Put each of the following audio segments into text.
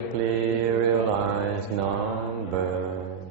realize non-birth,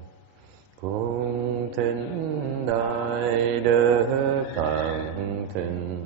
cung thính đại đức tận thịnh,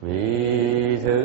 vì thứ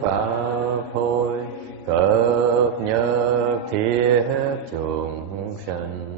pháp hồi cập nhật thiết chúng sanh,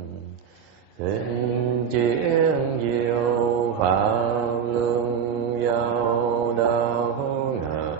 thịnh chiến diệu pháp luân giao đạo ngã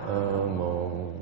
môn,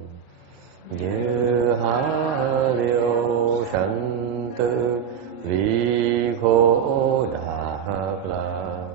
như há liêu sanh tử vì khổ đạt lạc,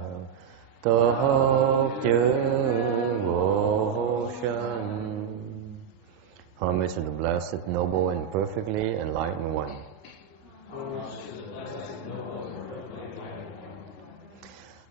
tốt chứng vô sanh. Homage to the blessed, noble, and perfectly enlightened one.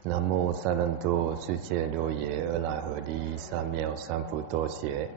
Nam mô Sa Đan Tô Sư Chế Đô Yế Ở Lại Hở Đi Sa Miao Sam Phu Tô Xế.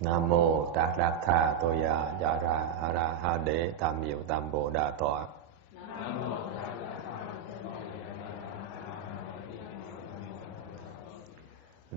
Nam mô Tát Đát Tha Tô Ya Dạ Ra Ha Ra Ha Đế Tam Miệu Tam Bộ Đà Tọa.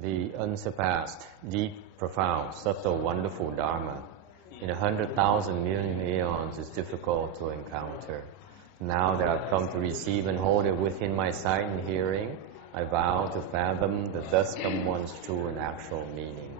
The unsurpassed, deep, profound, subtle, wonderful Dharma in 100,000 million aeons is difficult to encounter. Now that I've come to receive and hold it within my sight and hearing, I vow to fathom the thus come one's true and actual meaning.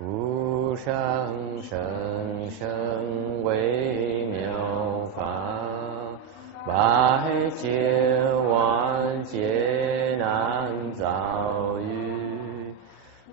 Wu shang sheng sheng wei miao fa, bai jie wan jie nan zao yu,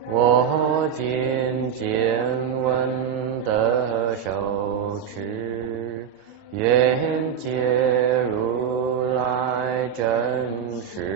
wo jian jian wen de shou chi, yuan jie ru lai zhen shi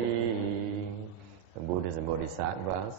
yi. The Buddhas and Bodhisattvas,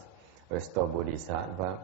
Aristo Bodhisattva,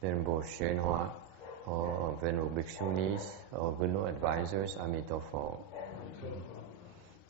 Venerable Shenhua, or Venerable Bhikshunis, or Venerable Advisors, Amitabha.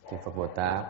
Chư Phật Bồ Tát,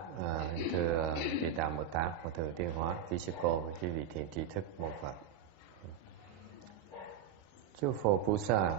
thưa Địa Tạng Bồ Tát và thưa Tiên Hóa, quý sư cô và quý vị thiện tri thức môn Phật. Chư Phật Bồ Tát,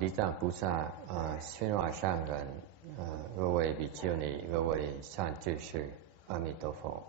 Địa Tạng Bồ Tát, xuyên hóa sang gần,各位比丘尼，各位善知识，阿弥陀佛。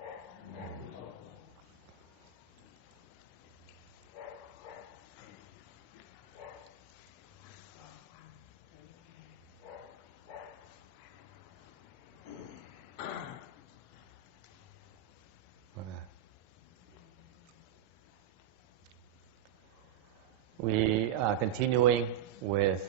We are continuing with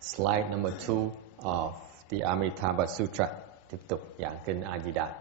slide number 2 of the Amitabha Sutra. Tiếp tục giảng Kinh A Di Đà.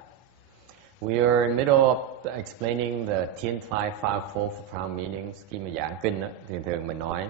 We are in the middle of explaining the 10 fivefold profound meanings. Khi mà giảng kinh thì thường mình nói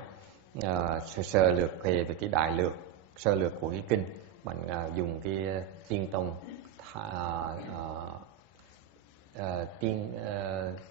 sơ lược về cái đại lược, sơ lược của cái kinh. Mình dùng cái tiên tông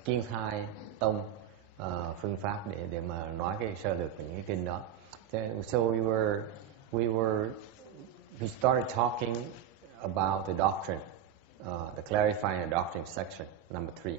tiên thai tông phương pháp để mà nói cái sơ lược của những cái kinh đó. So we started talking about the doctrine, the clarifying the doctrine section number 3.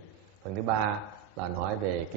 Phần thứ ba là nói về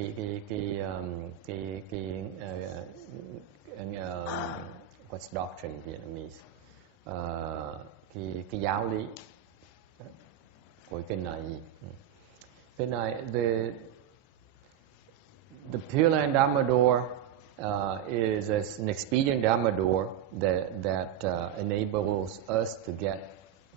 what's doctrine in Vietnamese, cái giáo lý của kinh là gì? Cái này the Pureland Dharma door is an expedient Dharma door that enables us to get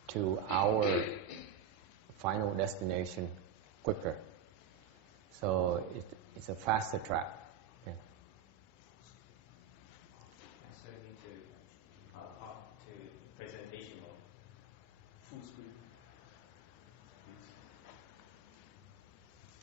to our final destination quicker. So it's a faster track. Yeah. So we need to pop to presentation mode. Full screen.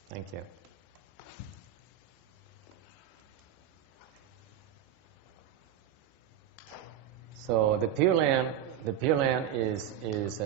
Thank you. So the Pureland is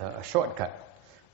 a shortcut.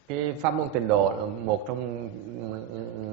Cái pháp môn tịnh độ là một trong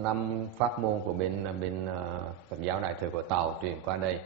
5 pháp môn của bên Phật giáo Đại thừa của Tàu truyền qua đây.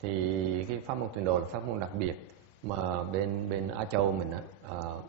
Thì cái pháp môn tịnh độ là pháp môn đặc biệt mà bên Á Châu mình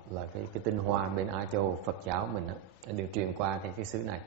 là cái tinh hoa bên Á Châu Phật giáo mình được truyền qua cái xứ này.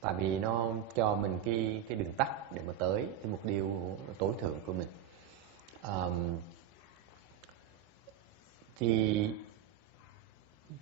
Tại vì nó cho mình cái đường tắt để mà tới cái mục tiêu tối thượng của mình.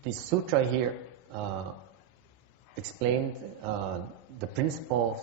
The sutra here explained the principles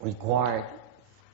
required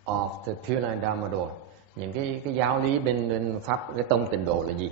of the Pureland Dharma door. Những cái giáo lý bên pháp cái tông tịnh độ là gì?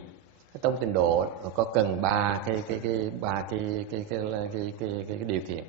Cái tông tịnh độ có cần ba cái điều kiện.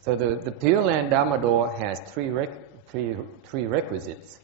So the Pureland Dharma door has three requisites.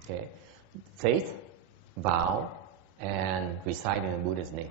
Okay, faith, vow, and reciting the Buddha's name.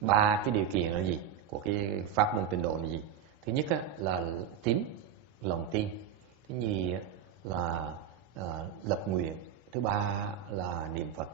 Ba cái điều kiện là gì? Của cái pháp môn tịnh độ là gì? Thứ nhất là tín, lòng tin. Thứ nhì là lập nguyện. Thứ ba là niệm Phật.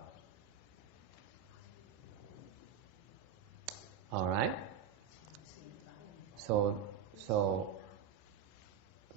Alright. So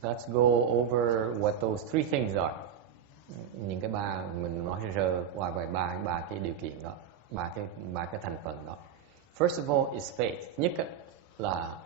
let's go over what those three things are. Những cái ba mình nói sơ qua về ba cái điều kiện đó, ba cái thành phần đó. First of all is faith. Nhất là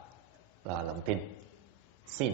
lòng tin. Sin.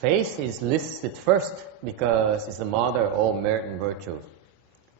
Faith is listed first because it's the mother of all merit and virtue.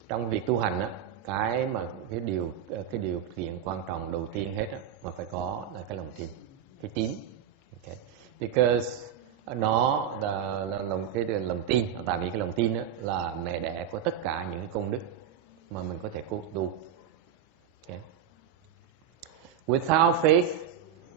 Trong việc tu hành cái điều kiện quan trọng đầu tiên hết mà phải có là cái lòng tin, cái tín. Okay. Because nó là lòng tin, tại vì cái lòng tin là mẹ đẻ của tất cả những cái công đức mà mình có thể tu. Okay. Without faith,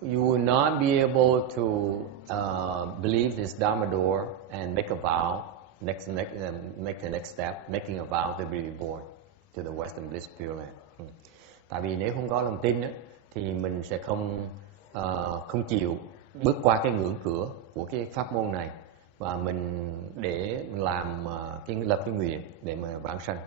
you will not be able to believe this Dharma door and make a vow. Make the next step, making a vow to be reborn to the Western Bliss Pureland. Tại vì nếu không có lòng tin thì mình sẽ không chịu bước qua cái ngưỡng cửa của cái pháp môn này và mình để làm lập cái nguyện để mà vãng sanh,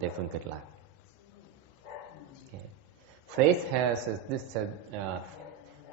tề phương kịch lại. Okay.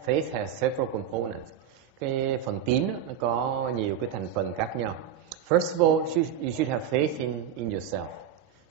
Faith has several components. Cái phần tín nó có nhiều cái thành phần khác nhau. First of all, you should have faith in yourself.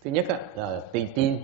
Thứ nhất là tự tin.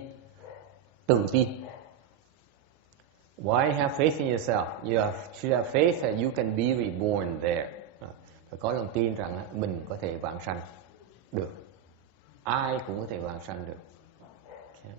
Why have faith in yourself? You should have faith that you can be reborn there. Phải có lòng tin rằng mình có thể vãng sanh được. Ai cũng có thể vãng sanh được. Okay.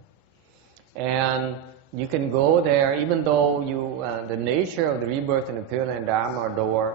And you can go there even though the nature of the rebirth in the Pureland Dharma door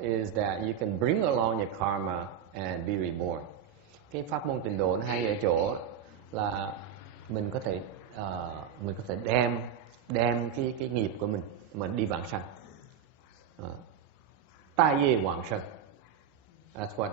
is that you can bring along your karma and be reborn. Cái pháp môn tịnh độ nó hay ở chỗ là mình có thể đem cái nghiệp của mình đi vãng sanh. Tai ye vãng sanh. That's what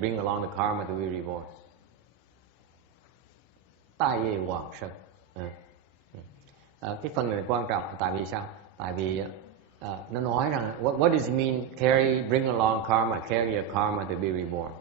bring along the karma to be reborn. Tai ye vãng sanh. Cái phần này quan trọng tại vì sao? Tại vì nó nói rằng what does it mean bring along karma, carry your karma to be reborn?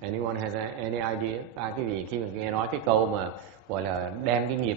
Anyone has any idea? Cái gì khi mình nghe nói cái câu mà gọi là đem cái nghiệp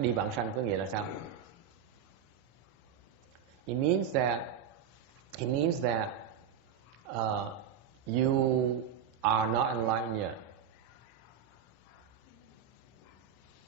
đi vãng sanh có nghĩa là sao? It means that you are not enlightened yet.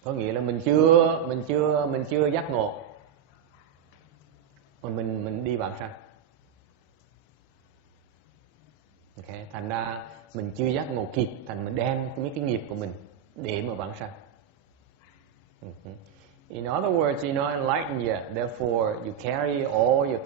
Có nghĩa là mình chưa giác ngộ mà mình đi vãng sanh. Okay, thành ra mình chưa giác ngộ kịp, thành mình đem mấy cái nghiệp của mình để mà vãng sanh. In other words, you're not enlightened yet. Therefore, you carry all your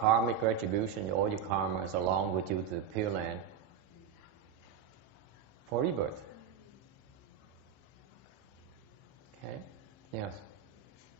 karmic retribution, all your karmas along with you to the Pure Land for rebirth. Okay. Yes.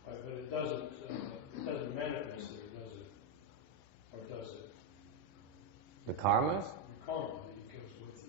But it doesn't manifest there, does it? Or does it? The karmas? The karma that goes with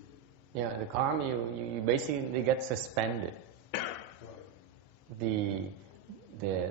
you. Yeah, the karma you basically get suspended. Right.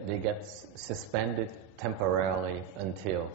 They get suspended temporarily until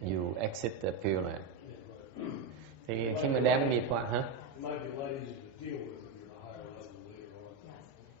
you exit the Pure Land. Yeah, right. Thì khi mà đem nghiệp qua, It might be a lot easier to deal with when you're at a higher level later on.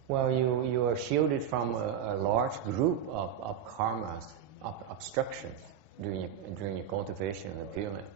well, you are shielded from a large group of karmas, of obstructions during your cultivation of the Pure Land.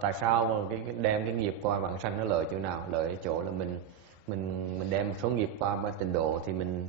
Tại sao mà cái đem cái nghiệp qua vãng sanh nó lợi chỗ nào? Lợi ở chỗ là mình đem số nghiệp qua tịnh độ thì mình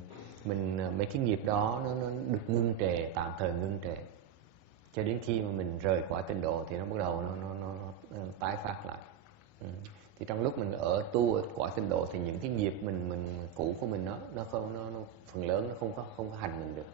mấy cái nghiệp đó nó được ngưng trệ, tạm thời ngưng trệ cho đến khi mà mình rời khỏi tịnh độ thì nó bắt đầu nó tái phát lại. Thì trong lúc mình tu ở cõi tịnh độ thì những cái nghiệp mình cũ của mình nó phần lớn nó không có hành mình được.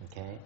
Okay.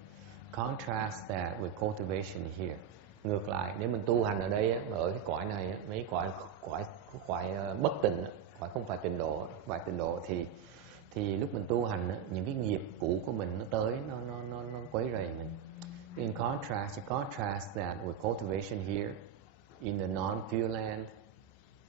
Contrast that with cultivation here. Ngược lại, nếu mình tu hành ở đây á, ở cái cõi này á, mấy cõi bất tịnh, cõi không phải tịnh độ, phải tịnh độ thì lúc mình tu hành á, những cái nghiệp cũ của mình nó tới nó quấy rầy mình. In contrast, you contrast that with cultivation here in the non-Pureland,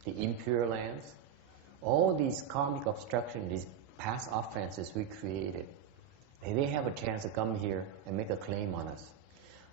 the impure lands. All these karmic obstructions, these past offenses we created, they have a chance to come here and make a claim on us.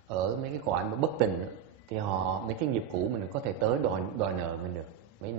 Ở mấy cái cõi mà bất tịnh thì mấy cái nghiệp cũ mình có thể tới đòi nợ mình được. Mấy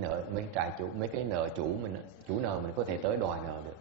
cái nợ chủ mình, chủ nợ mình có thể tới đòi nợ được.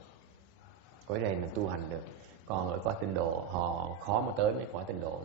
Cõi đây mình tu hành được. Còn ở cõi tịnh độ họ khó mà tới mấy cõi tịnh độ.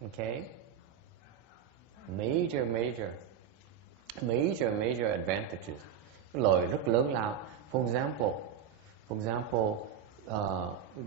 Okay? Major advantages. Lợi rất lớn lao. For example,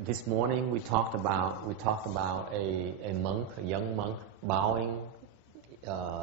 this morning we talked about a monk, a young monk bowing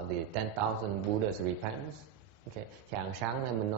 the 10,000 Buddha's repentance. Okay. Sáng nay mình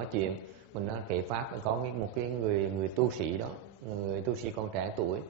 nói kể pháp có một cái người tu sĩ đó, người tu sĩ còn trẻ tuổi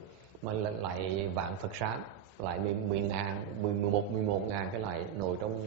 mà lại vạn Phật sám, lại 11.000 cái lại nồi trong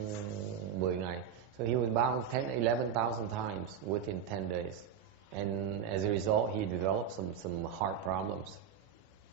10 ngày. So he was bound 11,000 times within 10 days. And as a result, he developed some heart problems.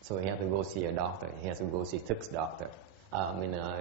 So he had to go see a doctor. He has to go see Thức doctor.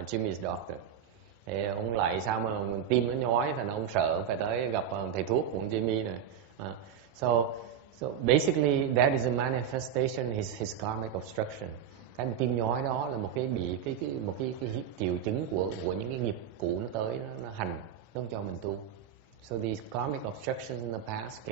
Jimmy's doctor. Thì ông lại sao mà tim nó nhói, thành ông sợ phải tới gặp thầy thuốc của ông Jimmy này. So basically that is a manifestation his karmic obstruction. Cái tim nhói đó là một cái triệu chứng của những cái nghiệp cũ nó tới, nó hành, nó không cho mình tu. So these karmic obstructions in the past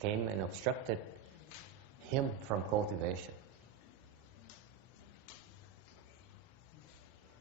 came and obstructed him from cultivation.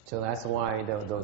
So that's why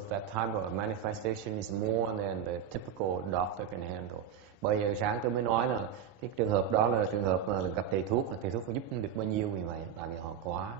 that type of manifestation is more than the typical doctor can handle. Bây giờ sáng tôi mới nói là cái trường hợp đó là trường hợp mà gặp thầy thuốc, và thầy thuốc có giúp được bao nhiêu như vậy, tại vì họ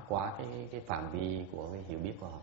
quá cái phạm vi của cái hiểu biết của họ.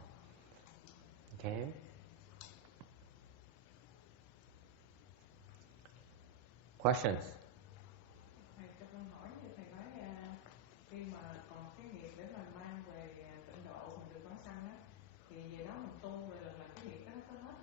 Okay. Questions? Thầy cho con hỏi, như thầy nói khi mà còn cái nghiệp để mà mang về tịnh độ mình được vãng sanh á, thì về đó mình tu rồi là cái nghiệp đó nó có hết.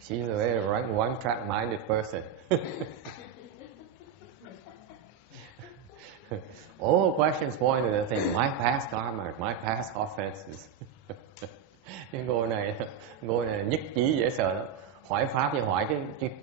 She's a very one-track-minded person. All questions point to the thing, my past karma, my past offenses. Cái ngôi này nhất trí dễ sợ lắm. Hỏi pháp thì hỏi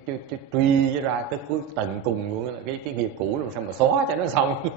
cái truy ra tới cuối tận cùng luôn, cái nghiệp cũ làm sao mà xóa cho nó xong.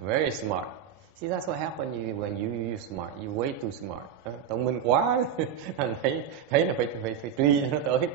Very smart. See, that's what happens when you smart. You way too smart. Thông minh quá, thành thấy là phải truy nó tới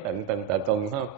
tận cùng, không?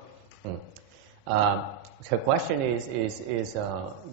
The question is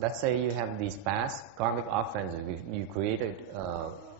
let's say you have these past karmic offenses. You created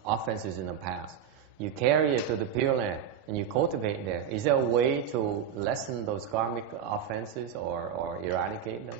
offenses in the past. You carry it to the Pureland and you cultivate there. Is there a way to lessen those karmic offenses or eradicate them?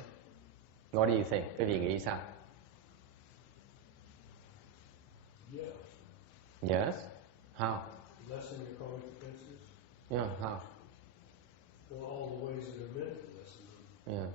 What do you think? Cái gì nghĩ sao? Yes. Yes? How? Lessen your karmic offenses? Yeah, how? Well, all the ways that are meant to lessen them. Yeah.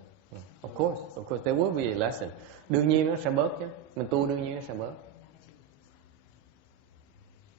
Of course, there will be a lesson. Đương nhiên nó sẽ bớt chứ. Mình tu đương nhiên nó sẽ bớt.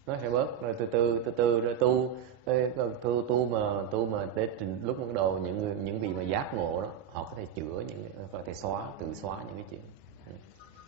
Nó sẽ bớt rồi từ từ rồi tu mà tới lúc bắt đầu những vị mà giác ngộ đó, họ có thể chữa có thể tự xóa những cái chuyện.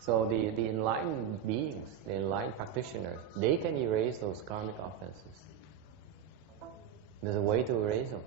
So the enlightened beings, the enlightened practitioners, they can erase those karmic offenses. There's a way to erase them.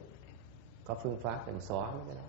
Có phương pháp để mình xóa mấy cái đó.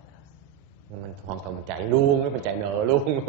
Mình hoàn toàn mình chạy luôn, mình chạy nợ luôn.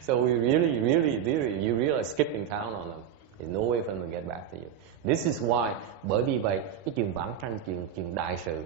So we really, you really are skipping town on them. There's no way for them to get back to you. This is why, bởi vì vậy, cái chuyện vãng sanh, chuyện đại sự,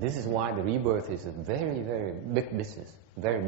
this is why the rebirth is a very, very big business, very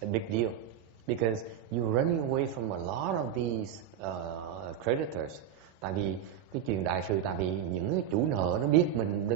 big deal. Because you're running away from a lot of these creditors. Tại vì cái chuyện đại sự, tại vì những cái chủ nợ nó biết mình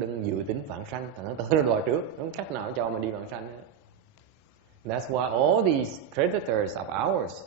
đừng dự tính vãng sanh, thành nó đòi trước, không cách nào cho mình đi vãng sanh. That's why all these creditors of ours,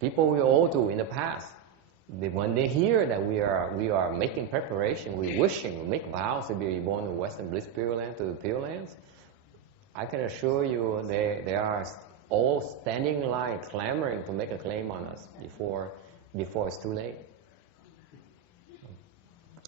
people we owe to in the past, when they hear that we are making preparation, we make vows to be reborn in Western Bliss Pureland, to the Purelands, I can assure you they are all standing in line, clamoring to make a claim on us before it's too late.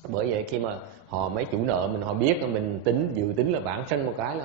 Bởi vậy khi mà mấy chủ nợ mình họ biết là mình dự tính là vãng sanh một cái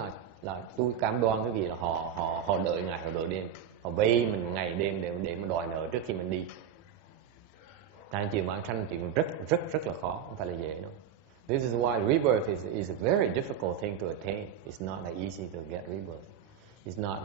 là tôi cam đoan cái gì là họ đợi ngày, họ đợi đêm, họ vay mình ngày đêm để mà đòi nợ trước khi mình đi. Tại chuyện vãng sanh chuyện rất là khó, không phải là dễ đâu. This is why rebirth is a very difficult thing to attain. It's not that easy to get rebirth. It's not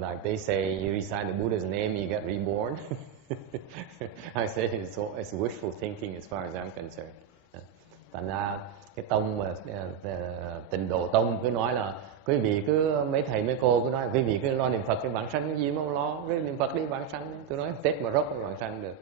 like they say you recite the Buddha's name you get reborn. I say it's wishful thinking as far as I'm concerned. Thành ra cái tông mà Tịnh Độ tông cứ nói là quý vị cứ mấy thầy mấy cô cứ nói quý vị cứ lo niệm Phật cái vãng sanh cái gì mà không lo, cái niệm Phật đi vãng sanh. Tôi nói Tết mà rốt vãng sanh được.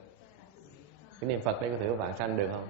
Cái niệm Phật đây có thể có vãng sanh được không?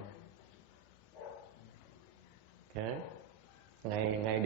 Okay. Ngay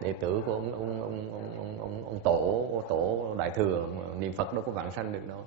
đệ tử của ông tổ đại thừa niệm Phật đâu có vãng sanh được đâu.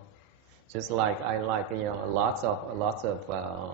Just like I like, you know,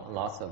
lots of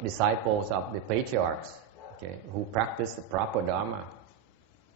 disciples of the patriarchs, okay, who practice the proper Dharma.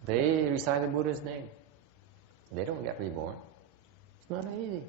They recite the Buddha's name. They don't get reborn. It's not easy.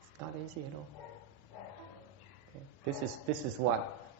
It's not easy at all. Okay.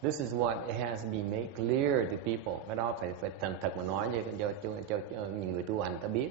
This is what has been made clear to people. Cái đó phải thành thật mà nói cho những người tu hành ta biết.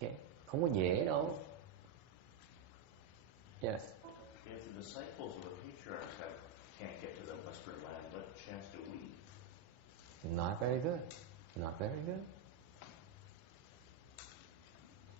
Okay. Không có dễ đâu. Yes. If the disciples of the patriarchs can't get to the Western land, what chance do we? Not very good. Not very good.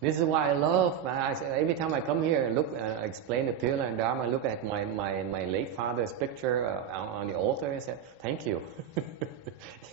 This is why I love. Every time I come here and look, explain the Pureland Dharma, I look at my late father's picture on the altar and say, "Thank you,"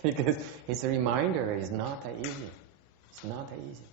because it's a reminder. It's not that easy. It's not that easy.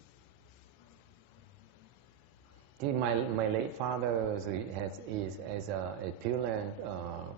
My late father is a Pureland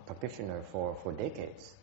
practitioner for decades,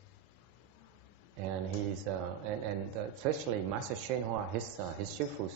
and he's and especially Master Shen Hua, his shifus,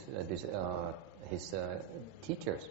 his teachers,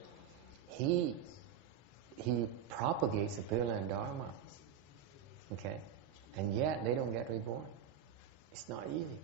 he propagates the Pureland Dharma, okay, and yet they don't get reborn. It's not easy,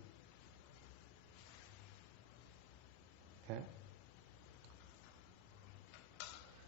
okay.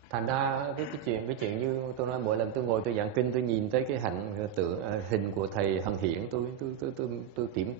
Thành ra cái chuyện như tôi nói mỗi lần tôi ngồi tôi giảng kinh, tôi nhìn tới cái hình của thầy Hằng Hiển, tôi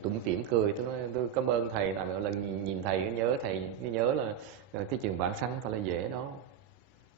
tủm tỉm cười, tôi nói tôi cảm ơn thầy, tại mỗi lần nhìn thầy cái nhớ là cái chuyện vãng sanh phải là dễ đó.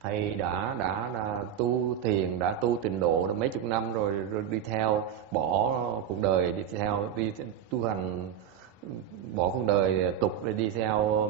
Thầy đã tu thiền, đã tu tịnh độ mấy chục năm rồi đi theo bỏ cuộc đời, đi tu hành, bỏ cuộc đời tục rồi đi theo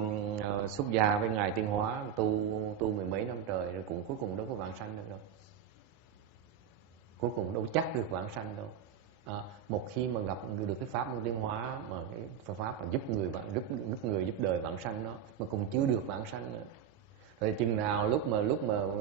xuất gia với ngài Tiên Hóa, tu mười mấy năm trời rồi cũng cuối cùng đâu có vãng sanh được đâu. Cuối cùng đâu chắc được vãng sanh đâu. Một khi mà gặp được cái pháp Tiên Hóa, mà cái pháp mà giúp người giúp đời vãng sanh đó, mà cũng chưa được vãng sanh nữa. Rồi chừng nào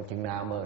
chừng nào mà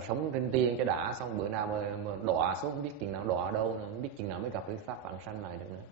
sống trên tiên cho đã, xong bữa nào mà đọa xuống, không biết chừng nào đọa đâu nữa, không biết chừng nào mới gặp cái pháp vãng sanh này được nữa.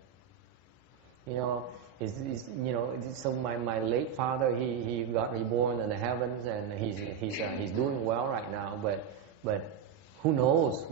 You know, so my late father he got reborn in the heavens, and he's doing well right now. But who knows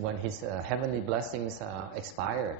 when his heavenly blessings expire,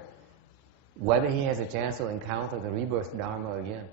whether he has a chance to encounter the rebirth Dharma again.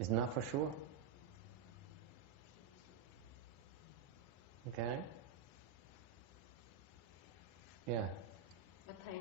It's not for sure. Okay. Yeah. But thầy,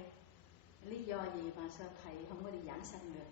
lý do gì mà sao thầy không có đi giảng sanh được?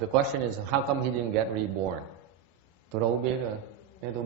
The question is how come he didn't get reborn? Tôi đâu biết rồi. Nếu tôi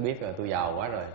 biết rồi, tôi giàu quá rồi.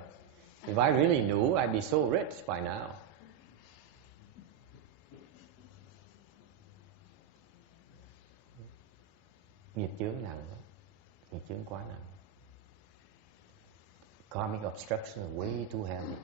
If I really knew, I'd be so rich by now. Nghiệp chướng nặng lắm. Nghiệp chướng quá nặng. Karmic obstruction is way too heavy.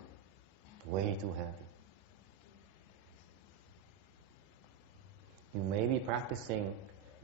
Way too heavy. You may be practicing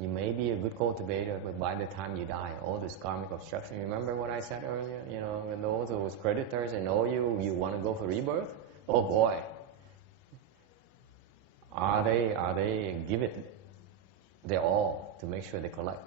You may be a good cultivator, but by the time you die, all this karmic obstruction. You remember what I said earlier? You know, when those creditors know you want to go for rebirth? Oh boy, are they give it their all to make sure they collect?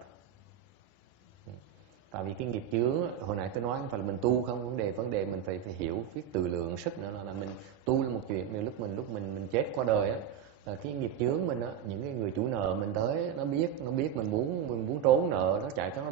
Tại vì cái nghiệp chướng, hồi nãy tôi nói không phải là mình tu không, vấn đề mình phải hiểu biết từ lượng sức nữa, là mình tu là một chuyện, nhưng lúc mình chết qua đời á, là cái nghiệp chướng mình á, những cái người chủ nợ mình tới, nó biết mình muốn trốn nợ, nó chạy tới nó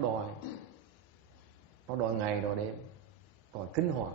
đòi ngày đòi đêm, đòi kinh hoàng,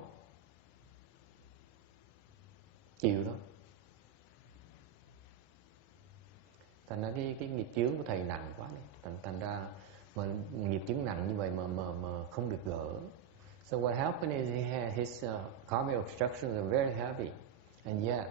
chịu đó. Thành ra cái nghiệp chướng của thầy nặng quá đấy, thành ra mà nghiệp chướng nặng như vậy mà không được gỡ. So what happened is his karmic obstructions are very heavy, and yet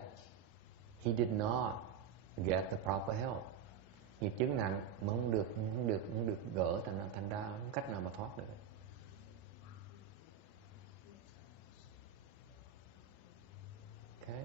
he did not get the proper help. Nghiệp chướng nặng mà không được gỡ, thành ra không cách nào mà thoát được. Okay.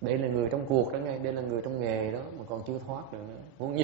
Đây là người trong cuộc đó nghe, đây là người trong nghề đó mà còn chưa thoát được nữa. Huống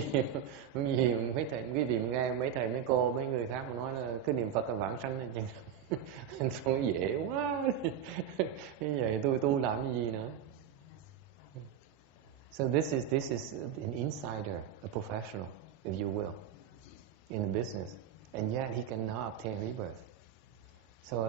nhiều mấy thầy, quý vị nghe mấy thầy mấy cô mấy người khác mà nói là cứ niệm Phật là vãng sanh này chẳng sao dễ quá. Như vậy tôi tu làm cái gì nữa? So this is an insider, a professional, if you will, in the business, and yet he cannot obtain rebirth. So,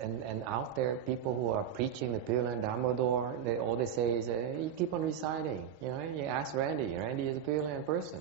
and out there, people who are preaching the Pureland Dharma door, all they say is, you keep on reciting. You know, you ask Randy. Randy is a Pureland person.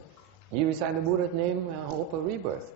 You recite the Buddha's name, hope for rebirth.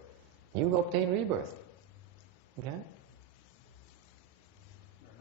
You will obtain rebirth. Okay?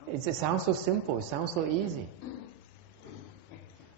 It sounds so simple. It sounds so easy.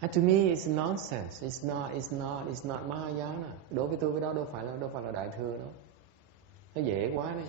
And to me, it's nonsense. It's not Mahayana. Đối với tôi cái đó đâu phải là đại thừa đâu. Nó dễ quá đi.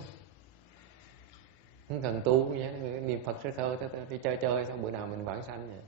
Không cần tu vậy, niệm Phật sơ thơ đi chơi xong bữa nào mình vãng sanh vậy.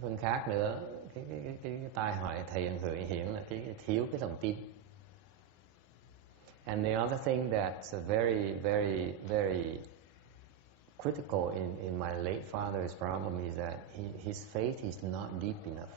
Phần khác nữa, cái tai họa thầy hiện là cái thiếu cái lòng tin. And the other thing that's very, very, very critical in my late father's problem is that his faith is not deep enough.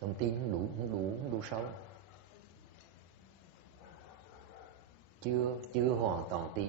Lòng tin không đủ sâu. Chưa hoàn toàn tin.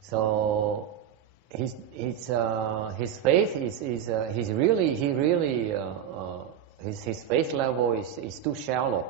So his faith his faith level is too shallow.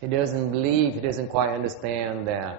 He doesn't believe. He doesn't quite understand that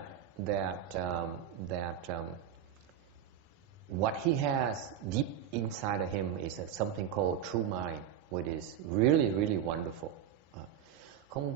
what he has deep inside of him is something called true mind, which is really, really wonderful.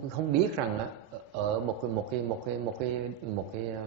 Không biết rằng ở một cái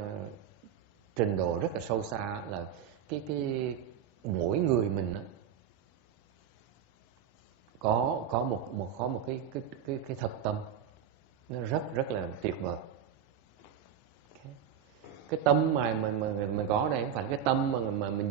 trình độ rất là sâu xa là cái mỗi người mình có một cái thật tâm nó rất là tuyệt vời. Cái tâm mà mình có ở đây không phải cái tâm mà mình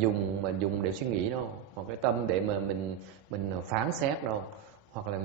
dùng để suy nghĩ đâu, hoặc cái tâm để mà mình phán xét đâu, hoặc là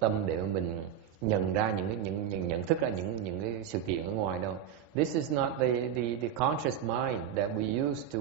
tâm để mà mình nhận ra nhận thức ra những cái sự kiện ở ngoài đâu. This is not the conscious mind that we use to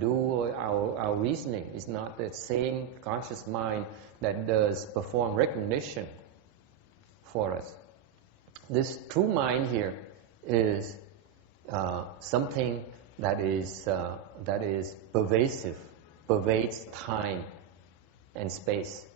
do our reasoning. It's not the same conscious mind that does perform recognition for us. This true mind here is something that is pervasive, pervades time and space.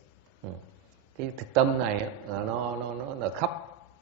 Cái thực tâm này nó khắp,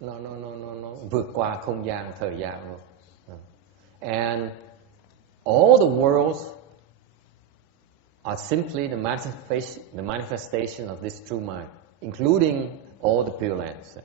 nó vượt qua không gian thời gian luôn. And all the worlds are simply the manifestation of this true mind, including all the Purelands.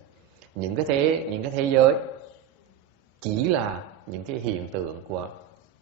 Những cái thế giới chỉ là những cái hiện tượng của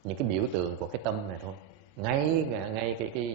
những cái biểu tượng của cái tâm này thôi. Ngay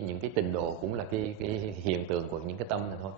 những cái trình độ cũng là cái hiện tượng của những cái tâm này thôi.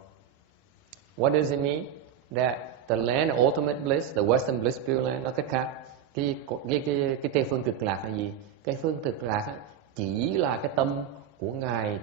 What does it mean? That the land of ultimate bliss, the Western bliss Pureland, nói cách khác, cái tây phương cực lạc là gì? Cái phương cực lạc chỉ là cái tâm của ngài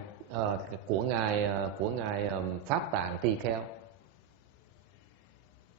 của ngài Pháp Tạng Tỳ Kheo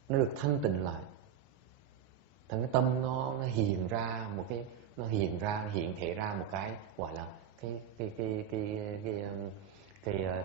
nó được thanh tịnh lại, thành cái tâm nó hiện ra một cái, nó hiện thể ra một cái gọi là cái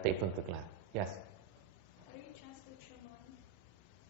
tây phương cực lạc. Yes. How do you translate true mind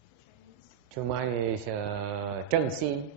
to Chinese? True mind is chân sinh.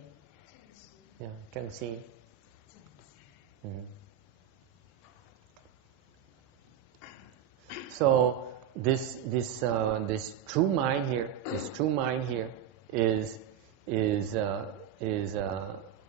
Yeah, chân sinh. So this true mind here, is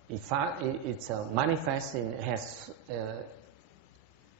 in fact it's manifesting, has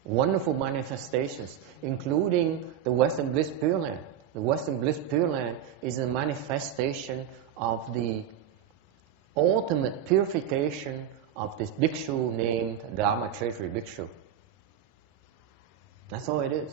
wonderful manifestations, including the Western Bliss Pureland. The Western Bliss Pureland is a manifestation of the ultimate purification of this bhikshu named Dharma Treasury Bhikshu. That's all it is.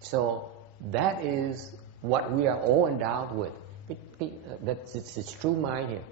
So that is what we are all endowed with. That's its true mind here.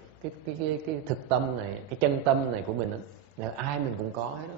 Cái thực tâm này, cái chân tâm này của mình đó, là ai mình cũng có hết đó.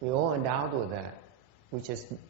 We all endowed with that.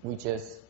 We just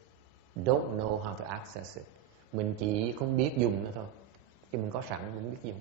don't know how to access it. Mình chỉ không biết dùng nó thôi. Khi mình có sẵn mình không biết dùng.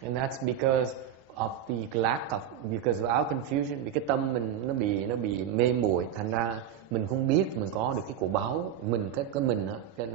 And that's because of the lack of, because of our confusion, vì cái tâm mình nó bị mê muội, thành ra mình không biết mình có được cái của báu, mình cái mình á, cái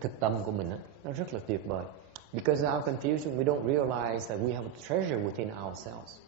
thực tâm của mình á, nó rất là tuyệt vời. Because of our confusion, we don't realize that we have a treasure within ourselves.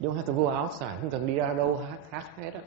You don't have to go outside, không cần đi ra đâu khác hết á.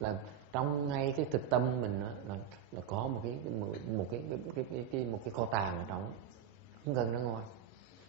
Là trong ngay cái thực tâm mình á, là có một cái kho tàng ở trong. Không cần ra ngoài.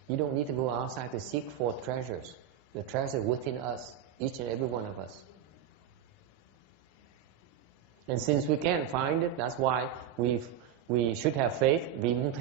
You don't need to go outside to seek for treasures. The treasure within us, each and every one of us. And since we can't find it, that's why we should have faith. Vì mình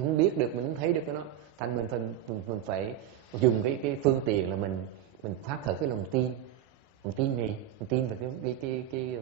không biết được, mình không thấy được nó, thành mình phải dùng cái phương tiện là mình phát khởi cái lòng tin. Mình tin gì? Mình tin về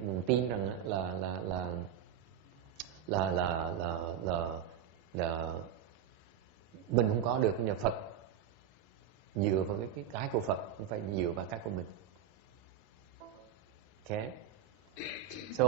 mình tin rằng là mình không có được nhờ Phật, dựa vào cái của Phật, không phải dựa vào cái của mình. Okay. So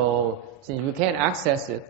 since we can't access it,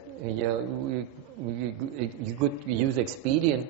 you could use expedient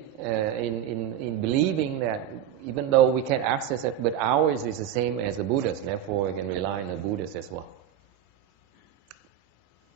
in believing that even though we can't access it, but ours is the same as the Buddha's. Therefore, we can rely on the Buddhas as well.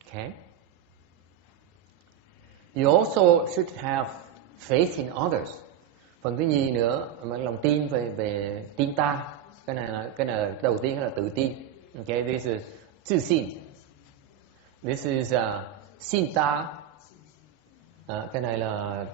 Okay. You also should have faith in others. Phần thứ nhì nữa, lòng tin về tin ta. Cái này đầu tiên là tự tin. Okay, this is tự tin. This is xin ta. Cái này là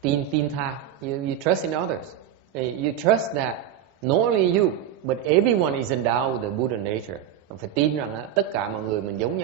tin tha. You trust in others. You trust that not only you, but everyone is endowed with the Buddha nature. Phải tin rằng tất cả mọi người mình giống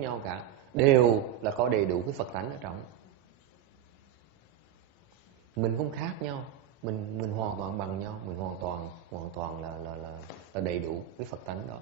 nhau cả, đều là có đầy đủ cái Phật tánh ở trong. Mình không khác nhau, mình hoàn toàn bằng nhau, mình hoàn toàn là đầy đủ cái Phật tánh đó.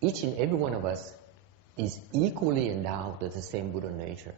Each and every one of us is equally endowed with the same Buddha nature.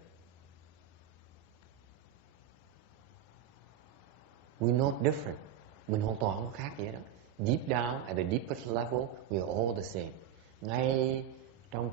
We're not different. Mình hoàn toàn không khác vậy đó. Deep down, at the deepest level, we are all the same. Ngay trong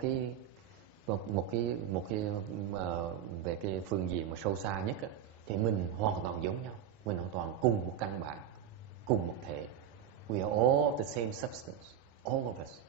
về cái phương diện mà sâu xa nhất á, thì mình hoàn toàn giống nhau, mình hoàn toàn cùng một căn bản, cùng một thể. We are all the same substance, all of us.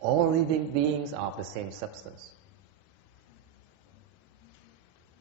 All living beings are the same substance.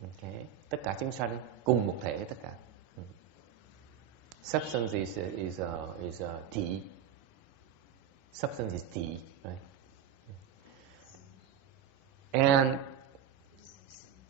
Okay. Tất cả chúng sanh cùng một thể tất cả. Substance is tea. Substance is tea, right? And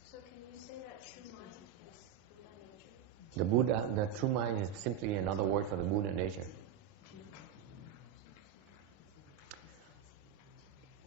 so can you say that true mind is Buddha nature? The true mind is simply another word for the Buddha nature.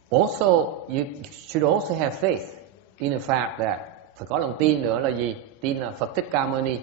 Also, you should also have faith in the fact that, phải có lòng tin nữa là gì? Tin là Phật Thích Ca Mâu Ni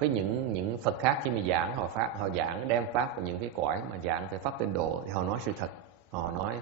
với những Phật khác khi mà giảng họ giảng đem pháp của những cái cõi mà giảng về pháp tịnh độ thì họ nói sự thật, họ nói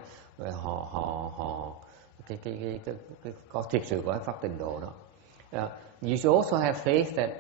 họ có thiệt sự có pháp tịnh độ đó. You should also have faith that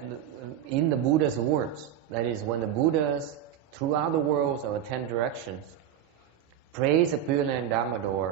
in the Buddha's words, that is when the Buddhas throughout the worlds of the 10 directions praise the Pureland Dharma door,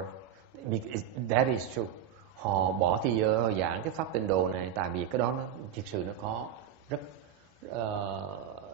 that is true. Họ bỏ thì giờ họ giảng cái pháp tịnh độ này tại vì cái đó nó thực sự nó có rất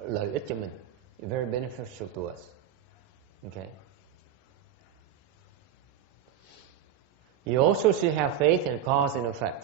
lợi ích cho mình, very beneficial to us. Okay. You also should have faith in cause and effect.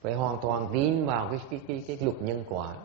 Phải hoàn toàn tin vào cái luật nhân quả.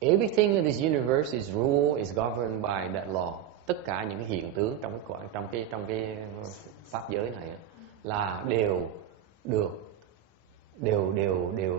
Everything in this universe is ruled, is governed by that law. Tất cả những cái hiện tượng trong cái pháp giới này là đều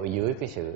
dưới cái sự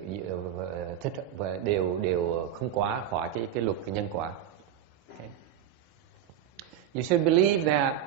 thích và đều không quá khỏi cái luật cái nhân quả. Okay. You should believe that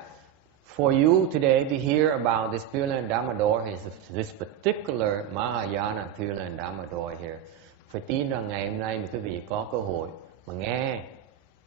for you today to hear about this Pureland Dharma door, this particular Mahayana Pureland Dharma door here. Phải tin rằng ngày hôm nay mà quý vị có cơ hội mà nghe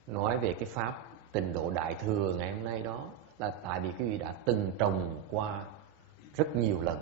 nói về cái pháp tịnh độ đại thừa ngày hôm nay đó là tại vì quý vị đã từng trồng qua rất nhiều lần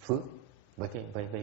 phước với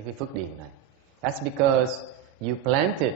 cái phước điền này. That's because you planted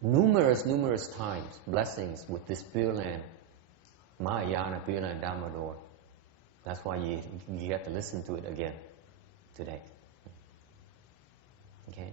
numerous times blessings with this Pureland Mahayana Pureland Dharma door. That's why you get to listen to it again today. Okay.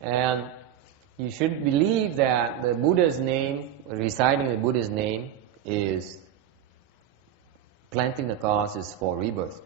And you should believe that the Buddha's name, reciting the Buddha's name, is planting the causes for rebirth.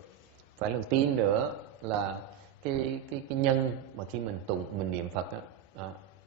Phải lòng tin nữa là cái nhân mà khi mình niệm Phật á,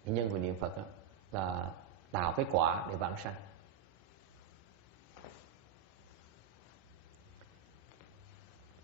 cái nhân của niệm Phật á, là tạo cái quả để vãng sanh.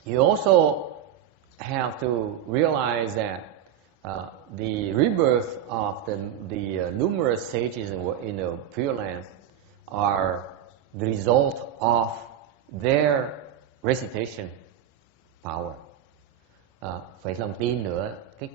You also have to realize that the rebirth of the numerous sages in the Pure Land are the result of their recitation power. Phải lòng tin nữa, cái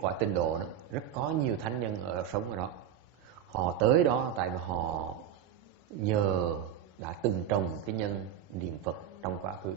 quả tịnh độ đó rất có nhiều thánh nhân sống ở đó. Họ tới đó tại vì họ nhờ đã từng trồng cái nhân niệm Phật trong quá khứ.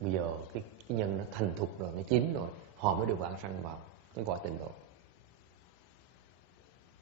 Bây giờ cái nhân nó thành thục rồi, nó chín rồi, họ mới được vãng sanh vào cái quả tịnh độ.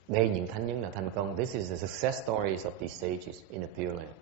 Đây những thánh nhân là thành công. This is the success stories of these sages in the Pure Land.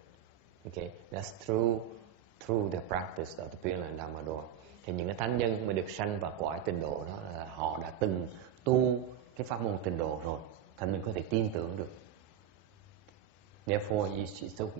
Okay, that's through the practice of the Pureland Dharma door. Thì những cái thánh nhân mà được sanh vào quả tịnh độ đó là họ đã từng tu cái pháp môn tịnh độ rồi, thành mình có thể tin tưởng được. Therefore,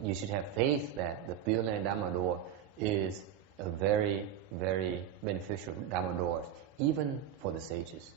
you should have faith that the Pureland Dharma door is a very, very beneficial Dharma door, even for the sages.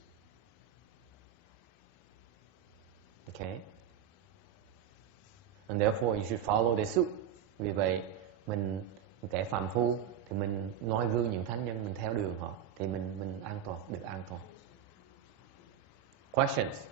Okay? And therefore, you should follow the suit. Vì vậy, mình kẻ phàm phu thì mình noi gương những thánh nhân, mình theo đường họ thì mình an toàn, được an toàn. Questions?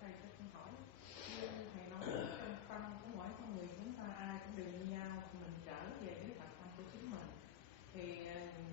Thầy cho con hỏi, như thầy nói trong tâm của mỗi con người chúng ta ai cũng đều như nhau, mình trở về với thật tâm của chính mình. Thì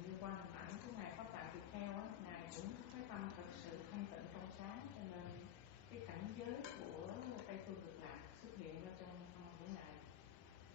như qua hình ảnh của ngài Pháp Tạng Tỳ Kheo á, ngài cũng cái tâm thật sự thanh tịnh trong sáng, cho nên cái cảnh giới của Tây phương cực lạc xuất hiện ra trong tâm của ngài.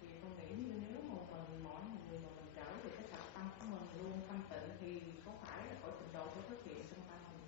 Thì con nghĩ như nếu mà mỗi người mà mình trở về cái thật tâm của mình luôn thanh tịnh thì có phải là cõi tịnh độ sẽ xuất hiện trong tâm mình?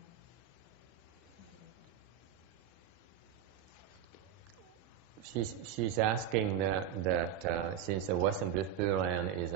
She's asking that since the Western Pureland is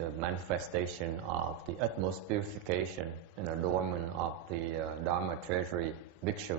a manifestation of the utmost purification and adornment of the Dharma treasury bhikshu,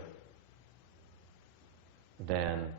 then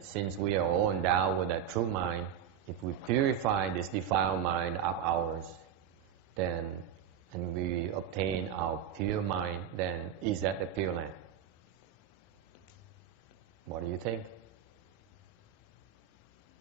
since we are all endowed with that true mind, if we purify this defiled mind of ours, and we obtain our pure mind, then is that the Pure Land? What do you think?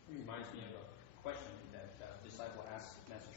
It reminds me of a question that a disciple asked Master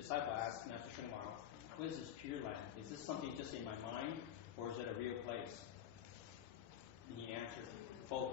disciple asked Master Shenmao, "What is this Pure Land? Is this something just in my mind, or is it a real place?" And he answered, "Both."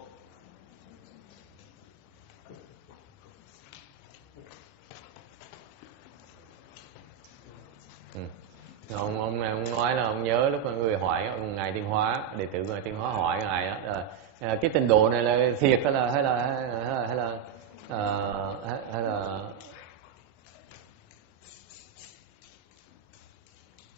Ông nói là ông nhớ lúc mà người hỏi ngài Tiên Hóa, đệ tử ngài Tiên Hóa hỏi ngài đó, cái tịnh độ này là thiệt hay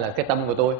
là cái tâm của tôi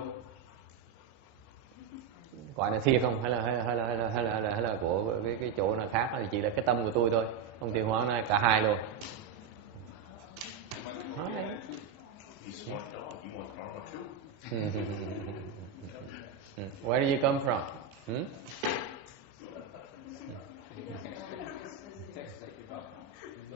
gọi là thiệt không, hay là của cái chỗ nào khác, thì chỉ là cái tâm của tôi thôi. Ông Tiên Hóa nói cả hai luôn. Where do you come from?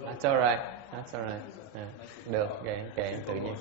That's all right. That's all right. Yeah. Được, kệ tự nhiên.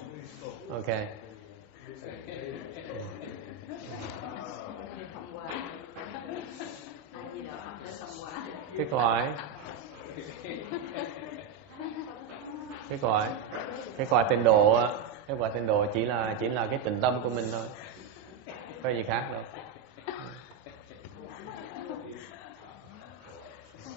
Okay. Cái quả tịnh độ, cái quả tịnh độ chỉ là cái tịnh tâm của mình thôi, có gì khác đâu.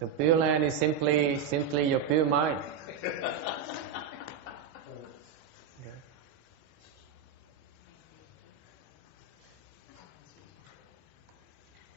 The Pure Land is simply your pure mind.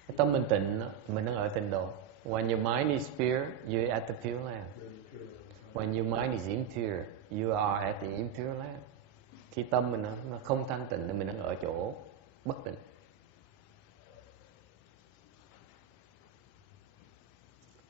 Cái tâm mình tịnh, mình đang ở tịnh độ. When your mind is pure, you're at the Pure Land. When your mind is impure, you are at the impure land. Khi tâm mình nó không thanh tịnh thì mình đang ở chỗ bất tịnh.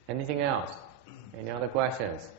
Anything else? Any other questions?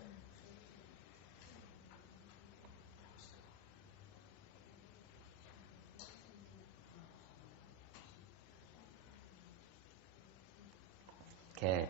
Okay.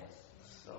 So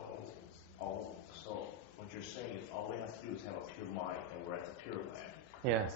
what you're saying is all we have to do is have a pure mind, and we're at the Pure Land. Yes.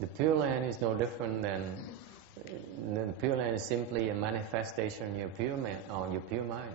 The Pure Land is no different than the Pure Land is simply a manifestation of your pure man or your pure mind.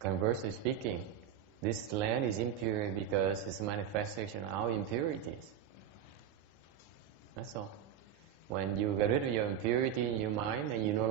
Conversely speaking, this land is impure because it's a manifestation of our impurities. That's all. When you get rid of your impurity in your mind, and you no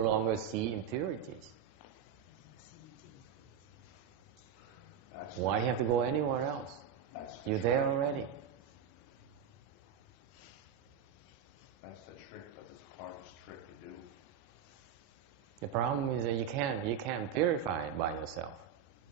longer see impurities. Why you have to go anywhere else? You're there already. That's the trick. That's the hardest trick to do. The problem is that you can't purify it by yourself.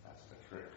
That's the trick.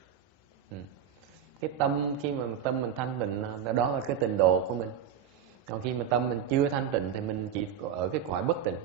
Cái tâm, khi mà tâm mình thanh tịnh, đó là cái tịnh độ của mình. Còn khi mà tâm mình chưa thanh tịnh thì mình chỉ ở cái cõi bất tịnh.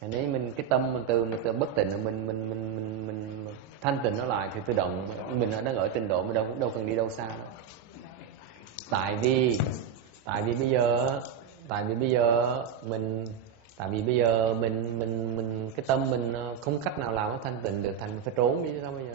Thì nếu mình cái tâm mình từ bất tịnh mình thanh tịnh nó lại thì tự động mình đang ở tịnh độ, mình đâu cần đi đâu xa đâu. Tại vì bây giờ mình cái tâm mình không cách nào làm nó thanh tịnh được, thành phải trốn đi chứ sao bây giờ.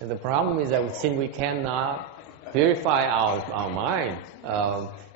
And the problem is that since we cannot purify our mind,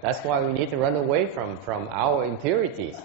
that's why we need to run away from our impurities.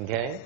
Okay?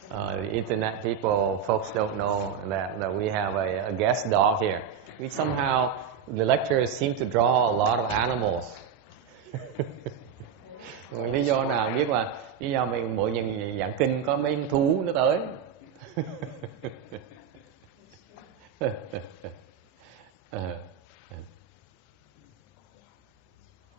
The internet folks don't know that we have a guest dog here. The lecturers seem to draw a lot of animals. Lý do nào biết là lý do mình mỗi lần giảng kinh có mấy thú nó tới.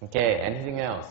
Okay, anything else?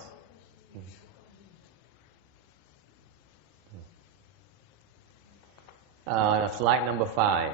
Slide number 5.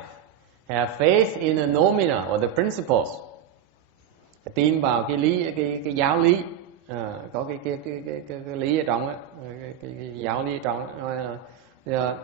Have faith in the nomina or the principles. Tin vào cái giáo lý, có cái lý ở trong á, cái giáo lý ở trong á,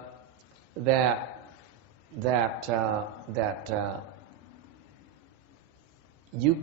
that you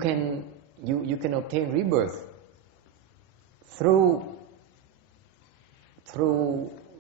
can obtain rebirth through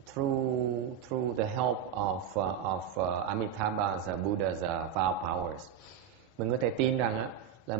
through the help of Amitabha's Buddha's vow powers. Mình có thể tin rằng á là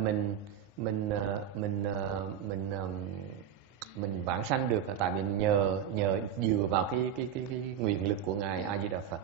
mình vãng sanh được là tại mình nhờ dựa vào cái nguyện lực của ngài A Di Đà Phật.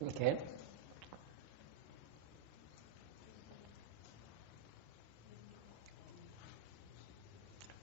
Okay.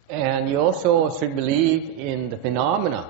And you also should believe in the phenomena.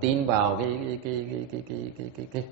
Tin vào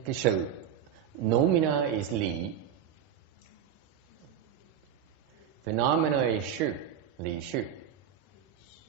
cái sự. Nomina is lý. Phenomena is sự, lý sự.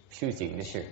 Sự chỉnh cái sự.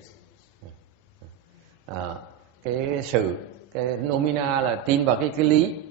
Cái sự, cái nomina là tin vào cái lý,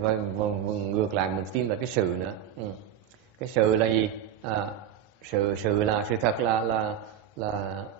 và ngược lại mình tin vào cái sự nữa. Cái sự là gì? Sự là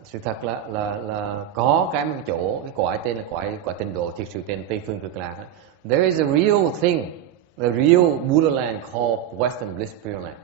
sự thật là có cái một chỗ, cái cõi tên là cõi tịnh độ, thiệt sự tên Tây phương cực lạc. There is a real thing, a real Pureland called Western Bliss Pureland.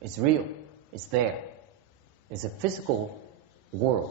It's real, it's there. It's a physical world.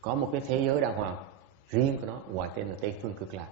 Có một cái thế giới đàng hoàng riêng của nó, gọi tên là Tây phương cực lạc.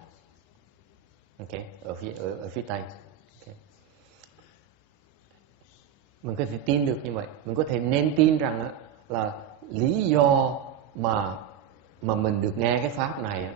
Okay, ở phía Tây. Okay. Mình có thể tin được như vậy. Mình có thể nên tin rằng là lý do mà mình được nghe cái pháp này.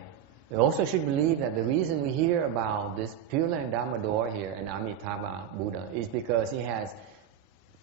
We also should believe that the reason we hear about this Pureland Dharma door here and Amitabha Buddha is because he has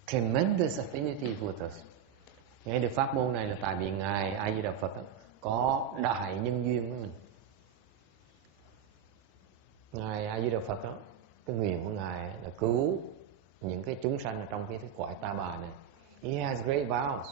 tremendous affinity with us. Nghe được pháp môn này là tại vì ngài A Di Đà Phật có đại nhân duyên với mình. Ngài A Di Đà Phật đó, cái nguyện của ngài là cứu những cái chúng sanh ở trong cái cõi ta bà này. He has great vows.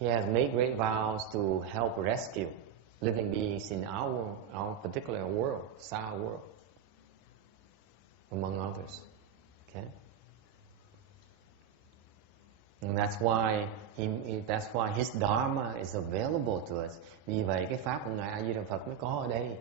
He has made great vows to help rescue living beings in our particular world, Sa world, among others. Okay, and that's why his dharma is available to us. Vì vậy cái pháp của ngài A Di Đà Phật mới có ở đây.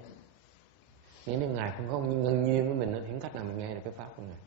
Nếu ngài không có nhân duyên với mình, thì không cách nào mình nghe được cái pháp của ngài.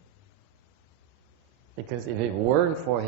Because if it weren't for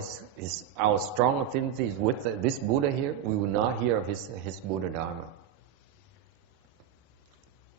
our strong affinities with this Buddha here, we would not hear of his Buddha Dharma.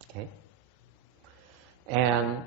Okay, and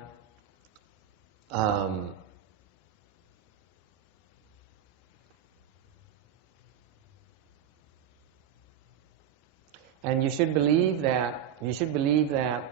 you should believe that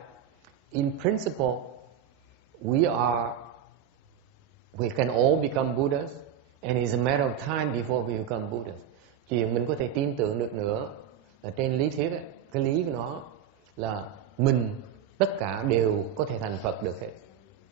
in principle we can all become Buddhas, and it's a matter of time before we become Buddhas. Chuyện mình có thể tin tưởng được nữa là trên lý thuyết ấy, cái lý của nó là mình tất cả đều có thể thành Phật được hết.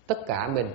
Tất cả mình,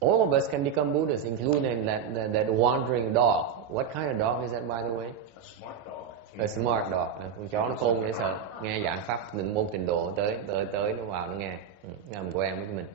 all of us can become Buddhas, including that wandering dog. What kind of dog is that, by the way? A smart dog. A smart dog. Con chó nó khôn dễ sợ. Nghe giảng pháp định môn tịnh độ tới nó vào nó nghe, làm quen với mình.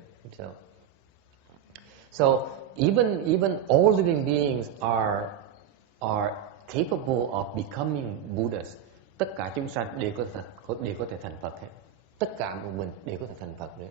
So even all living beings are capable of becoming Buddhas. Tất cả chúng sanh đều có thể thành Phật hết. Tất cả của mình đều có thể thành Phật nữa.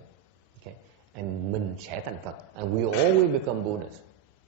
Okay, and mình sẽ thành Phật, and we all will become Buddhas.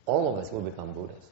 All of us will become Buddhas.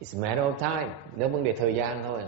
It's a matter of time. Nó vấn đề thời gian thôi.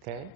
Okay,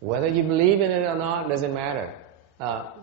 whether you believe in it or not doesn't matter.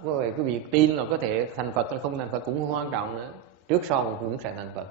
Cái việc tin là có thể thành Phật hay không thành Phật cũng không quan trọng nữa. Trước sau cũng sẽ thành Phật.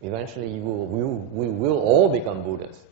Eventually we will all become Buddhas.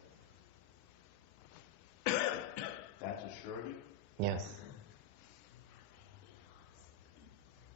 That's a surety? Yes.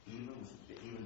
Even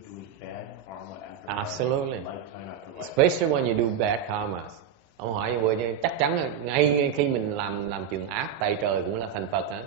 doing bad karma after Absolutely. lifetime after lifetime. Especially when you do bad karmas. Ông hỏi vậy chắc chắn là ngay khi mình làm chuyện ác tại trời cũng là thành Phật hả?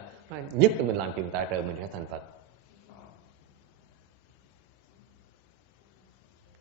Nhất là mình làm chuyện tại trời mình sẽ thành Phật.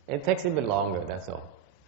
It takes a bit longer, that's all.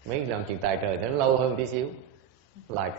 Mấy làm chuyện tại trời nó lâu hơn tí xíu. Like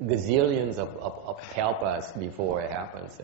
gazillions of helpers before it happens.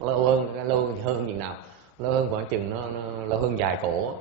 Lâu hơn chừng nào? Lâu hơn khoảng chừng nó lâu hơn vài cổ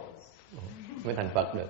mới thành Phật được.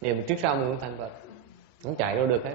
Nhưng trước sau mình cũng thành Phật. Không chạy đâu được hết.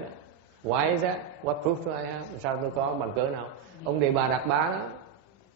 Why is that? What proof do I have? Sao tôi có bằng cớ nào? Ông Đề Bà Đạt Đa đó,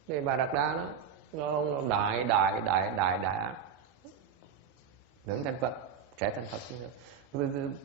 Đề Bà Đạt Đa đó, ông đại ác, vẫn thành Phật. sẽ thành Phật.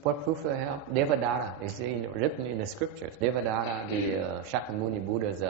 What proof do I have? Devadatta is written in the scriptures. Devadatta, the Shakyamuni Buddha's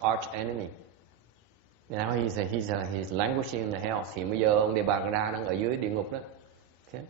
arch enemy. Now he's languishing in the hells. Hiện bây giờ ông Devadatta đang ở dưới địa ngục đó. Okay.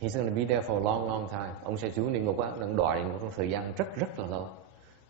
He's going to be there for a long, long time. Ông sẽ xuống địa ngục á, đang đọa địa ngục trong thời gian rất, rất là lâu.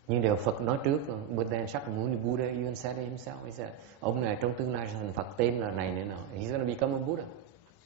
Nhưng điều Phật nói trước, but then Shakyamuni Buddha even said it himself. He said, ông này trong tương lai sẽ thành Phật, tên là này nọ. He's going to become a Buddha.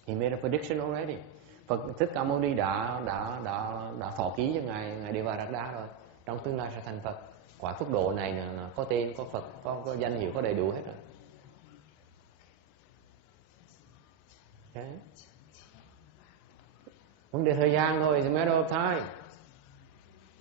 He made a prediction already. Phật Thích Ca Mâu Ni đã thọ ký cho ngài Devadatta rồi. Trong tương lai sẽ thành Phật. Quả phước độ này là có tên, có Phật, có danh hiệu, có đầy đủ hết rồi. Okay. Vấn đề thời gian thôi, it's a matter of time.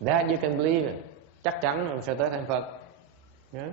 That you can believe in. Chắc chắn là sẽ tới thành Phật. Yeah.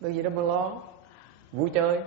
Cái gì đó mà lo. Vui chơi.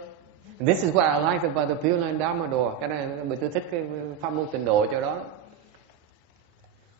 This is what I like about the Pureland Dharma door. Cái này mình tôi thích cái pháp môn tịnh độ cho đó.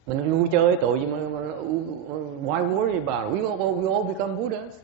Mình vui chơi tội gì mà why worry about it? We all become Buddhas.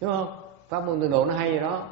Đúng không? Pháp môn tịnh độ nó hay vậy đó.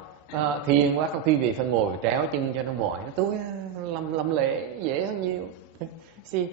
Thiền quá, quý vị phải ngồi tréo chân cho nó mỏi. Tôi làm lễ dễ hơn nhiều. See,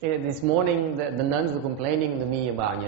this morning the nuns were complaining to me about,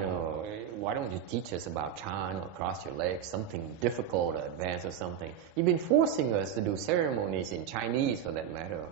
why don't you teach us about chant or cross your legs, something difficult or advanced or something. You've been forcing us to do ceremonies in Chinese for that matter.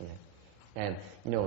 Yeah. And,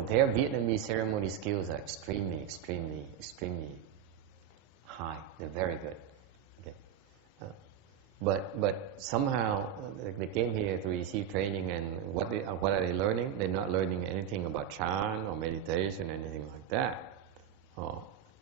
their Vietnamese ceremony skills are extremely, extremely, extremely high. They're very good. Okay. But somehow they came here to receive training, and what are they learning? They're not learning anything about chant or meditation or anything like that.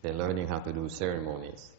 They're learning how to do ceremonies.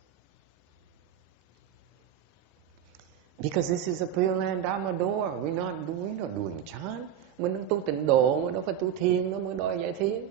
Because this is a Pureland Dharma door. We're not doing chant. Mình đang tu tịnh độ, mình đâu phải tu thiền, nó mới đòi giải thiên.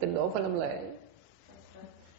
Tịnh độ phải làm lễ.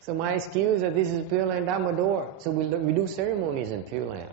So my excuse is that this is Pureland Dharma door. So we do ceremonies in Pureland.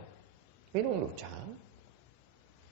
We don't do chant.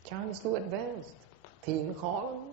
Chant is too advanced. Thiền nó khó lắm.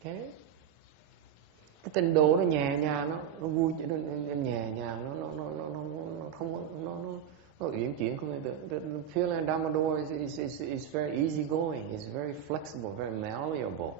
Okay. Cái tịnh độ nó nhẹ nhàng, nó vui, nó nhẹ nhàng, nó không nó uyển chuyển của người ta. The Pureland Dharma door is very easy going. It's very flexible, very malleable.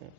Okay.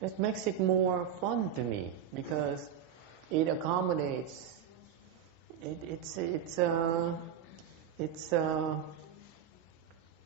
It makes it more fun to me because it accommodates. It's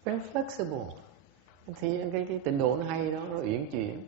very flexible. Thì cái tịnh độ nó hay đó, nó uyển chuyển.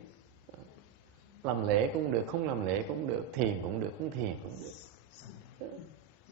Làm lễ cũng được, không làm lễ cũng được, thiền cũng được, không thiền cũng được.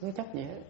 Không chấp gì hết.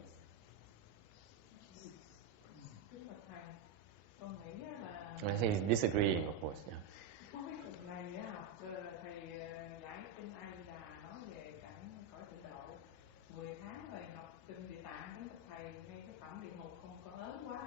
I say he's disagreeing, of course. Yeah. Này học thầy giải Kinh A Di Đà nói về cảnh cõi tịnh độ. 10 tháng rồi học Kinh Địa Tạng đến gặp thầy ngay cái phẩm địa ngục không có lớn quá.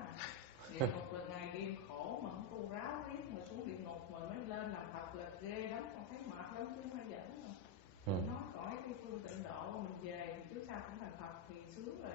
Địa ngục là ngày đêm khổ mà không tu ráo riết mà xuống địa ngục mà mới lên làm Phật là ghê lắm, con thấy mệt lắm chứ không phải giỡn đâu. Nói cõi cái phương tịnh độ mình về thì trước sau cũng thành Phật thì sướng rồi.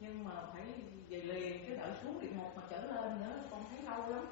Nhưng mà phải về liền cái đợi xuống địa ngục mà trở lên nữa, con thấy lâu lắm,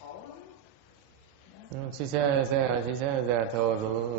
khổ lắm. She says that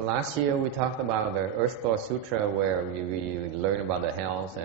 last year we talked about the Earth Sutra where we learn about the hells,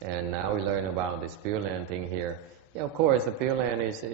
and now we learn about this Pureland thing here. Yeah, of course, the Pureland is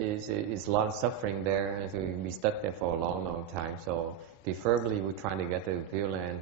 a lot of suffering there, and so we'll be stuck there for a long, long time. So preferably we're trying to get to the Pureland,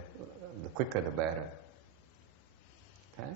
the quicker the better. Okay?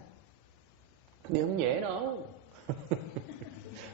Điều không dễ đâu.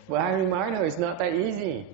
But I remind her it's not that easy.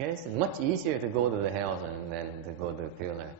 Okay, it's much easier to go to the hells than to go to the Pureland.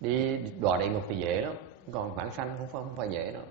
Đi đọa địa ngục thì dễ lắm, còn vãng sanh không phải dễ đâu,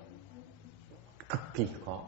cực kỳ khó.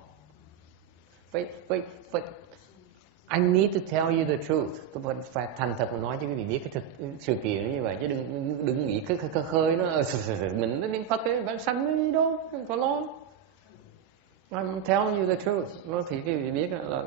I need to tell you the truth. Tôi phải thành thật mà nói cho quý vị biết cái sự kiện như vậy, chứ đừng nghĩ cái khơi nó mình nó niệm Phật cái vãng sanh cái gì đâu, không có lo. I'm telling you the truth. Nói thì quý vị biết là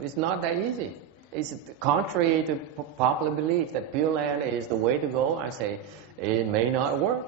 it's not that easy. It's contrary to popular belief that Pureland is the way to go. I say it may not work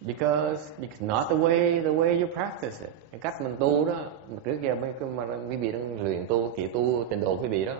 because it's not the way you practice it. Cái cách mình tu đó, trước kia mà quý vị đang luyện tu, kiểu tu tịnh độ quý vị đó,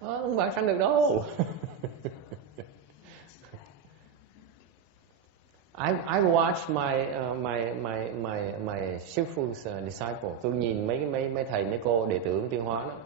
không vãng sanh được đâu. I watched my Shifu's disciple. Tôi nhìn mấy thầy mấy cô đệ tử Tiến Hóa đó.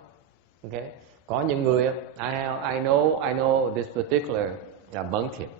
Okay. Có những người I know this particular monk here.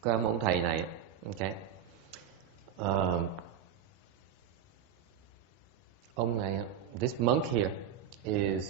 Có một ông thầy này. Okay. Ông này, this monk here is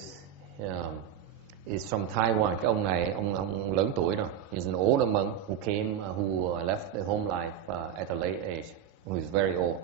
from Taiwan. Cái ông này, ông lớn tuổi rồi. He's an older monk who left the home life at a late age. Who is very old.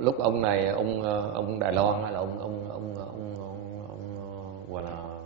Lúc ông này, ông Đài Loan là ông gọi là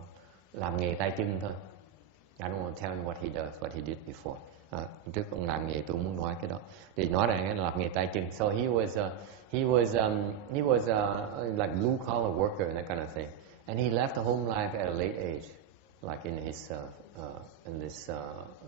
làm nghề tay chân thôi. I don't want to tell you what he does, what he did before. Trước ông làm nghề, tôi muốn nói cái đó. Thì nói rằng làm nghề tay chân. So he was like blue collar worker, that kind of thing. And he left the home life at a late age, like in his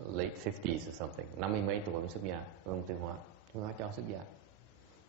late 50s or something. 50 mấy tuổi ông xuất gia, ông Tiến Hóa cho xuất gia.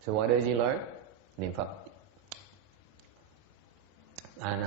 So what does he learn? Niệm Phật.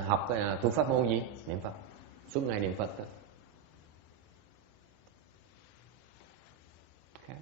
Học tu pháp môn gì? Niệm Phật. Suốt ngày niệm Phật đó. Okay.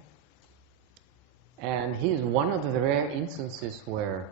And he is one of the rare instances where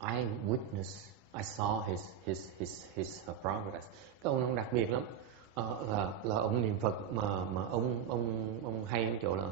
I saw his progress. Cái ông đặc biệt lắm. Là ông niệm Phật mà ông hay ở chỗ là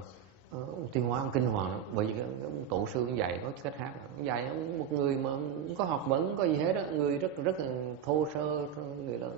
ông Tiến Hóa, ông kinh hoàng, bởi vì ông tổ sư ông dạy có cách hát, ông dạy ông một người mà không có học vấn, không có gì hết đó, người rất là thô sơ, người là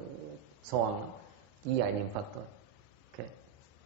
xoàn, chỉ dạy niệm Phật thôi. Okay.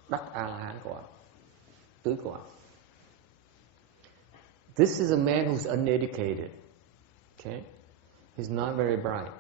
Đắc A La Hán quả, tứ quả. This is a man who's uneducated. Okay, he's not very bright.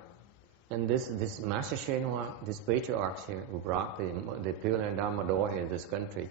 And this Master Shen Hoa, this patriarch here who brought the Pureland Dharma door here in this country,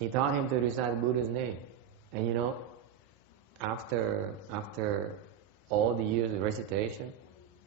he taught him to recite the Buddha's name. And you know, after all the years of recitation,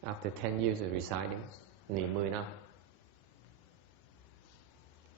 after 10 years of reciting, 10 năm,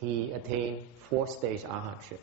he attained 4-stage arhatship.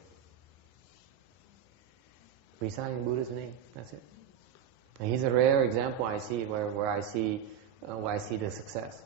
Reciting Buddha's name, that's it. And he's a rare example I see where I see the success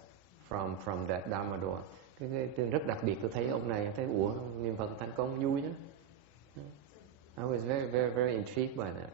from that Dharma door. Cái rất đặc biệt tôi thấy ông này, thấy niệm Phật thành công vui chứ. I was very very very intrigued by that.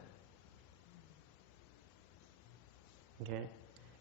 Okay,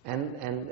and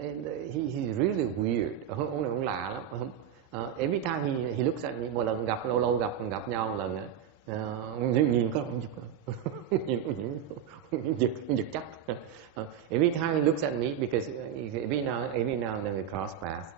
he's really weird. Ông này ông lạ lắm. Every time he looks at me, một lần lâu gặp nhau một lần, nhìn có giật chắc. Every time he looks at me, because every now and then we cross paths,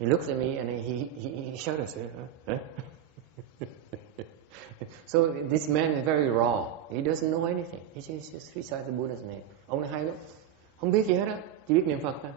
he looks at me and he shudders. So this man is very raw. He doesn't know anything. He just recites the Buddha's name. Ông này hay lắm, không biết gì hết á, chỉ biết niệm Phật thôi.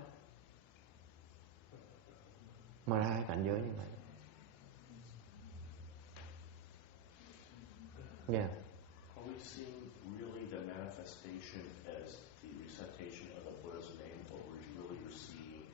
Mà ra cảnh giới như vậy. Yeah. Are we seeing really the manifestation as the recitation of the Buddha's name, or are we really seeing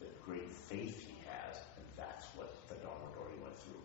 the great faith he has, and that's what the Dharma door he went through?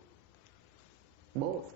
Both.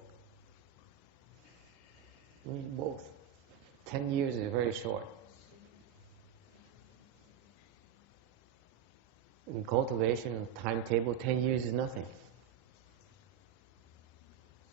We need both. 10 years is very short. In cultivation timetable, 10 years is nothing.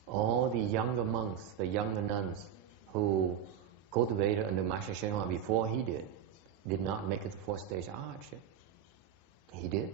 All the younger monks, the younger nuns who cultivated under Master Shen Hoa before he did not make it the 4-stage arhatship. He did.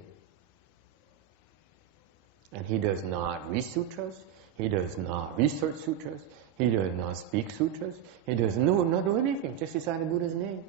And he does not read sutras, he does not research sutras, he does not speak sutras, he does not do anything, just recite the Buddha's name.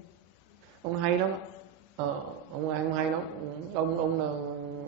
Ông hay lắm. Ông hay lắm.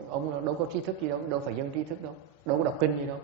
Ông đâu có tri thức gì đâu, đâu phải dân tri thức đâu, đâu có đọc kinh gì đâu,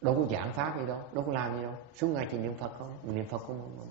đâu có giảng pháp gì đâu, đâu có làm gì đâu, suốt ngày chỉ niệm Phật không, niệm Phật không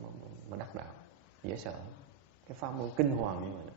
mà đắc đạo, dễ sợ. Cái pháp môn kinh hoàng như vậy.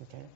Okay.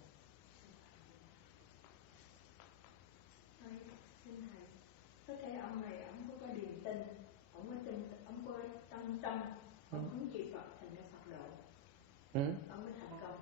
Có thể ông này ông có niềm tin, ông có tin, ông có tâm, ông không chịu Phật thành ra Phật độ, ông mới thành công.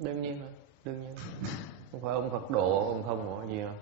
Đương nhiên rồi, đương nhiên. Không phải ông Phật độ, ông không có gì đâu.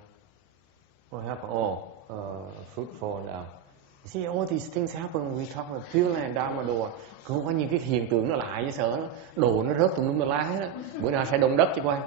What happened? Fruitful now. See, all these things happen when we talk about Pureland Dharma door. Không có những cái hiện tượng nó lạ với sợ đó. Đồ nó rớt tùm lum tùm la hết á. Bữa nào sẽ động đất chứ coi.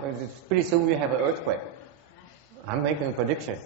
Pretty soon we have an earthquake. I'm making a prediction.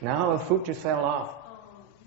Now a fruit just fell off.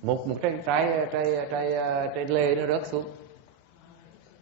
Một trái lê nó rớt xuống.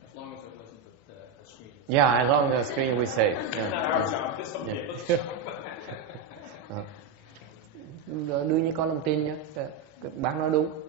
As long as it wasn't the screen. Yeah, as long as the screen we say. Đương nhiên có lòng tin nhé. Bác nói đúng.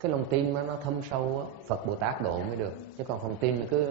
Cái lòng tin mà nó thâm sâu á, Phật Bồ Tát độ mới được. Chứ còn lòng tin cứ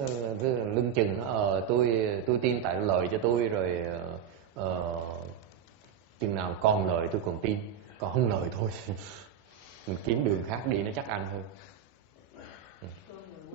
lưng chừng tôi tin tại lời cho tôi rồi chừng nào còn lời tôi còn tin, còn không lời thôi mình kiếm đường khác đi nó chắc ăn hơn.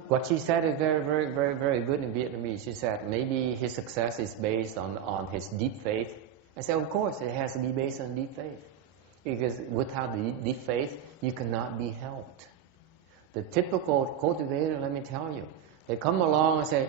What she said is very, very, very, very good in Vietnamese. She said maybe his success is based on his deep faith. I said, of course, it has to be based on deep faith. Because without the deep faith, you cannot be helped. The typical cultivator, let me tell you, they come along and say,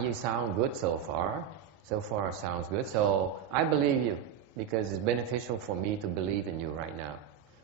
you sound good so far. So far sounds good. So I believe you because it's beneficial for me to believe in you right now.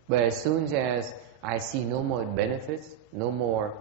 But as soon as I see no more benefits, no more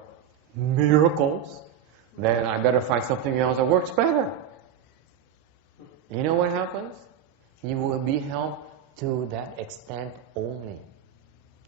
miracles, then I better find something else that works better. You know what happens? You will be helped to that extent only.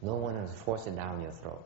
No one has forced it down your throat.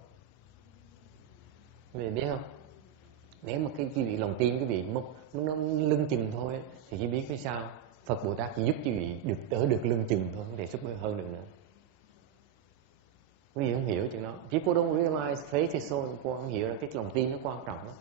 Quý vị biết không? Nếu mà cái vị lòng tin quý vị nó lưng chừng thôi thì chỉ biết cái sao Phật Bồ Tát chỉ giúp quý vị được lưng chừng thôi, không thể giúp hơn được nữa. Quý vị không hiểu chuyện đó. People don't realize faith is so important. Không hiểu là cái lòng tin nó quan trọng lắm.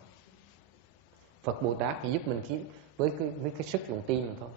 Phật Bồ Tát chỉ giúp mình với cái sức lòng tin mà thôi.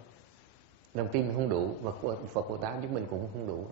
Lòng tin mình không đủ, và Phật Bồ Tát giúp mình cũng không đủ.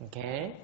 Okay.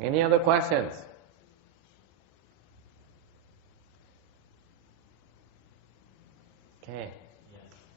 Any other questions? Okay.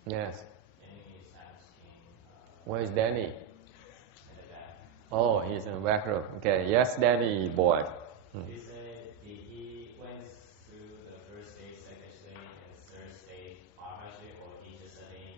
Yes. Danny is asking. Where is Danny? In the back. Oh, he's in the back row. Okay. Yes, Danny boy. He said he went through the first stage, second stage, and third stage Arahant, or he just suddenly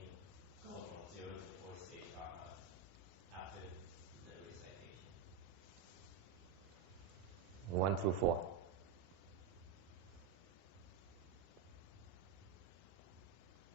go from 0 to 4th stage Arahant after the recitation. 1 through 4.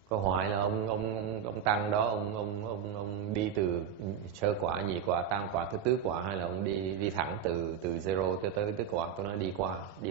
Câu hỏi là ông tăng đó ông đi từ sơ quả, nhị quả, tam quả, tứ quả, hay là ông đi thẳng từ 0 cho tới tứ quả? Tôi nói đi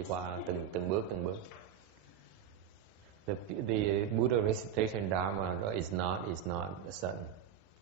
qua từng bước. The Buddha recitation Dharma is not sudden.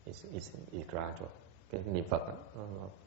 It's gradual. Cái niệm Phật đó,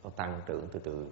nó tăng trưởng từ từ,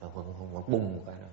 nó không bung một cái đâu.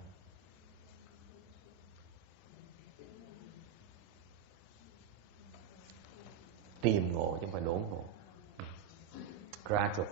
Tìm ngộ chứ không phải đốn ngộ. Gradual,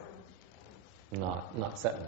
not sudden.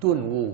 Tuân Wu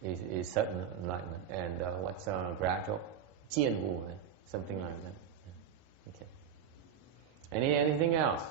is sudden enlightenment, and what's gradual? Chien Wu, something like that. Okay. Anything else?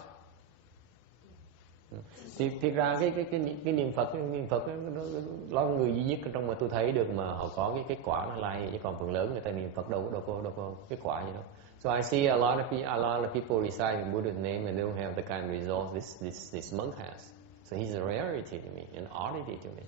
Thì ra cái niệm Phật nó lo người duy nhất trong mà tôi thấy được mà họ có cái kết quả nó lai, chứ còn phần lớn người ta niệm Phật đâu có kết quả gì đâu. So I see a lot of people reciting Buddha's name and they don't have the kind of results this monk has. So he's a rarity to me, an oddity to me.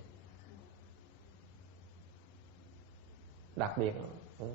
Đặc biệt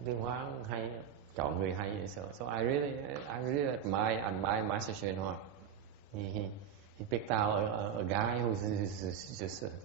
Tiêu Hóa hay, chọn người hay vậy. So I really admire Master Hsuan Hoa. He picked out a guy who's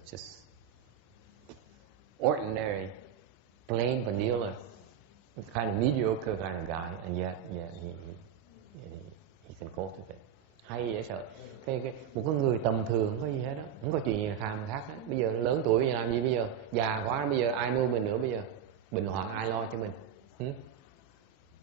just ordinary, plain vanilla, kind of mediocre kind of guy, and yet he can cultivate. Hay dễ sợ. Một cái người tầm thường không có gì hết đó, không có chuyện gì khác hết. Bây giờ lớn tuổi bây giờ làm gì, bây giờ già quá, bây giờ ai nuôi mình nữa, bây giờ bệnh hoạn ai lo cho mình?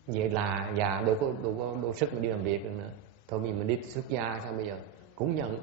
Vậy là già đâu sức mà đi làm việc được nữa. Thôi mình đi xuất gia sao bây giờ? Cũng nhận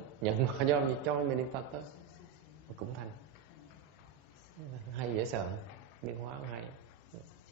cho mình niệm Phật đó, cũng thành hay dễ sợ. Biến hóa hay,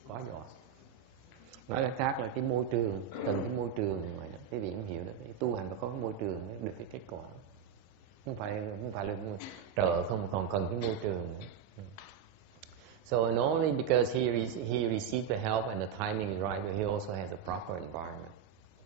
quá giỏi. Nói cách khác là cái môi trường, từng cái môi trường này, cái vị cũng hiểu được, cái tu hành phải có cái môi trường mới được cái kết quả. Không phải là trợ không, còn cần cái môi trường nữa. So not only because he received the help and the timing is right, but he also has a proper environment.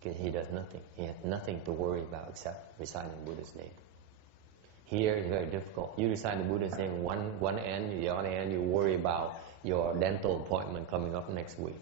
because he does nothing. He has nothing to worry about except reciting Buddha's name. Here it's very difficult. You recite the Buddha's name one end, the other end you worry about your dental appointment coming up next week.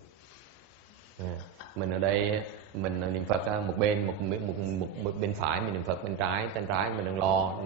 Mình ở đây mình niệm Phật một bên phải mình niệm Phật bên trái mình đang lo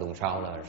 tuần sau là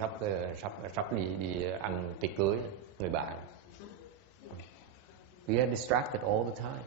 sắp đi ăn tiệc cưới người bạn. We are distracted all the time.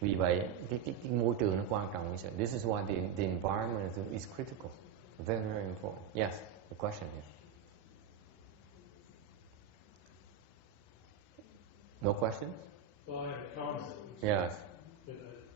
Vì vậy cái môi trường nó quan trọng. This is why the environment is critical, very very important. Yes, the question here. No questions? Well, I had a comment. Yes.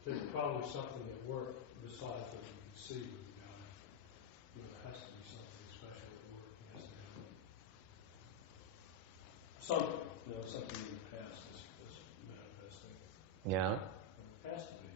There's probably something at work besides what you can see with the guy. There has to be something special at work. He has to have something in the past is manifesting. Yeah. It has to be.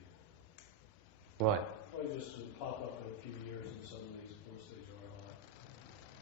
What? Probably just to pop up in a few years and suddenly he's fourth stage RLI.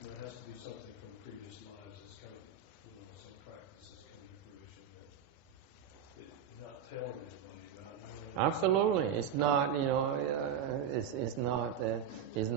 There has to be something from previous lives that's coming, some practice that's coming to fruition that you're not telling anybody about. Absolutely, it's not. It's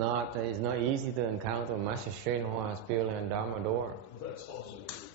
not easy to encounter Master Srinivas Pureland Dharma door. Well, that's also true.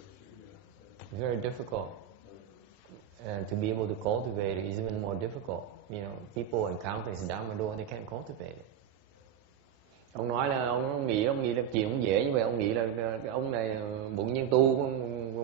It's very difficult, and to be able to cultivate it is even more difficult. People encounter his Dharma door, they can't cultivate it. Ông nói là ông nghĩ là chuyện cũng dễ như vậy. Ông nghĩ là ông này bụng nhiên tu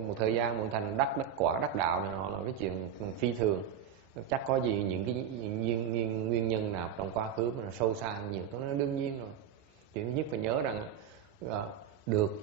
một thời gian một thành đắc quả đắc đạo này nọ là cái chuyện phi thường. Chắc có gì những cái nguyên nhân nào trong quá khứ mà sâu xa nhiều, đó là đương nhiên rồi. Chuyện thứ nhất phải nhớ rằng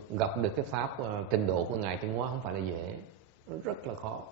gặp được cái pháp trình độ của ngài Tiến Hóa không phải là dễ, nó rất là khó,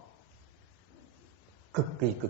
cực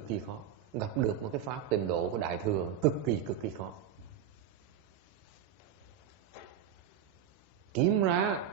kỳ khó. Gặp được một cái pháp trình độ của Đại Thừa cực kỳ khó. Kiếm ra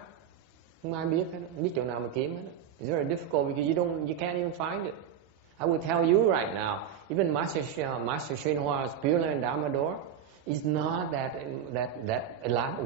không ai biết hết, không biết chỗ nào mà kiếm hết. It's very difficult because you can't even find it. I will tell you right now, even Master Srinivas Pureland Dharma door is not that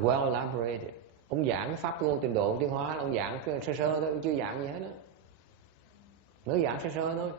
well elaborated. Ông giảng cái pháp ngôn trình độ tiến hóa, ông giảng sơ thôi, ông chưa giảng gì hết á. Mới giảng sơ thôi.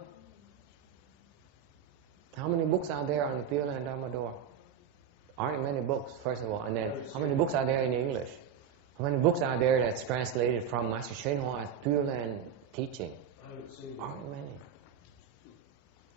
How many books are there on the Pureland Dharma door? Aren't many books, first of all, and then how many books are there in English? How many books are there that's translated from Master Srinivas Pureland teaching? Aren't many.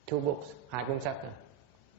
2 books, 2 cuốn sách thôi.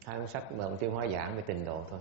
2 cuốn sách mà ông Tiến Hóa giảng về trình độ thôi.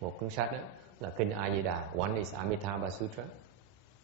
Một cuốn sách đó là Kinh A Di Đà, one is Amitabha Sutra,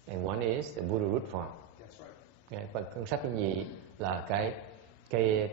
and one is the Buddha Root Form. Và cuốn sách thứ nhì là cái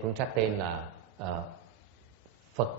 cuốn sách tên là Phật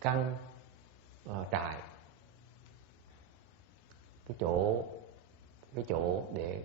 căn trại, cái chỗ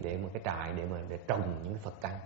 để một cái trại để trồng những cái Phật căn.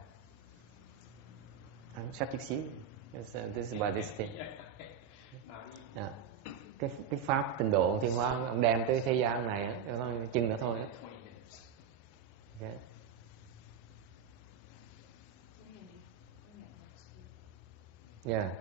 Sách chút xíu. This is about this thing. Cái pháp trình độ Thiên Hóa ông đem tới thế gian này á, chừng nữa thôi. Okay. Yeah.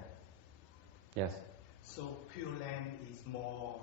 Yes. So Pureland is more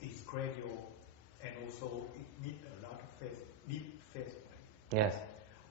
is gradual and also it needs a lot of faith, deep faith. Yes.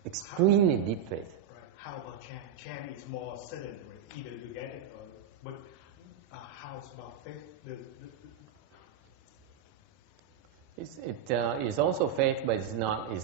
Extremely deep faith. Right. How about chant? Chant is more sudden, right? Either you get it or but how about faith? It's also faith, but it's not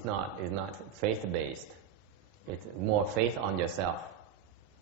faith based. It's more faith on yourself.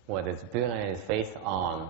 Whereas Pureland is faith on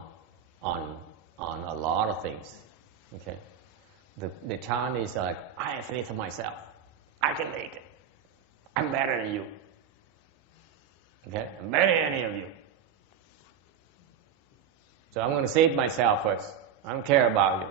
a lot of things. Okay, the chant is like, I have faith in myself. I can make it. I'm better than you. Okay, I'm better than any of you. So I'm going to save myself first. I don't care about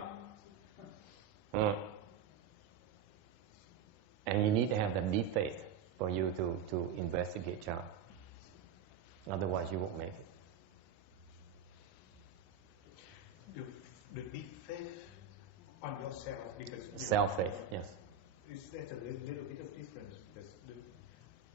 you. And you need to have that deep faith for you to investigate chant. Otherwise, you won't make it. The deep faith on yourself, because self-faith, yes. There's a little bit of difference.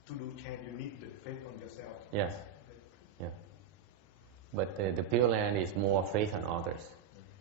To do chant, you need the faith on yourself. Yes, yeah. But the Pureland is more faith on others,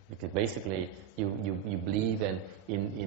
because basically you believe in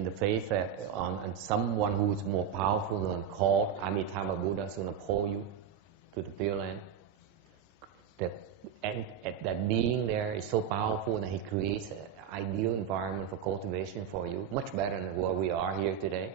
the faith that on someone who is more powerful than called Amitabha Buddha is going to pull you to the Pureland that being there is so powerful that he creates an ideal environment for cultivation for you, much better than where we are here today.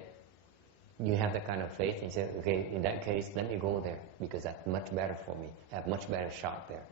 You have that kind of faith and you say, okay, in that case, let me go there because that's much better for me. I have much better shot there.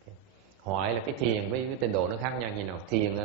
Okay. Hỏi là cái thiền với cái tịnh độ nó khác nhau như nào? Thiền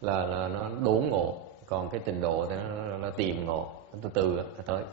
là nó đốn ngộ, còn cái tịnh độ thì nó tìm ngộ, từ từ tới.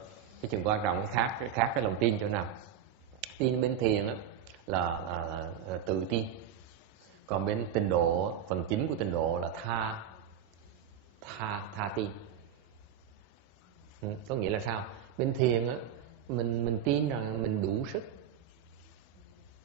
Cái chuyện quan trọng cái khác cái lòng tin chỗ nào? Tin bên thiền là tự tin, còn bên tịnh độ phần chính của tịnh độ là tha tin. Có nghĩa là sao? Bên thiền mình tin rằng mình đủ sức,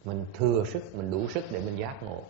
mình thừa sức, mình đủ sức để mình giác ngộ,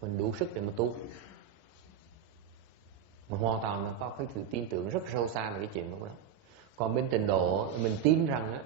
mình đủ sức để mình tu. Mà hoàn toàn mình có cái sự tin tưởng rất sâu xa về cái chuyện đó. Còn bên tịnh độ mình tin rằng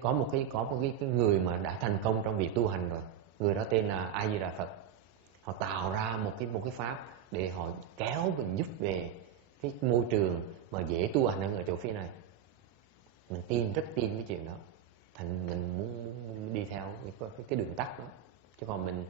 có một cái người mà đã thành công trong việc tu hành rồi, người đó tên là A Di Đà Phật. Họ tạo ra một cái pháp để họ kéo mình giúp về cái môi trường mà dễ tu hành hơn ở chỗ phía này. Mình rất tin cái chuyện đó, thành mình muốn đi theo cái đường tắt đó. Chứ còn mình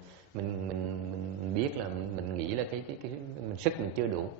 biết là mình nghĩ là cái mình sức mình chưa đủ,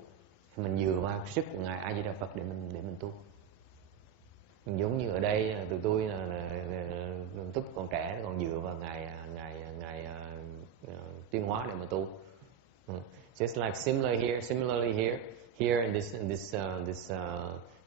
mình dựa vào sức của ngài A Di Đà Phật để mình tu. Giống như ở đây tụi tôi là túc còn trẻ còn dựa vào ngài tiến hóa để mà tu. Just like similarly here in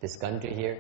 this country here,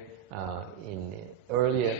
earlier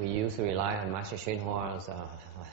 we used to rely on Master Shen Hua's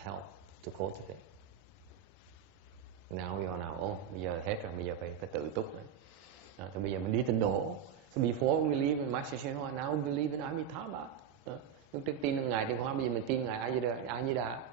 help to cultivate. Now we are now, bây giờ hết rồi, bây giờ phải tự túc này. Thì bây giờ mình đi tịnh độ. So before we believe in Master Shen Hua, now we believe in Amitabha. Lúc trước tin ngài Tiến Hóa, bây giờ mình tin ngài A Di Đà.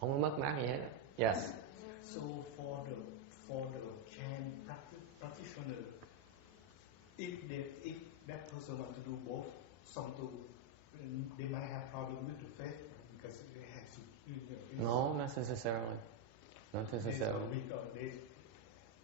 Không có mất mát gì hết. Yes. So for the Chan practitioner, if that person want to do both, they might have problem with the faith because they have to. No, not necessarily. Not necessarily.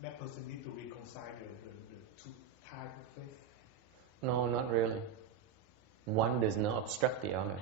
That person need to reconcile the two types of faith. No, not really. One does not obstruct the other.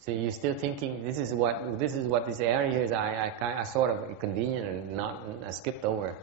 So you're still thinking this is what this area is. I sort of convenient and I skipped over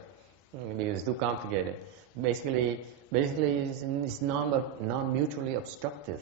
because it's too complicated. Basically it's not mutually obstructive.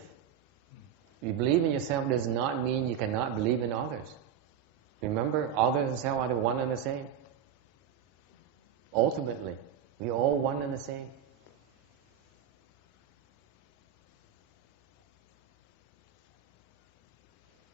You believe in yourself does not mean you cannot believe in others. Remember, others and self are one and the same. Ultimately, we are all one and the same.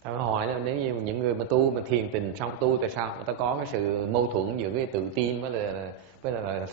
Ta hỏi là nếu như những người mà tu mà thiền tình trong tu tại sao người ta có cái sự mâu thuẫn giữa cái tự tin với là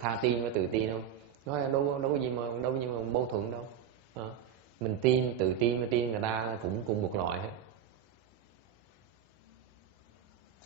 tha tin với tự tin không? Nói là đâu có gì mà mâu thuẫn đâu. Mình tin, tự tin với tin người ta cũng cùng một loại hết.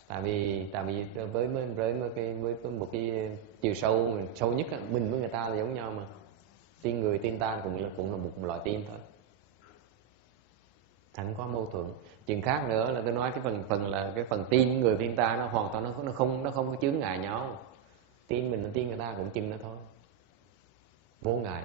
Tại vì với một cái chiều sâu nhất mình với người ta là giống nhau mà. Tin người tin ta cũng là một loại tin thôi. Thành có mâu thuẫn. Chuyện khác nữa là tôi nói cái phần là cái phần tin người tin ta nó hoàn toàn nó không có chướng ngại nhau. Tin mình tin người ta cũng chừng đó thôi. Vô ngại.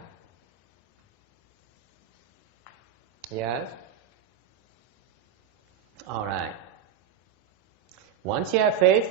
Yes. All right. Once you have faith,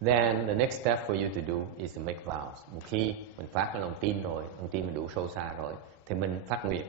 then the next step for you to do is to make vows. Một khi mình phát cái lòng tin rồi, lòng tin mình đủ sâu xa rồi, thì mình phát nguyện.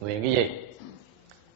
Nguyện cái gì?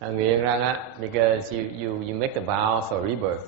Nguyện rằng because you make the vows for rebirth.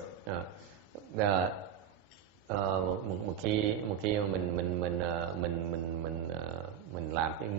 Một khi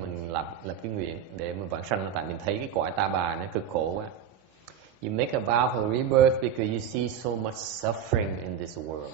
mình lập cái nguyện để mình vãng sanh, tại mình thấy cái cõi ta bà nó cực khổ quá. You make a vow for rebirth because you see so much suffering in this world.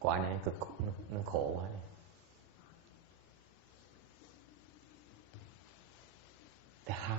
Cõi này cực nó khổ quá.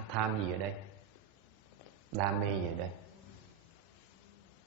Tham gì ở đây? Đam mê gì ở đây?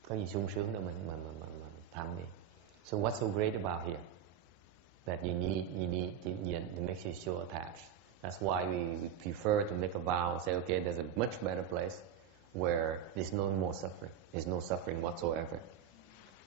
Có gì sung sướng đâu mình tham mê. So what's so great about here? That you need to make you so attached. That's why we prefer to make a vow and say, okay, there's a much better place where there's no more suffering. There's no suffering whatsoever.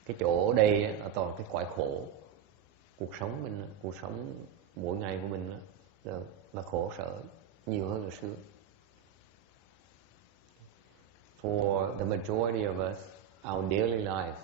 Cái chỗ đây ở toàn cái cõi khổ. Cuộc sống mỗi ngày của mình là khổ sở nhiều hơn hồi xưa. For the majority of us, our daily life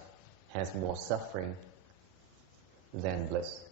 has more suffering than bliss.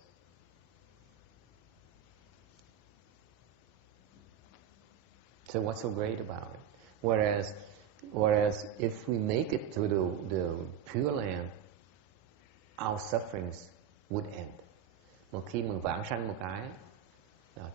So what's so great about it? Whereas if we make it to the Pure Land, our sufferings would end. Mà khi mình vãng sanh một cái,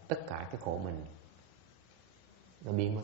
tất cả cái khổ mình nó biến mất,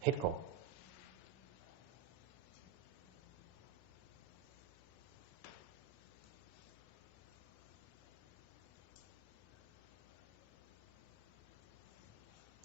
hết khổ.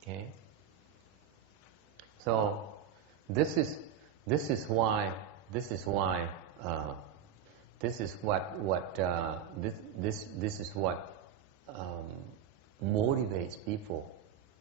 Okay. So this is what motivates people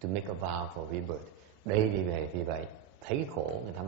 to make a vow for rebirth. Đây vì vậy thấy cái khổ người ta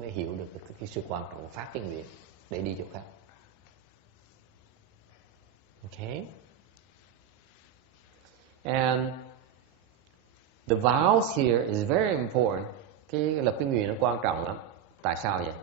mới hiểu được cái sự quan trọng của phát cái nguyện để đi chỗ khác. Okay. And the vows here is very important. Cái lập cái nguyện nó quan trọng lắm. Tại sao vậy?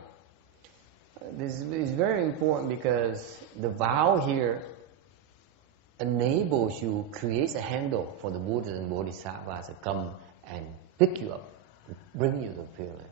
This is very important because the vow here enables you, creates a handle for the Buddhas and Bodhisattvas to come and pick you up, bring you to the Pure Land.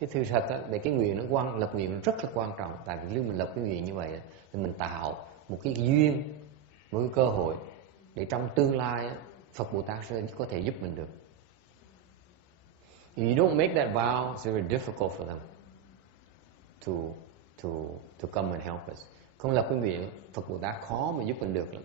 Cái sự thật á, về cái nguyện lập nguyện rất là quan trọng. Tại vì nếu mình lập cái nguyện như vậy thì mình tạo một cái duyên, một cái cơ hội để trong tương lai á, Phật Bồ Tát sẽ có thể giúp mình được. If you don't make that vow, it's very difficult for them to come and help us. Không lập cái nguyện, Phật Bồ Tát khó mà giúp mình được lắm,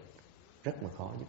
rất là khó giúp.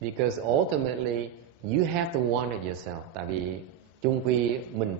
Because ultimately you have to want it yourself. Tại vì chung quy mình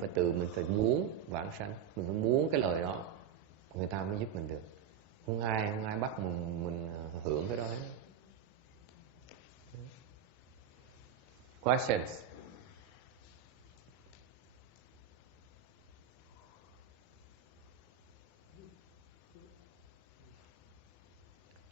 phải muốn vãng sanh, mình phải muốn cái lời đó, người ta mới giúp mình được. Không ai bắt mình hưởng cái đó. Questions?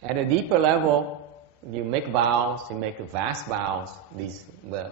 At a deeper level, you make vows, you make vast vows.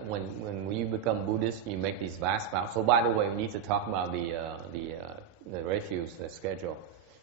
When you become Buddhist, you make these vast vows. So, by the way, we need to talk about the refuge, the schedule,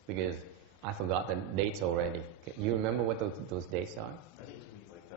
because I forgot the dates already. You remember what those dates are? I think it's like the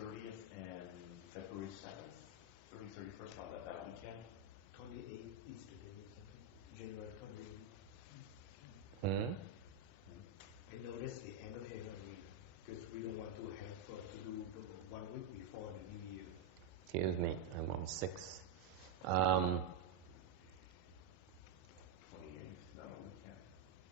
30th and February 7th, 30th, 31st, on that weekend. 28th is the day or something. January 28th. Hmm? I know that's the end of January because we don't want to have to do the 1 week before the New Year. Excuse me, I'm on 6.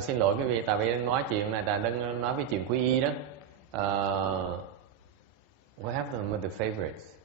Xin lỗi quý vị, tại vì nói chuyện này, tại đang nói về chuyện quy y đó. What happened with the favorites?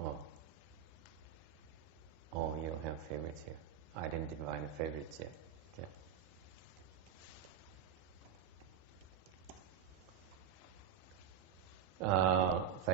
Oh, you don't have favorites here. I didn't divine the favorites yet. Okay.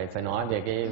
Phải nói về cái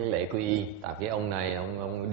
lễ quy y. Tại vì ông này ông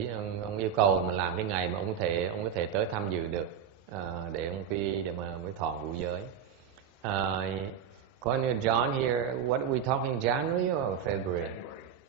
yêu cầu mình làm cái ngày mà ông có thể tới tham dự được. Để ông quy để mà mới thọ ngũ giới. Có như John here, what are we talking, January or February?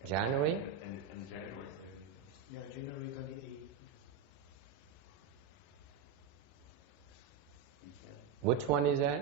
January? In January. Yeah, January 28th. Which one is that?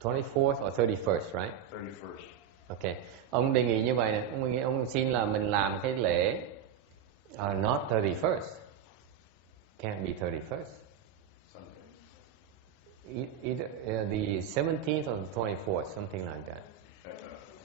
24th or 31st, right? 31st. Okay. Ông đề nghị như vậy này, ông xin là mình làm cái lễ not 31st. Can't be 31st. Sunday. Either the 17th or the 24th, something like that.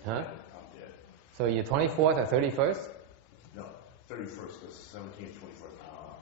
Huh? So you're 24th or 31st? No, 31st, because 17th, 21st,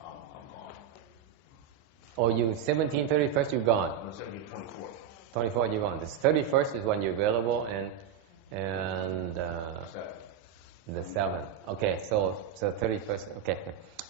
I'm gone. Or you 17th, 31st, you're gone? No, 17th, 24th. 24th, you're gone. The 31st is when you're available, and the 7th. Okay, so 31st. Okay.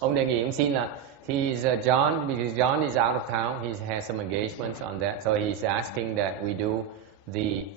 Ông đề nghị, ông xin là John, because John is out of town, he has some engagements on that, so he's asking that we do the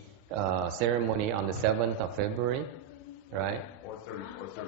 ceremony on the 7th of February, right? Or 31st.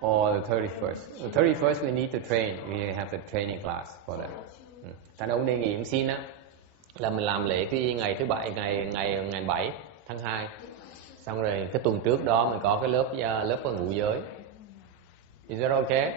Or the 31st. The 31st we need to train. We have the training class for that. Thành ông đề nghị em xin á là mình làm lễ cái ngày thứ bảy, ngày 7 tháng 2. Xong rồi cái tuần trước đó mình có cái lớp ngũ giới. Is that okay?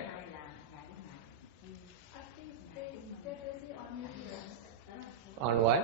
On what?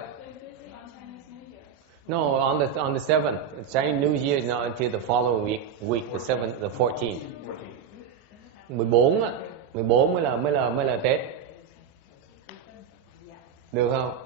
No, on the 7th. Chinese New Year is not until the following week, the 7th, the 14th. 14 á, 14 mới là Tết. Được không?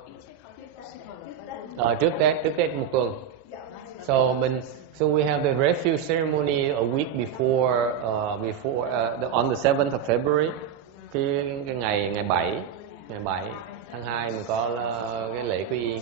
Trước Tết một tuần. So we have the refuge ceremony a week before on the 7th of February. Cái ngày 7 tháng 2 mình có cái lễ quy y.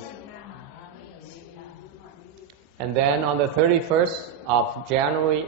And then on the 31st of January,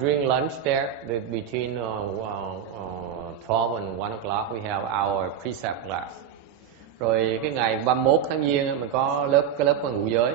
during lunch there, between 12 and 1 o'clock, we have our precept class. Rồi cái ngày 31 tháng Giêng mình có cái lớp ngũ giới.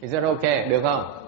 Is that okay? Được không?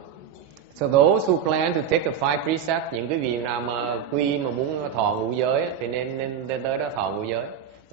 So those who plan to take the 5 precepts, những cái vị nào mà quy mà muốn thọ ngũ giới thì nên tới đó thọ ngũ giới.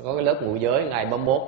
Có cái lớp ngũ giới ngày 31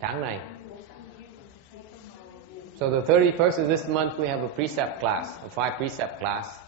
tháng này. So the 31st of this month we have a precept class, a 5 precept class,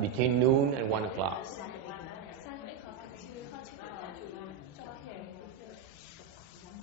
between noon and 1 o'clock.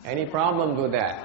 Any problems with that?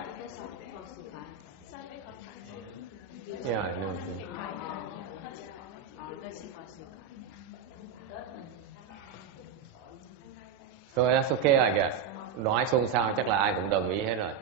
Yeah, no. So that's okay, I guess. Nói xôn xao chắc là ai cũng đồng ý hết rồi.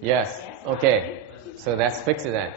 Yes. Okay. So that's fixed then.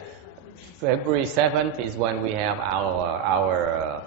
February 7th is when we have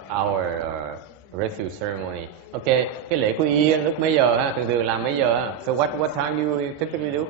our refuge ceremony. Okay. Cái lễ quy y lúc mấy giờ ha? Từ làm mấy giờ ha? So what time you typically do?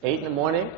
8 in the morning?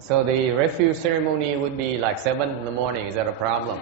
So the refuge ceremony would be like 7 in the morning. Is that a problem?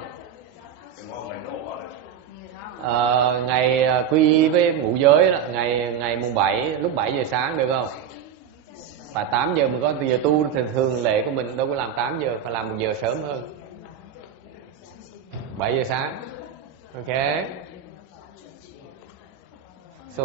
Ngày quy y với ngũ giới đó, ngày mùng 7 lúc 7 giờ sáng được không? Và 8 giờ mình có giờ tu thì thường lễ của mình đâu có làm 8 giờ, phải làm 1 giờ sớm hơn. 7 giờ sáng. Okay. So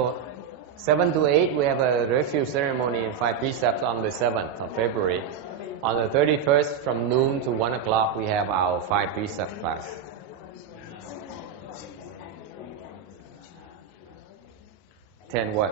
7 to 8 we have a refuge ceremony and 5 precepts on the 7th of February. On the 31st from noon to 1 o'clock we have our 5 precept class. Attend what?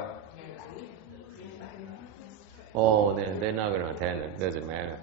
Oh, they're not going to attend. It doesn't matter.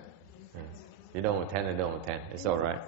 You don't attend, they don't attend. It's all right.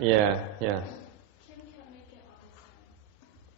Yeah.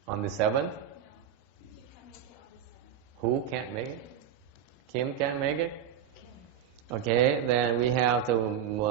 On the 7th? Who can't make it? Kim can't make it? Okay, then we have to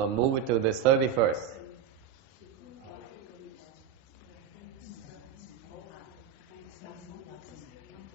move it to the 31st.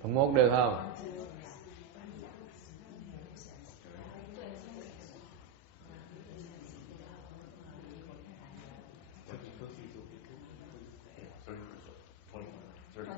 Hôm mốt được không?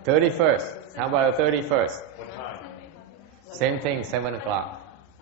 $31st. How about the 31st? What time? Same thing, 7 o'clock.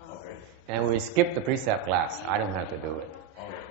Okay. And we skip the precept class. I don't have to do it. Okay.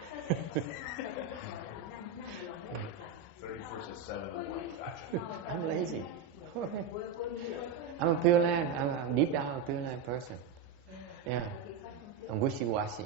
31st is 7 and 1. Gotcha. I'm lazy. I'm a Pureland. I'm deep down a Pureland person. Yeah. I'm wishy-washy.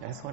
That's why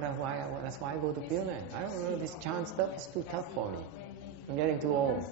I go to Pureland. I don't know, this chant stuff is too tough for me. I'm getting too old.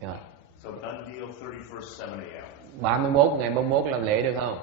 Yeah. So done deal, 31st, 7 a.m. 31 ngày 31 làm lễ được không?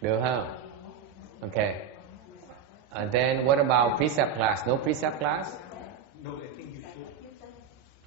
Được không? Okay. And then what about precept class? No precept class? No, I think you should.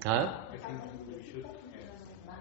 Huh? I think you should.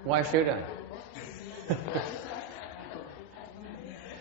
Why should I?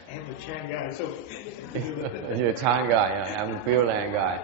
I'm a Chan guy, so You're a Chan guy. Yeah. I'm a Pureland guy.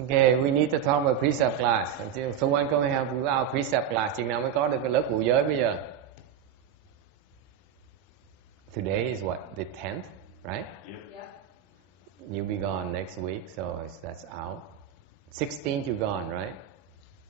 Okay, we need to talk about precept class. So when can we have our precept class? Chừng nào mới có được cái lớp ngũ giới bây giờ? Today is what, the 10th, right? Yep. You'll be gone next week, so that's out. 16th you're gone, right?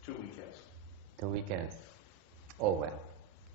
2 weekends. 2 weekends. Oh well,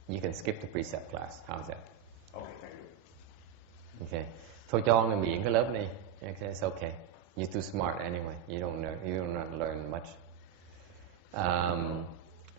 you can skip the precept class. How's that? Okay, thank you. Okay. Thôi cho người miễn cái lớp này. Okay, it's okay. You're too smart anyway. You don't learn much.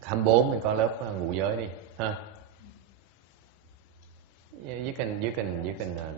24 mình có lớp ngũ giới đi, ha. Yeah, you can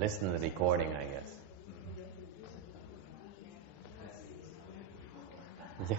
listen to the recording, I guess. Yeah.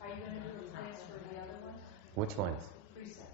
Are you going to do a class for the other ones? Which ones? Precept.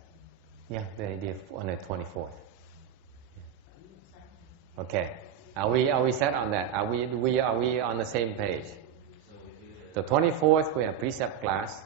Yeah, the idea on the 24th. Okay. Are we set on that? Are we on the same page? The 24th we have precept class,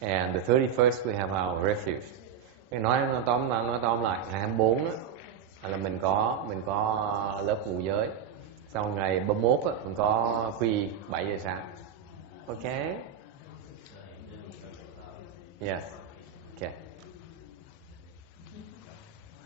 and the 31st we have our refuge. Cái nói tóm lại ngày 24 á, là mình có lớp ngũ giới. Sau ngày 31 á, mình có quy 7 giờ sáng. Okay? Yes. Okay.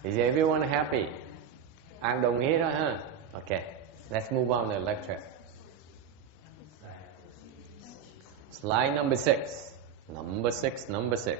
Is everyone happy? Ai đồng ý đó ha? Okay. Let's move on to the lecture. Slide number 6. Number 6.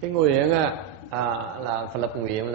Cái nguyện là phải lập nguyện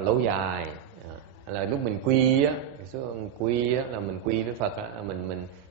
lâu dài. Là lúc mình quy á, là mình quy với Phật á,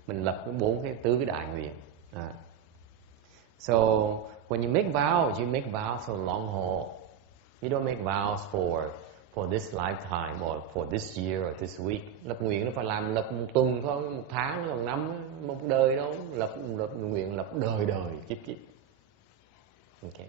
mình lập cái tứ cái đại nguyện. So when you make vows for long haul. You don't make vows for this lifetime or for this year or this week. Lập nguyện nó phải lập một tuần thôi, một tháng, một năm, một đời đâu. Lập nguyện lập đời kiếp. Okay.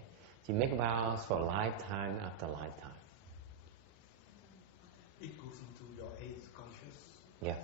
You make vows for lifetime after lifetime. It goes into your age conscious. Yeah.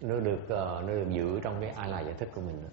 Nó được giữ trong cái ai là giải thích của mình đó.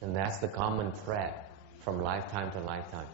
And that's the common thread from lifetime to lifetime.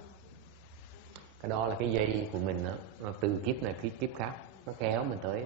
Cái đó là cái dây của mình đó, nó từ kiếp này kiếp khác, nó kéo mình tới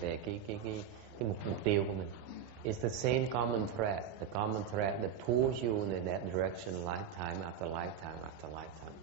về cái mục tiêu của mình. It's the same common thread that pulls you in that direction lifetime after lifetime after lifetime.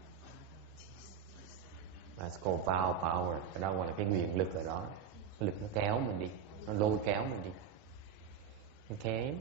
That's called vow power. Cái đó gọi là cái quyền lực ở đó. Cái lực nó kéo mình đi, nó lôi kéo mình đi. Okay?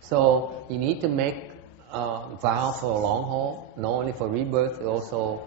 So you need to make vow for a long haul, not only for rebirth, also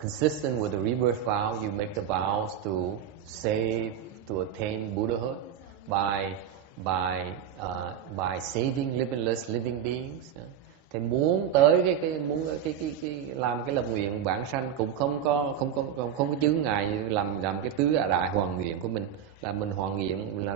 consistent with the rebirth vow. You make the vows to save, to attain Buddhahood by saving limitless living beings. Thì muốn tới cái làm cái lập nguyện vãng sanh cũng không có chướng ngại làm cái tứ đại hoàn nguyện của mình, là mình hoàn nguyện là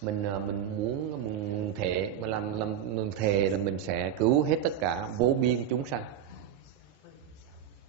mình muốn mình thệ, mà mình thề là mình sẽ cứu hết tất cả vô biên chúng sanh.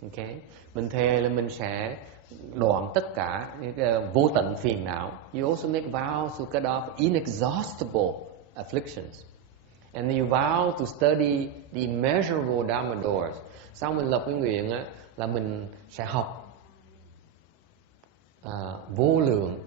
Okay, mình thề là mình sẽ đoạn tất cả vô tận phiền não. You also make vows to cut off inexhaustible afflictions. And you vow to study the immeasurable Dharma doors. Sau mình lập cái nguyện á, là mình sẽ học vô lượng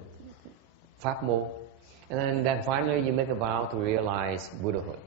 pháp môn. And then finally you make a vow to realize Buddhahood.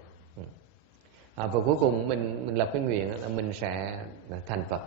Và cuối cùng mình lập cái nguyện là mình sẽ thành Phật.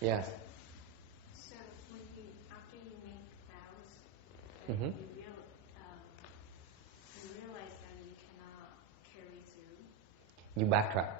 Yes. So after you make vows, Mm-hmm. you realize that you cannot carry through. You backtrack.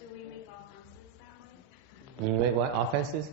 Do we make offenses that way? You make what? Offenses?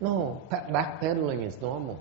No, backpedaling is normal.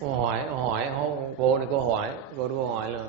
Cô hỏi là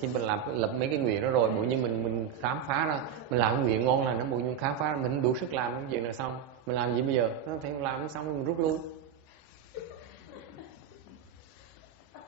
khi mình lập mấy cái nguyện đó rồi, bỗng nhiên mình khám phá ra, mình làm cái nguyện ngon lành, nó bỗng nhiên khám phá ra mình không đủ sức làm cái chuyện này xong, mình làm gì bây giờ? Nó phải làm nó xong mình rút lui.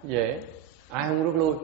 Dễ, ai không rút lui?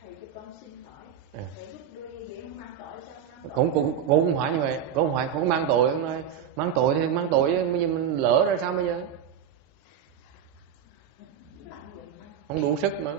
Thầy cho con xin hỏi, thầy rút lui như vậy không mang tội sao? Cũng không phải như vậy, cũng không phải có mang tội, không nói mang tội thì mang tội, bây giờ mình lỡ ra sao bây giờ? không đủ sức mà.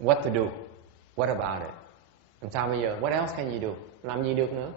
What to do? What about it? Làm sao bây giờ? What else can you do? Làm gì được nữa?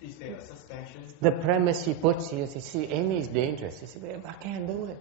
Is there a suspension? The premise she puts here, she see Amy is dangerous. She says, I can't do it.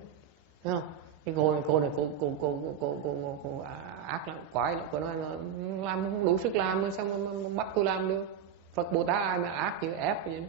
Thấy không? Cái cô này cô ác lắm, quái lắm. Cô nói là làm không đủ sức làm, sao mà bắt tôi làm được? Phật Bồ Tát ai mà ác như ép vậy đó.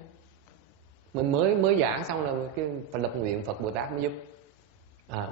Mình mới giảng xong là cái phải lập nguyện Phật Bồ Tát mới giúp.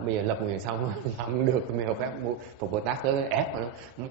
Bây giờ lập nguyện xong làm không được, mới học phép Phật Bồ Tát tới ép mà nó.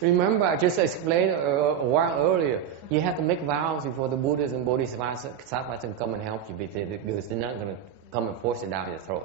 Remember, I just explained a while earlier. You have to make vows before the Buddhas and Bodhisattvas can come and help you, because they're not going to come and force it down your throat.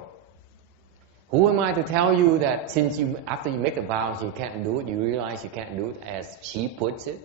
Who am I to tell you that since after you make the vows you can't do it, you realize you can't do it as she puts it?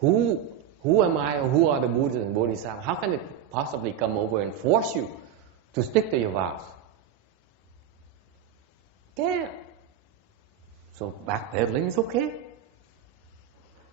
Who am I, or who are the Buddhas and Bodhisattvas? How can it possibly come over and force you to stick to your vows? Can't. So backpedaling is okay.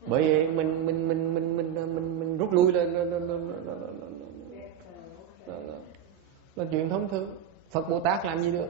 Bởi vì mình rút lui là chuyện thông thường. Phật Bồ Tát làm gì được?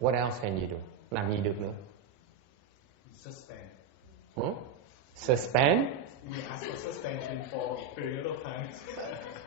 What else can you do? Làm gì được nữa? Suspend. Suspend? We ask for suspension for a period of time.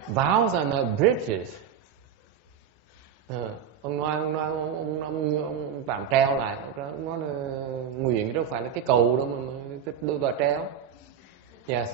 Vows are not bridges. Ông tạm treo lại, nó nguyện đâu phải là cái cầu đâu mà đưa vào treo. Yes.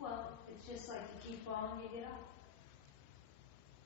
Well, it's just like you keep falling, you get up.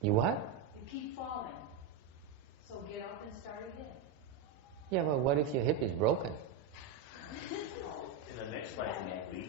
You what? You keep falling, so get up and start again. Yeah, but what if your hip is broken? In the next life, maybe.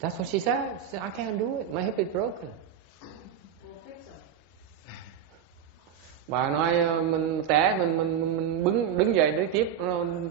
That's what she said. She said, I can't do it. My hip is broken. Bà nói mình té, mình đứng dậy để tiếp,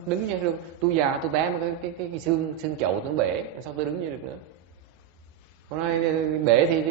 đứng như được. Tôi già tôi té mà cái xương chậu nó bể, sao tôi đứng như được nữa? Hôm nay bể thì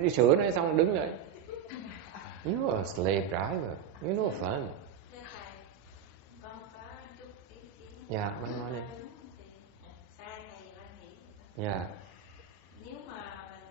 đi sửa nó xong rồi đứng dậy. You are a slave driver. You know fun. Dạ, bác nói đi. Dạ. Nếu mà mình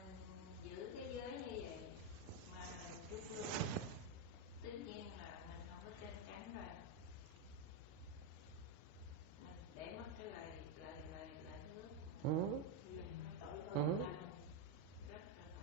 giữ cái giới như vậy mà mình tất nhiên là mình không có chân chắn rồi, mình để mất cái lời hứa, tội lỗi rất là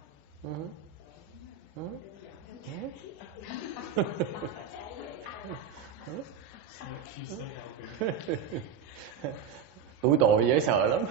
Tủi tội dễ sợ lắm.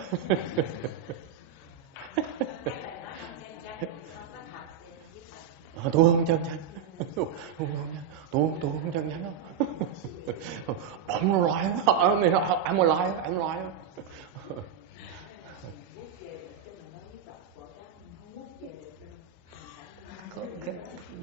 Tôi không chân chánh. Tôi không chân chánh đâu. I'm alive. I'm alive.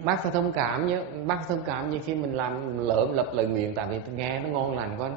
Bác phải thông cảm nhé. Bác thông cảm như khi mình làm lập lời nguyện, tại vì tôi nghe nó ngon lành quá,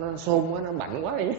nó xôn quá, nó mạnh quá vậy.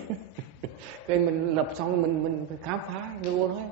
Cái mình lập xong mình phải khám phá. Vô nói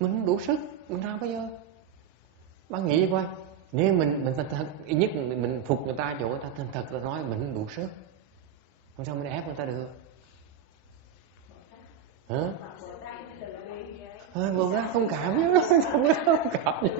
mình không đủ sức, mình sao bây giờ? Bác nghĩ coi, nếu mình thật nhất mình phục người ta chỗ ta thành thật là nói mình không đủ sức, không sao mình ép người ta được? Hả? Bồ Tát không cảm nhé, không cảm nhé.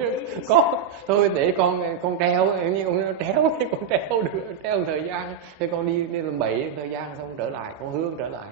Có thôi để con treo như con treo được, treo một thời gian, thì con đi làm bậy thời gian xong trở lại, con hướng trở lại.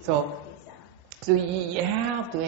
So you have to,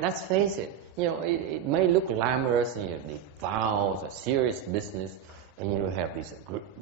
let's face it. You know, it may look glamorous, and you have the vows, a serious business, and you have these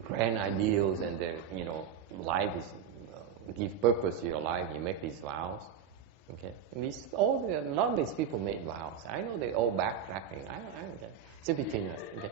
grand ideals, and then, you know, life is give purpose to your life. You make these vows, okay. And a lot of these people make vows. I know they all backtracking. I don't care. It's between us, okay.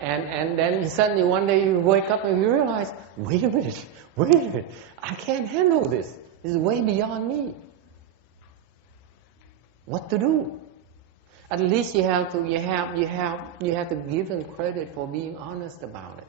And then suddenly one day you wake up and you realize, wait a minute, I can't handle this. This is way beyond me. What to do? At least you have to give them credit for being honest about it.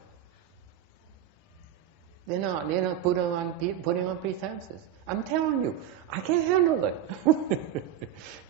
They're not putting on pretenses. I'm telling you, I can't handle it.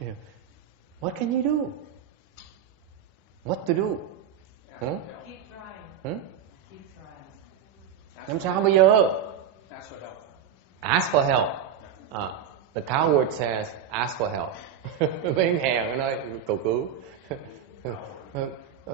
Yeah. What can you do? What to do? Keep trying. Keep trying. Làm sao bây giờ? Ask for help. Ask for help. The coward says, ask for help. Mấy nghèo nói cầu cứu.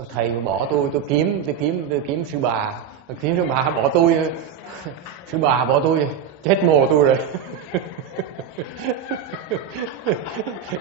Thầy bỏ tôi kiếm sư bà bỏ tôi, sư bà bỏ tôi, chết mồ tôi rồi.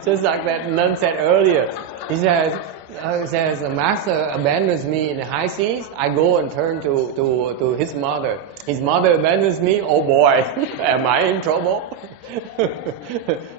Just like that nun said earlier, he says the master abandons me in the high seas, I go and turn to his mother. His mother abandons me, oh boy, am I in trouble?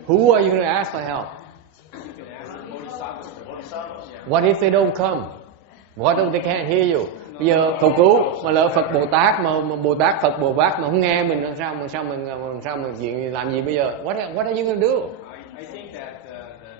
Who are you going to ask for help? What if they don't come? What if they can't hear you? Bây giờ cầu cứu mà lỡ Phật Bồ Tát mà Bồ Tát Phật Bồ Tát mà không nghe mình, sao mình chuyện làm gì bây giờ? What are you going to do? I think that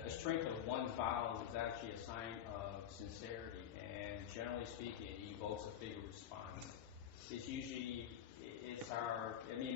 the strength of one's vows is actually a sign of sincerity, and generally speaking, it evokes a bigger response.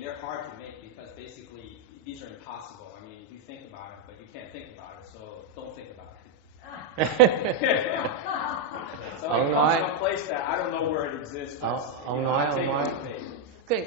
They're hard to make because basically these are impossible. I mean, you think about it, but you can't think about it, so don't think about it. So it comes from a place that I don't know where it exists. Ông nói cái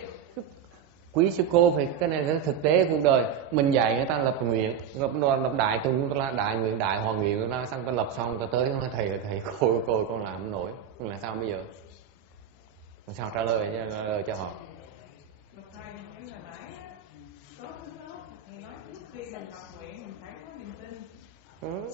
quý sư cô thì cái này là thực tế cuộc đời mình dạy người ta lập nguyện, lập đại tu, đại nguyện, đại hòa nguyện, người ta xong ta lập xong ta tới nói thầy cô con làm không nổi, là sao bây giờ? Sao trả lời cho họ?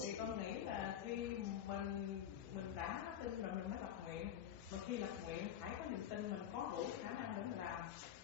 Thì con nghĩ là khi mình đã tin rồi mình mới lập nguyện, mà khi lập nguyện phải có niềm tin mình có đủ khả năng để mình làm.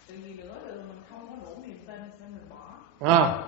Từ vì nửa đường mình không có đủ niềm tin nên mình bỏ.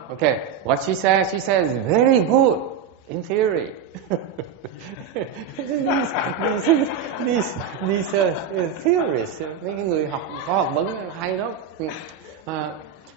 Okay. What she says very good in theory. these theories, mấy cái người học khoa học vấn hay lắm.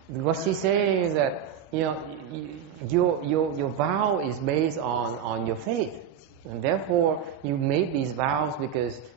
What she says is that your vow is based on your faith, and therefore you made these vows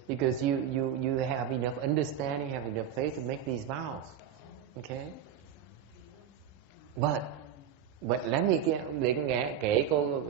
because you have enough understanding, have enough faith to make these vows. Okay. But let me kể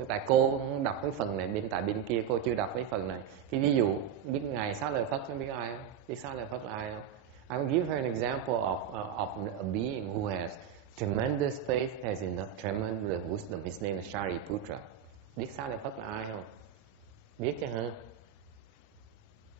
tại cô đọc cái phần này bên kia cô chưa đọc cái phần này. Cái ví dụ biết ngài Xá Lợi Phất, biết ai không? Biết Xá Lợi Phất là ai không? I will give her an example of a being who has tremendous faith, has enough tremendous wisdom. His name is Shariputra. Biết Xá Lợi Phất là ai không? Biết chứ hả?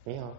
Biết không?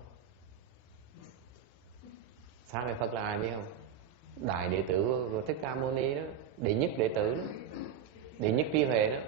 Xá Lợi Phất là ai biết không? Đại đệ tử của Thích Ca Mâu Ni đó, đệ nhất đệ tử đó, đệ nhất trí huệ đó.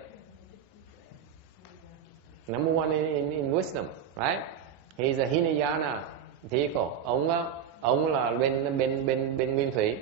Number one in wisdom, right? He's a Hinayana vehicle. Ông là bên nguyên thủy.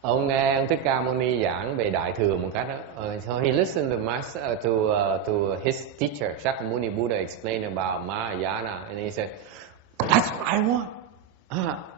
Ông nghe ông Thích Ca Mâu Ni giảng về Đại thừa một cách đó. So he listened to his teacher Shakyamuni Buddha explain about Mahayana, and he said, "That's what I want."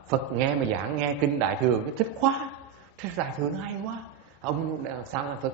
Phật nghe mà giảng nghe kinh Đại thừa cái thích quá, thích Đại thừa nó hay quá. Ông sao Phật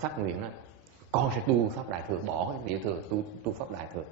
phát nguyện đó, con sẽ tu pháp Đại thừa, bỏ cái địa thừa, tu pháp Đại thừa.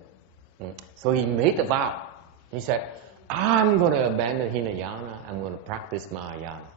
So he made a vow. He said, "I'm going to abandon Hinayana. I'm going to practice Mahayana."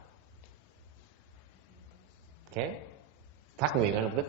Okay, phát nguyện ở lập tức.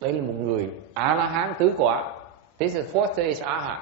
Đây là một người A La Hán tứ quả. This is fourth stage Arhat.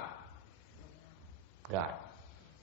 Right.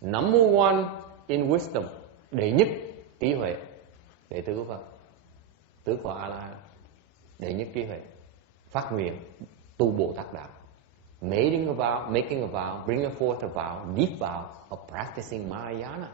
Number one in wisdom, đệ nhất trí huệ, đệ tử của Phật, tứ quả A La Hán, đệ nhất trí huệ, phát nguyện tu Bồ Tát đạo, making a vow, bringing forth a vow, deep vow of practicing Mahayana.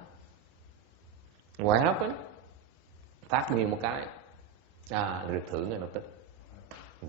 What happened? Phát nguyện một cái, được thưởng ngay lập tức.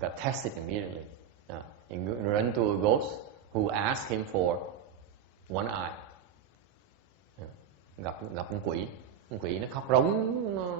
Got tested immediately. He ran to a ghost who asked him for one eye. Gặp con quỷ nó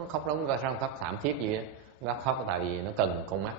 khóc rống ra sao, khóc thảm thiết gì đó. Nó khóc tại vì nó cần con mắt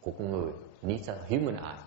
của con người, needs a human eye.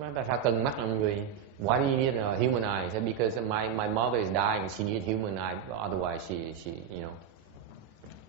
Nó tại sao cần mắt làm người? Why do you need a human eye? He said, because my mother is dying, she needs human eye, otherwise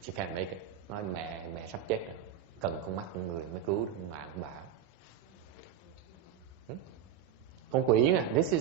she can't make it. Nói mẹ sắp chết rồi, cần con mắt con người mới cứu được mạng của bà. Con quỷ nè, this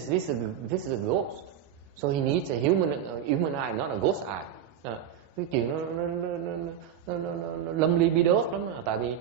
is a ghost, so he needs a human eye, not a ghost eye. Cái chuyện nó lâm ly bi đốt lắm, tại vì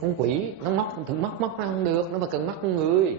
con quỷ nó móc ra không được, nó mà cần mắt con người.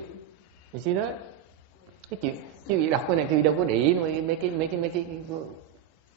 You see đó? Cái chuyện chứ đọc cái này kia đâu có để ý mấy cái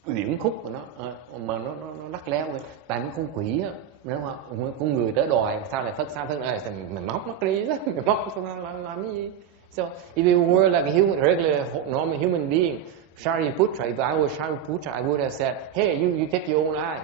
uyển khúc mà nó lắc léo vậy. Tại nó con quỷ á, nếu mà con người tới đòi sao lại Phật này mày móc nó đi đó, mày móc làm cái gì? So if you were like a regular normal human being, Shariputra, if I was Shariputra, I would have said, hey, you take your own life,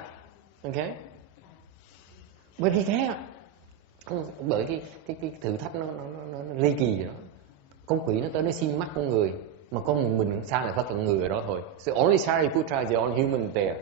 okay? But he can't. Bởi cái thử thách nó ly kỳ đó. Con quỷ nó tới nó xin mắt con người, mà con mình sao lại Phật là người ở đó thôi. So only Shariputra is the only human there,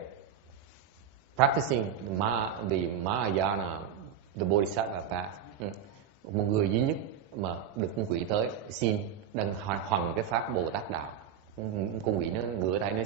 practicing the Mahayana, the Bodhisattva path. Một người duy nhất mà được con quỷ tới xin đang hoằng cái pháp Bồ Tát đạo. Con quỷ nó ngửa tay nó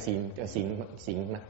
xin mắt.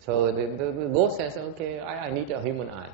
So the ghost says, okay, I need a human eye.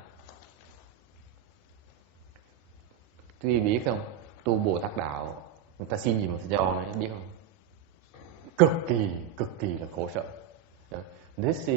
Quý vị biết không, tu Bồ Tát đạo người ta xin gì mà phải cho này, biết không? Cực kỳ là khổ sở. This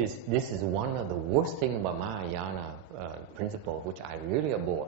is one of the worst thing about Mahayana principle, which I really abhor.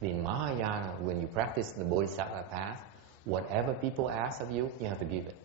In Mahayana, when you practice the Bodhisattva path, whatever people ask of you, you have to give it.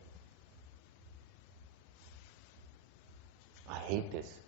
I hate this.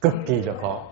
Cực kỳ là khó.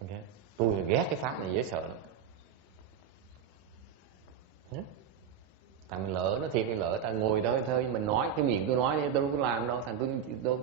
Okay. Tôi ghét cái pháp này dễ sợ lắm. Tại mình lỡ, nó thiệt cái lỡ, ta ngồi đó thôi, mình nói, cái miệng tôi nói, tôi không có làm đâu, thành tôi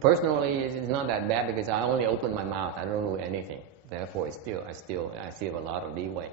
personally, it's not that bad because I only open my mouth, I don't do anything. Therefore, I still have a lot of leeway.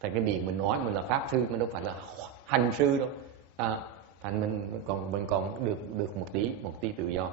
Thành cái miệng mình nói, mình là pháp sư, mình đâu phải là hành sư đâu. Thành mình còn được một tí tự do.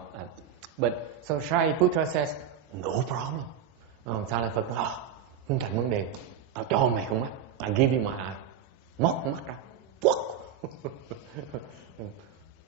But so Shariputra says, no problem. Sao lại Phật không thành vấn đề, tao cho mày con mắt, I give you my eye, móc con mắt ra.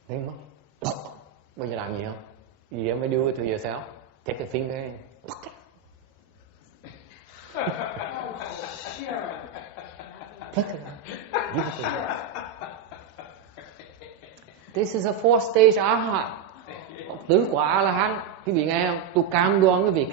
Thấy mất. Bây giờ làm gì không? You ever do it to yourself? Take a finger in. This is a fourth stage Arhat. Tứ quả A-la-hán. Quý vị nghe không? Tôi cam đoan cái việc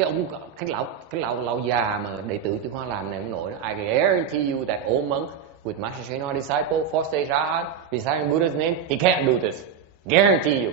cái lão già mà đệ tử Chư Hoa làm này không nổi. I guarantee you that old monk with Master Shenor disciple, fourth stage Arhat, reciting Buddha's name, he can't do this. Guarantee you.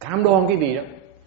Cam đoan cái gì đó.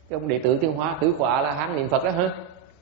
Cái ông đệ tử Tiên Hoa tứ quả là hán niệm Phật đó hả?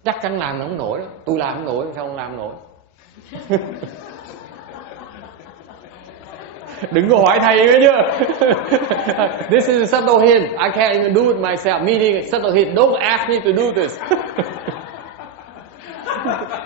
Chắc chắn làm nó không nổi đó. Tôi làm không nổi, sao không làm nổi? Đừng có hỏi thầy nữa chứ. This is a subtle hint. I can't even do it myself. Meaning subtle hint. Don't ask me to do this.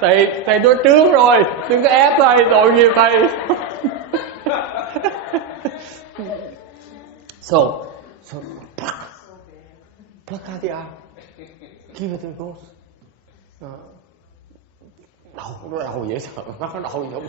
Thầy nói trước rồi, đừng có ép thầy, tội nghiệp thầy. So pluck out the eye, give it to the ghost. Đầu dễ sợ, mắt nó đau gì không?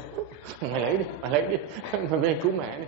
Mày lấy đi, mày về cứu mẹ đi.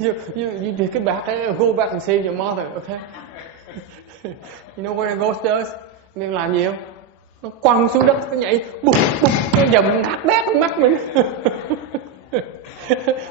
You take it back, go back and save your mother, okay? You know what a ghost does? Mình làm gì không? Nó quăng xuống đất, nó nhảy, bụp, nó dầm nát bét mắt mình.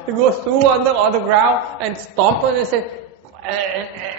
It goes through on the ground and stomp on it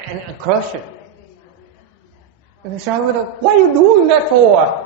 and crush it. And Sai with what are you doing that for?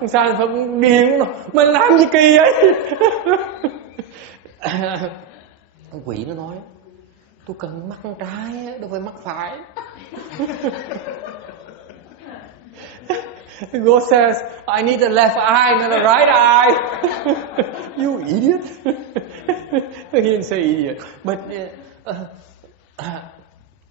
Ông Sai Phật điên nó, mình làm gì kỳ vậy? Con quỷ nó nói, tôi cần mắt trái, đâu phải mắt phải. The ghost says, I need a left eye, not a right eye. You idiot. He didn't say idiot, but this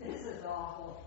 is awful.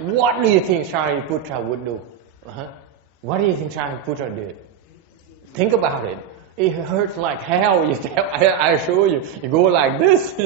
What do you think Shariputra would do? What do you think Shariputra did? Think about it. It hurts like hell. I assure you. You go like this.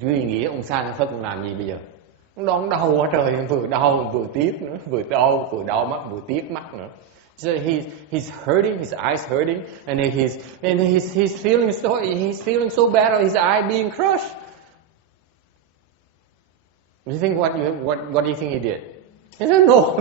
Duy nghĩa ông Sa Phật làm gì bây giờ? Đau quá trời, vừa đau vừa tiếc nữa, vừa đau mắt vừa tiếc mắt nữa. So he's hurting, his eyes hurting, and he's feeling so bad of his eye being crushed. You think what do you think he did? He said, no,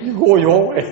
you go your way.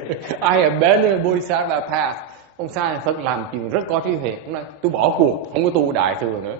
I abandon the Bodhisattva path. Ông Sa Phật làm chuyện rất có trí huệ. Ông nói, tôi bỏ cuộc, không có tu đại thừa nữa.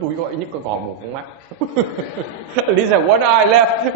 Tôi gọi nhất còn một con mắt. At least I have one eye left.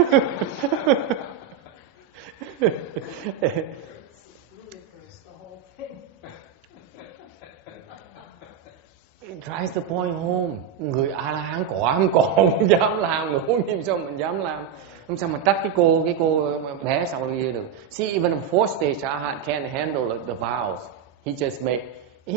Tries to point home. Người A-la-hán còn không dám làm nữa, nhưng sao mình dám làm? Không sao mà trách cái cô bé sau kia được. See, even a fourth stage Arhat can't handle the vows. He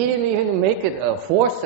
didn't even make it a fourth.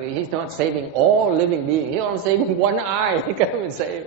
He's not saving all living beings. He's only saving one eye. He can't even save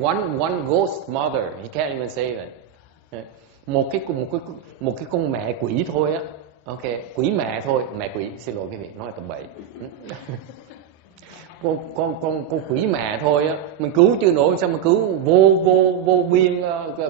one ghost mother. He can't even save it. Một cái con mẹ quỷ thôi á. Ok, quỷ mẹ thôi, mẹ quỷ, xin lỗi quý vị, nói là tầm bậy. Con quỷ mẹ thôi á, mình cứu chưa nổi, sao mà cứu vô biên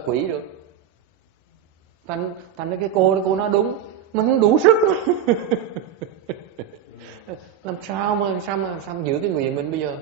quỷ được? Thành ra cái cô nói đúng, mình không đủ sức. Làm sao mà giữ cái nguyện mình bây giờ?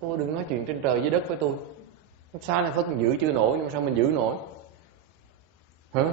Cô đừng nói chuyện trên trời dưới đất với tôi. Sao này Phật giữ chưa nổi, nhưng mà sao mình giữ nổi? Hả?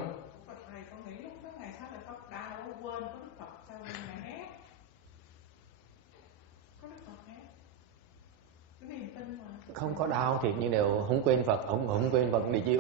Không có đau thiệt như đều không quên Phật, ông không quên Phật thì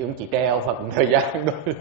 ông chỉ treo Phật một thời gian thôi.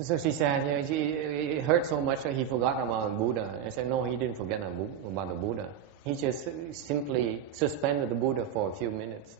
So she said, it hurt so much that he forgot about Buddha. I said, no, he didn't forget about the Buddha. He just simply suspended the Buddha for a few minutes,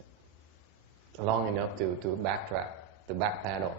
long enough to backtrack, to backpedal.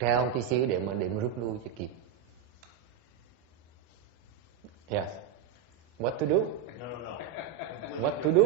Treo tí xíu để mà rút lui cho kịp. Yes. What to do? No. What to do?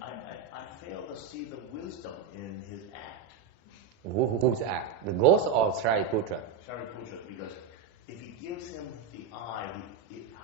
I fail to see the wisdom in his act. Whose act? The ghost or Shariputra? Shariputra, because if he gives him the eye,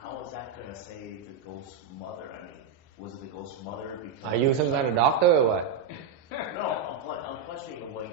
how is that going to save the ghost's mother? I mean, was it the ghost's mother? Because Are you some kind of doctor or what? No, I'm questioning the way.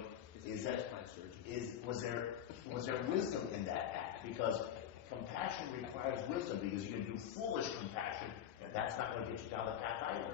Was there wisdom in that act? Because compassion requires wisdom, because you can do foolish compassion, and that's not going to get you down the path either.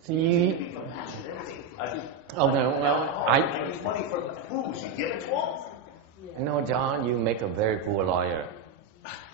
So you can be compassionate, everything. I need money for booze. You give it to him. No, John, you make a very poor lawyer.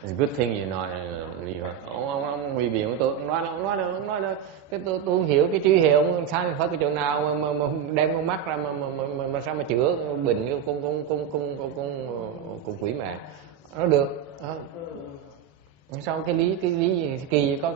It's a good thing you're not. Ông Huy biện của tôi nói cái tôi không hiểu cái chữ hiệu ông sai Phật cái chỗ nào mà đem con mắt ra mà sao mà chữa bệnh con quỷ mẹ. Nó được. Sao cái lý gì kỳ có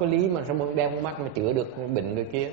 cái lý mà sao mà đem con mắt mà chữa được bệnh người kia.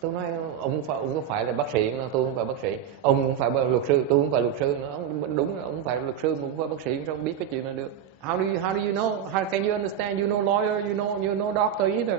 Tôi nói ông có phải là bác sĩ, tôi không phải bác sĩ. Ông cũng phải luật sư, tôi không phải luật sư nữa. Đúng là ông không phải luật sư, mà không phải bác sĩ, sao không biết cái chuyện này được? How do you know? How can you understand? You know lawyer, you know doctor either.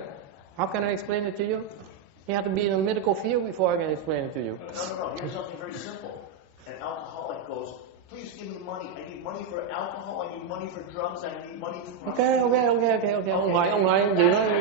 How can I explain it to you? You have to be in the medical field before I can explain it to you. No. Here's something very simple. An alcoholic goes, please give me money. I need money for alcohol. I need money for drugs. I need money for... Okay. Ông nói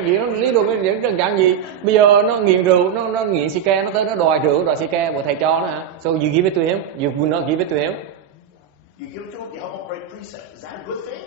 gì nó lý luận cái đơn giản gì? Bây giờ nó nghiện rượu, nó nghiện xì ke, nó tới nó đòi rượu, đòi xì ke, bộ thầy cho nó hả? So you give it to him? You will not give it to him? You give it to him to help him break precepts. Is that a good thing?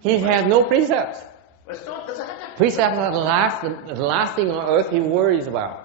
He has no precepts. But still, doesn't have that. Precepts are the last thing on earth he worries about.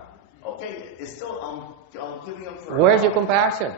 Okay, it's still giving him for... Where's your compassion?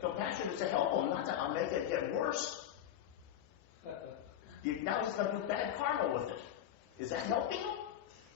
Compassion is to help him, not to make it get worse. Now he's going to do bad karma with it. Is that helping him?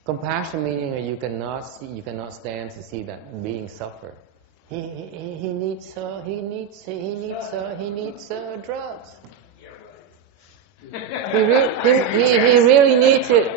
Compassion meaning you cannot stand to see that being suffer. He needs drugs. He really needs it.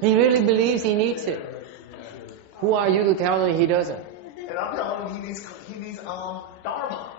He really believes he needs it. Who are you to tell him he doesn't? And I'm telling him he needs Dharma.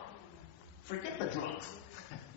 Forget the drugs.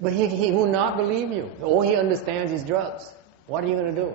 But he will not believe you. All he understands is drugs. What are you going to do?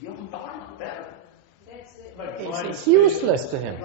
Give him Dharma better. It's useless to him.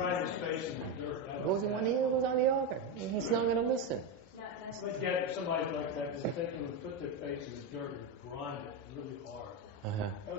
Goes in one ear, goes on the other. He's not going to listen. But get somebody like that is they can put their face in the dirt and grind it really hard.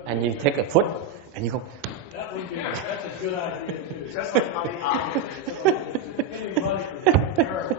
And you take a foot and you go. That's a good idea too. Just like Giving money for that terrible.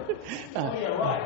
Oh yeah, right.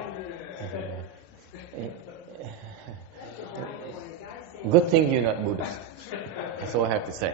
Good thing you're not Buddhist. That's all I have to say.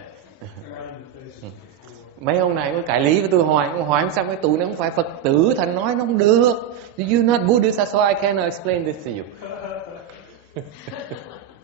Mấy ông này có cãi lý với tôi hỏi sao cái tụi nó không phải Phật tử, thành nói nó không được. You're not Buddhist, that's why I cannot explain this to you.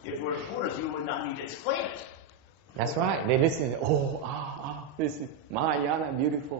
If we're Buddhists, you would not need to explain it. That's right. They listen. this Mahayana beautiful.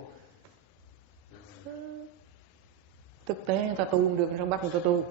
Thực tế người ta tu không được, trong bắt người ta tu.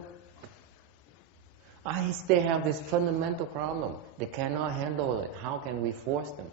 They have this fundamental problem. They cannot handle it. How can we force them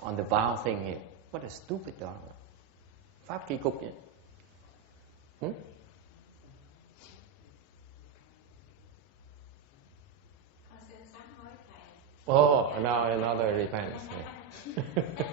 on the vow thing here? What a stupid dharma. Pháp kỳ cục vậy. Oh, now another repentance.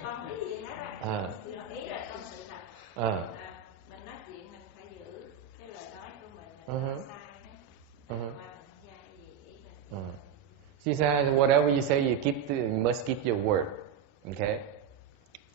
Con cái gì hết á. Ý là con sự thật. Mình nói chuyện mình phải giữ cái lời nói của mình sai hết. She says, whatever you say, you must keep your word. Okay?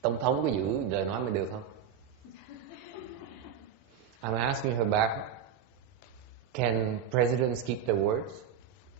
Tổng thống có giữ lời nói mình được không? I'm asking her back. Can presidents keep their words?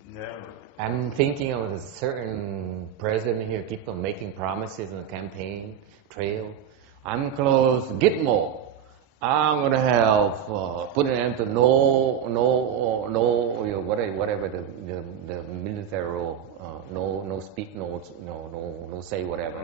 Never. I'm thinking of a certain president here keep on making promises on the campaign trail. I'm close, get more. I'm gonna help put an end to whatever the military role. No speak, no say whatever.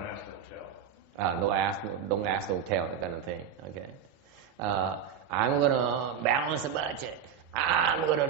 Don't ask, don't tell. Don't ask, don't tell, that kind of thing. Okay. I'm gonna balance the budget. I'm gonna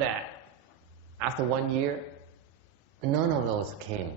that. After 1 year, none of those came.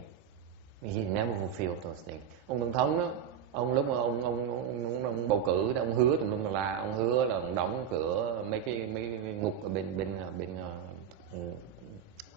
He never fulfilled those things. Ông tổng thống đó, ông lúc mà ông bầu cử, ông hứa tùm lum la, ông hứa là ông đóng cửa mấy cái ngục ở bên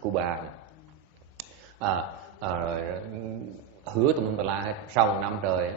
Cuba này. Rồi hứa tùm lum la, sau 1 năm trời,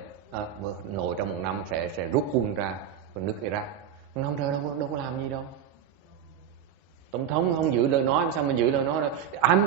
nội trong 1 năm sẽ rút quân ra khỏi nước Iraq. 1 năm trời đâu có làm gì đâu. Tổng thống không giữ lời nói, sao mà giữ lời nói đâu?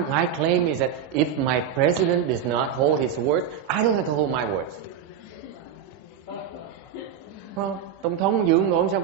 My claim is that if my president does not hold his word, I don't have to hold my words. Tổng thống giữ nổi sao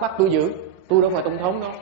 bắt tôi giữ? Tôi đâu phải tổng thống đâu.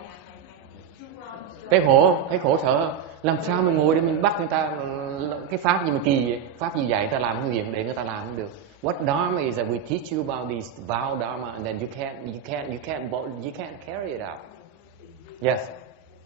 Thấy khổ sở. Làm sao mình ngồi để mình bắt người ta cái pháp gì mà kỳ vậy? Pháp gì dạy người ta làm cái việc để người ta làm không được. What dharma is that we teach you about these vow dharma and then you can't carry it out. Yes.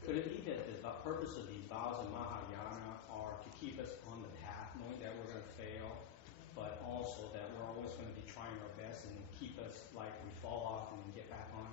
Could it be that the purpose of these vows in Mahayana are to keep us on the path, knowing that we're going to fail, but also that we're always going to be trying our best and keep us like we fall off and then get back on?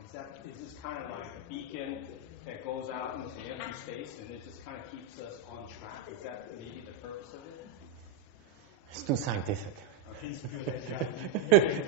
Is this kind of like a beacon that goes out into the empty space and it just kind of keeps us on track? Is that maybe the purpose of it? It's too scientific.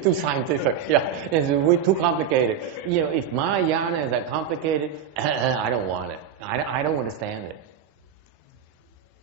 Too scientific, yeah. It's way too complicated. You know, if Mahayana is that complicated, I don't want it. I don't understand it.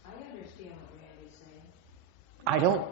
I understand what Randy's saying. I don't.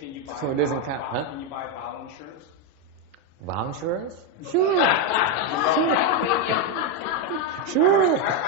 Can you buy So it doesn't count, huh? Can you buy vow insurance? Vow insurance? Sure. I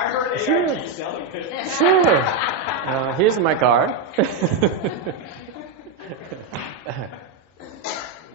heard AIG selling it. Sure. Here's my card.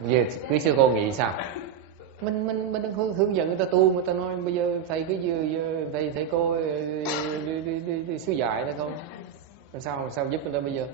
Giờ quý sư cô nghĩ sao? Mình đừng hướng dẫn người ta tu, người ta nói bây giờ thầy cứ thầy cô đi sư dạy thôi không? Sao giúp người ta bây giờ?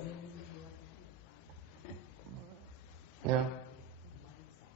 Nha.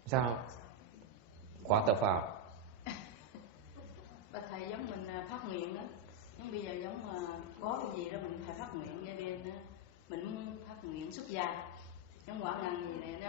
Sao? Quá tập vào. Và thầy giống mình phát nguyện đó. Nhưng bây giờ giống có cái gì đó mình phải phát nguyện ngay bên đó. Mình muốn phát nguyện xuất gia. Giống quả ngàn gì này nó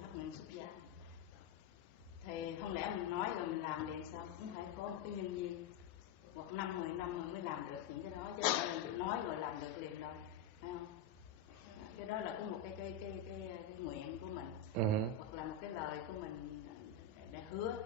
phát nguyện xuất gia. Thì không lẽ mình nói rồi mình làm liền sao? Cũng phải có một cái nhân duyên. Hoặc 5-10 năm mình mới làm được những cái đó. Chứ không phải là nói rồi làm được liền đâu. Phải không? Cái đó là có một cái nguyện của mình. Hoặc là một cái lời của mình để hứa.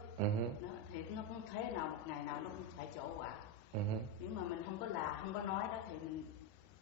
Nó, thì nó cũng thế nào một ngày nào nó cũng phải trổ quả. Nhưng mà mình không có nói đó thì mình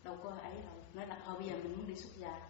đâu có ấy đâu. Nói là thôi bây giờ mình muốn đi xuất gia,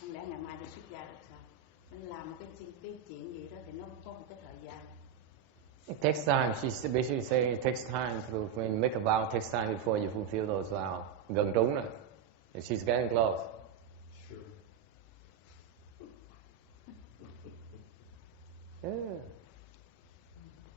không lẽ ngày mai đi xuất gia được sao? Mình làm một cái chuyện gì đó thì nó có một cái thời gian. It takes time. She basically saying it takes time when you make a vow. It takes time before you fulfill those vows. Gần trúng rồi. She's getting close. Sure. Yeah.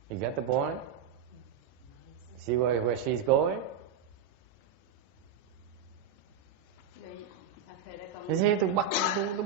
You get the point? See where she's going? You see, tôi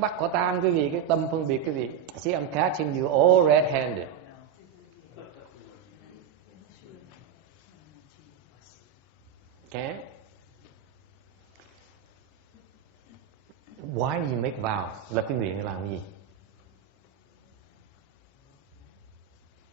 bắt quả tang cái gì, cái tâm phân biệt cái gì. See, I'm catching you all red-handed. Okay? Why do you make vows? Lập cái nguyện để làm cái gì?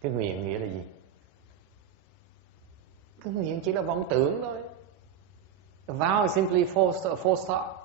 Cái nguyện nghĩa là gì? Cái nguyện chỉ là vọng tưởng thôi. A vow is simply false thought.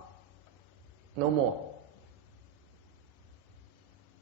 No more.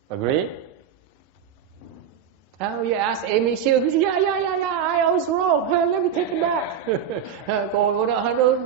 Agree? You ask Amy, she goes, yeah, I was wrong. Let me take it back. Cô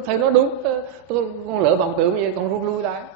thầy nói đúng. Con lỡ vọng tưởng bây giờ con rút lui lại.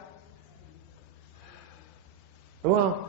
Đúng không?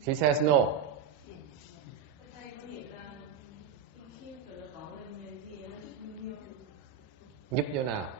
She says no. Giúp chỗ nào?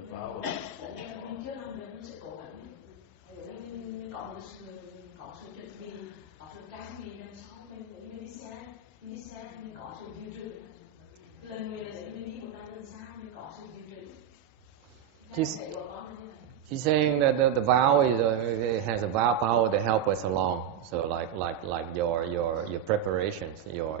She's saying that the vow it has a vow power to help us along. So like your preparations, your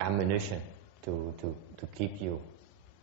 ammunition to keep you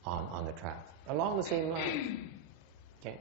on the track along the same line. Okay.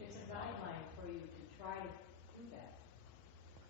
It's a guideline for you to try to do that,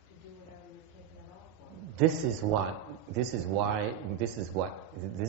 to do whatever you're taking it off for. This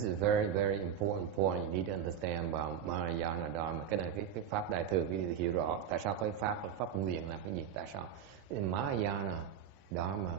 is very, very important point you need to understand about Mahayana Dharma. Cái này cái pháp đại thừa quý vị hiểu rõ. Tại sao có cái pháp nguyện là cái gì? Tại sao? Mahayana Dharma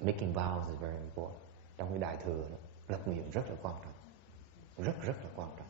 making vows is very important. Trong cái đại thừa đó, lập nguyện rất là quan trọng. Rất là quan trọng.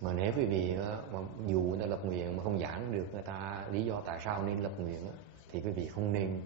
Mà nếu quý vị mà dù người ta lập nguyện mà không giảng được người ta lý do tại sao nên lập nguyện thì quý vị không nên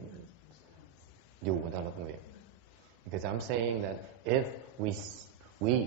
dù người ta lập nguyện. Because I'm saying that if we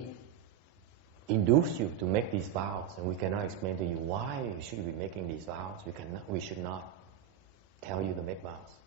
induce you to make these vows and we cannot explain to you why you should be making these vows, we should not tell you to make vows.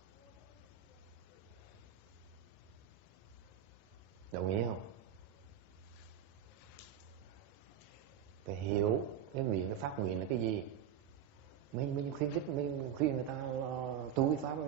Đồng ý không? Phải hiểu cái nguyện, cái pháp nguyện là cái gì. Mình khuyên người ta tu cái pháp đó.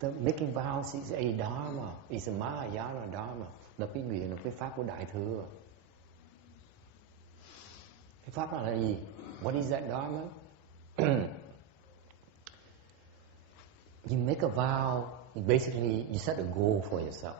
The making vows is a dharma, is a Mahayana dharma. Lập cái nguyện là cái pháp của đại thừa. Cái pháp đó là gì? What is that dharma? You make a vow, basically you set a goal for yourself.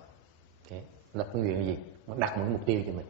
Okay? Lập cái nguyện là gì? Đặt một mục tiêu cho mình.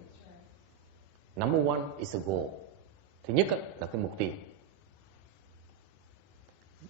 Number one is a goal. Thứ nhất là cái mục tiêu.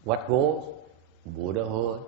What goal? Buddhahood,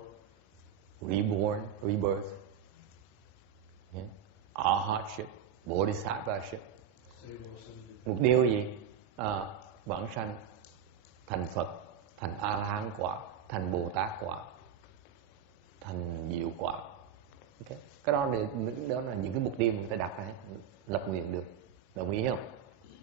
reborn, rebirth, yeah. Arhatship, Bodhisattva-ship. Mục tiêu là gì? Vãng sanh, thành Phật, thành A-la-hán quả, thành Bồ Tát quả, thành diệu quả. Okay. Cái đó là những cái mục tiêu người ta đặt ra, lập nguyện được. Đồng ý không?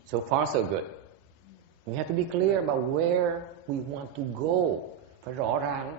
So far so good. We have to be clear about where we want to go. Phải rõ ràng.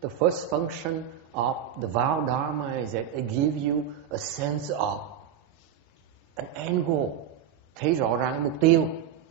The first function of the vow dharma is that it gives you a sense of an end goal. Thấy rõ ràng mục tiêu.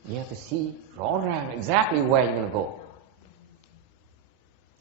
You have to see rõ ràng exactly where you're going to go.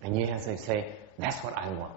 And you have to say, that's what I want.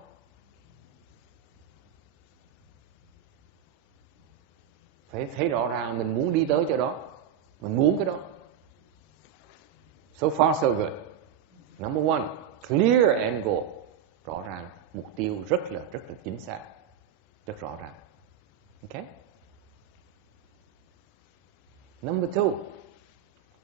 Phải thấy rõ ràng mình muốn đi tới chỗ đó. Mình muốn cái đó. So far so good. Number one, clear end goal. Rõ ràng, mục tiêu rất là chính xác. Rất rõ ràng. Okay? Number two,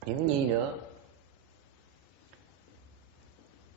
những gì nữa?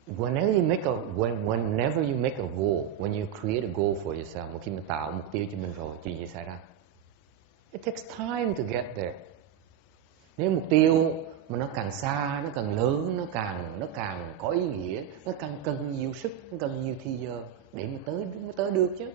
Whenever you make a goal, when you create a goal for yourself, một khi mình tạo mục tiêu cho mình rồi, chuyện gì xảy ra? It takes time to get there. Nếu mục tiêu mà nó càng xa, nó càng lớn, nó càng có ý nghĩa, nó càng cần nhiều sức, nó cần nhiều thời giờ để mà tới được chứ.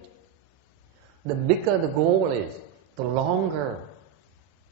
The bigger the goal is, the longer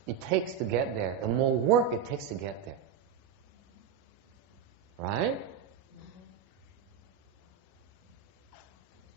it takes to get there, the more work it takes to get there. Right?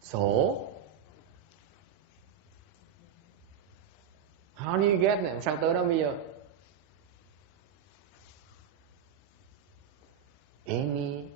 So, how do you get there? Sao tới đó bây giờ? Amy,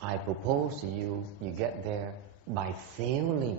I propose to you, you get there by failing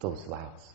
those vows.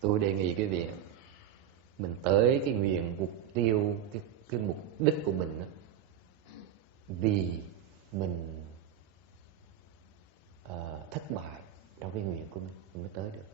Tôi đề nghị quý vị mình tới cái nguyện mục tiêu, cái mục đích của mình đó, vì mình thất bại trong cái nguyện của mình mới tới được.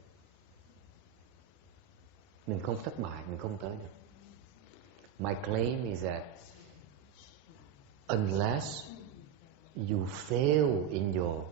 Mình không thất bại, mình không tới được. My claim is that unless you fail in your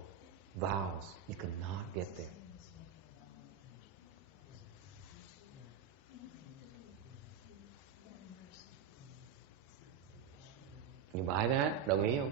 vows, you cannot get there. You buy that? Đồng ý không?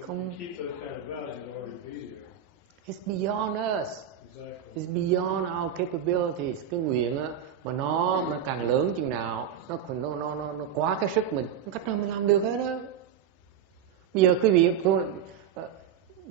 Không. Keep those kind of vows and already be there. It's beyond us. Exactly. It's beyond our capabilities. Cái nguyện á mà nó càng lớn chừng nào, nó quá cái sức mình, cách nào mình làm được hết đó. Bây giờ quý vị,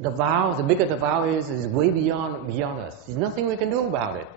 the vow, the bigger the vow is way beyond us. There's nothing we can do about it.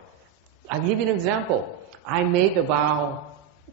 I give you an example. I made the vow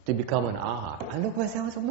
to become an arhat. I look myself and say,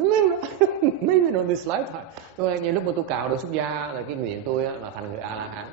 maybe not this lifetime. Tôi nhiều lúc mà tôi cạo được xuất gia là cái nguyện tôi là thành người A La Hán.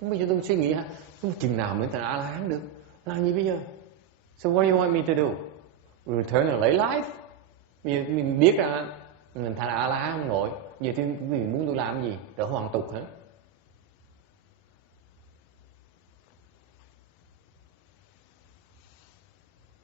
Bây giờ tôi suy nghĩ chừng nào mới thành A La Hán được? Làm gì bây giờ? So what do you want me to do? Return to lay life? Mình biết là mình thành A La Hán không nổi. Giờ thì mình muốn tôi làm gì? Trở hoàn tục hả?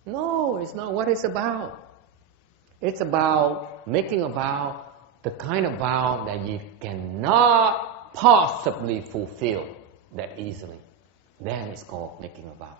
No, it's not what it's about. It's about making a vow, the kind of vow that you cannot possibly fulfill that easily. Then it's called making a vow.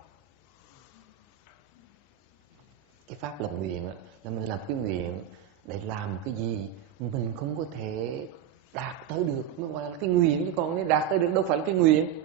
Cái pháp lập nguyện là mình làm cái nguyện để làm cái gì mình không có thể đạt tới được, mới gọi là cái nguyện, chứ còn nếu đạt tới được đâu phải là cái nguyện.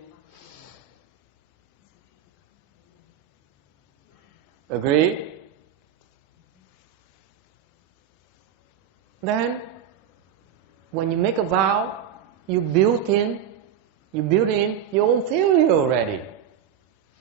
Agree? Then, when you make a vow, you build in your own failure already.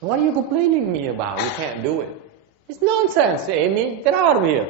What are you complaining me about? You can't do it. It's nonsense, Amy. Get out of here.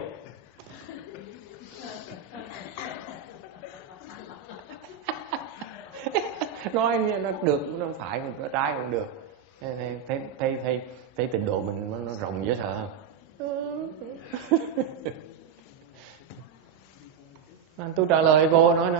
Nói nó được, nó phải, nó trái cũng được. Thấy trình độ mình nó rộng dễ sợ không? Tôi trả lời vô nó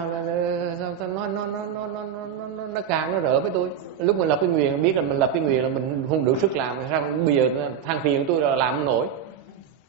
càng nó rỡ với tôi. Lúc mình lập cái nguyện, biết là mình lập cái nguyện là mình không đủ sức làm, sao bây giờ than phiền tôi là làm không nổi.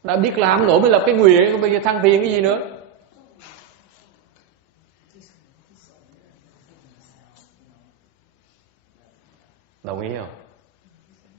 Đã biết làm không nổi mới lập cái nguyện, bây giờ than phiền cái gì nữa? Đồng ý không?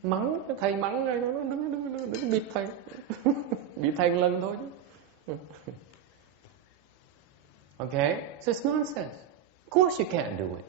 Mắng thầy, mắng đây, nó đừng bịp thầy. Bị thầy một lần thôi chứ. Okay? So it's nonsense. Of course you can't do it.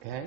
Okay?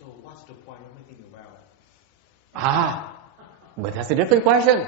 So what's the point of making a vow? But that's a different question.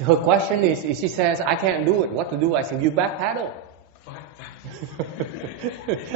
Her question is, she says, I can't do it. What to do? I said, you backpedal.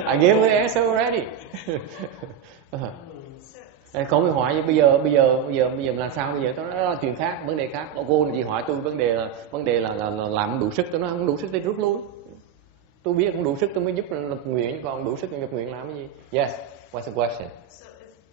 I gave her the answer already. Không phải hỏi bây giờ mình làm sao bây giờ? Đó là chuyện khác, vấn đề khác. Cô chỉ hỏi tôi vấn đề là làm đủ sức, tôi nói không đủ sức thì rút lui. Tôi biết không đủ sức tôi mới giúp lập nguyện, còn đủ sức nhập nguyện làm cái gì? Yes, what's the question? So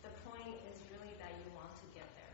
the point is really that you want to get there,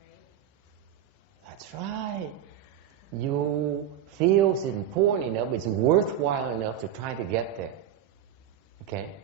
right? That's right. You feel it's important enough, it's worthwhile enough to try to get there. Okay?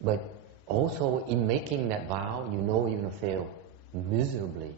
But also in making that vow, you know you're going to fail miserably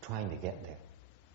trying to get there.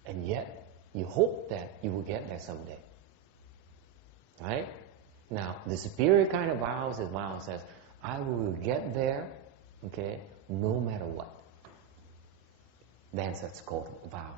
And yet, you hope that you will get there someday. Right? Now, the superior kind of vows is vow says, I will get there, okay, no matter what. Then that's called a vow.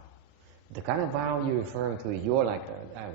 The kind of vow you're referring to, you're like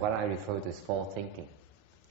what I refer to as false thinking.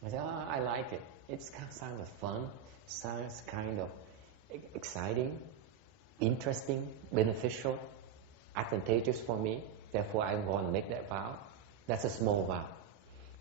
I say, I like it. It sounds of fun. Sounds kind of exciting, interesting, beneficial, advantageous for me. Therefore, I'm going to make that vow. That's a small vow.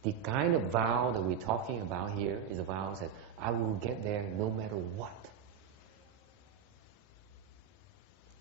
The kind of vow that we're talking about here is a vow that I will get there no matter what.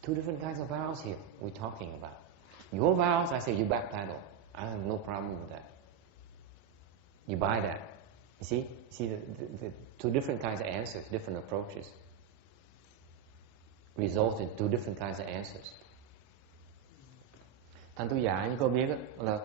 Two different kinds of vows here we're talking about. Your vows, I say you backpedal. I have no problem with that. You buy that. You see the two different kinds of answers, different approaches, result in two different kinds of answers. Thành tôi dạy như cô biết là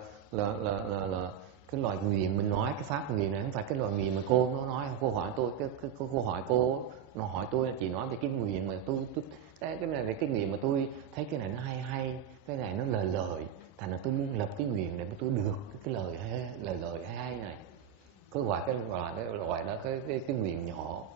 cái loại nguyện mình nói, cái pháp nguyện này không phải cái loại nguyện mà cô nó nói. Cô hỏi tôi cái cô hỏi cô nó hỏi tôi chỉ nói về cái nguyện mà tôi cái này là cái nguyện mà tôi thấy cái này nó hay, cái này nó lời, thành là tôi muốn lập cái nguyện để mà tôi được cái lời hay này. Có gọi cái loại đó cái nguyện nhỏ,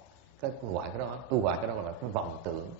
cái gọi cái đó, tôi gọi cái đó là cái vọng tưởng.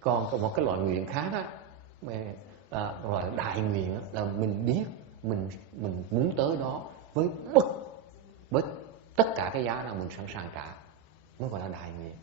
Còn có một cái loại nguyện khác á, loại đại nguyện là mình biết mình muốn tới đó với tất cả cái giá nào mình sẵn sàng trả, mới gọi là đại nguyện.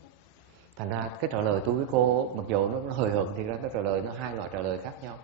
Thành ra cái trả lời tôi với cô mặc dù nó hời hợt thì ra cái trả lời nó hai loại trả lời khác nhau.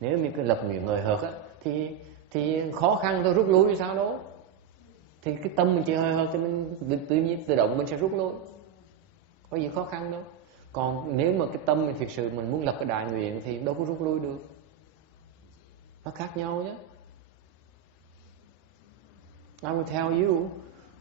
Nếu như cái lập nguyện hời hợt á thì khó khăn tôi rút lui sao đó, thì cái tâm mình chỉ hời hợt thì mình tự nhiên tự động mình sẽ rút lui, có gì khó khăn đâu. Còn nếu mà cái tâm mình thực sự mình muốn lập cái đại nguyện thì đâu có rút lui được, nó khác nhau chứ. I will tell you,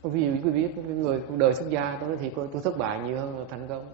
vì quý vị biết người đời xuất gia tôi nói thì tôi thất bại nhiều hơn là thành công.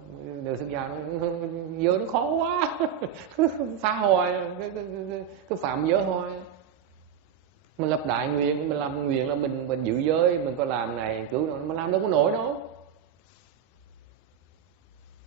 Đời xuất gia nó giới nó khó quá, phá hoại cái phạm giới hoài. Mình lập đại nguyện, mình làm nguyện là mình giữ giới, mình có làm này cứu nó, mà làm đâu có nổi đâu.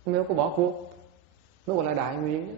Nếu có bỏ cuộc, nó gọi là đại nguyện.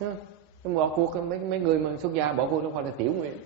Nó bỏ cuộc, mấy người mà xuất gia bỏ cuộc nó gọi là tiểu nguyện.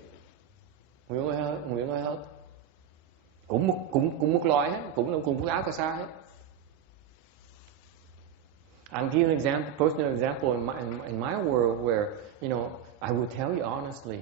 Nguyện ơi hết. Cũng một loại hết, cũng là cùng áo cà sa hết. I'll give an example, personal example in my world where, you know, I will tell you honestly,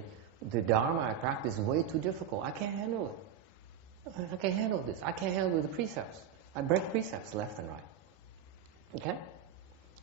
the Dharma I practice is way too difficult. I can't handle it. I can't handle this. I can't handle the precepts. I break precepts left and right. Okay?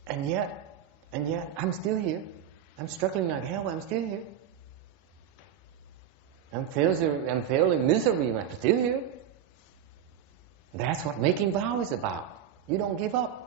And yet, I'm still here. I'm struggling like hell, but I'm still here. I'm failing miserably, but I'm still here. That's what making vow is about. You don't give up.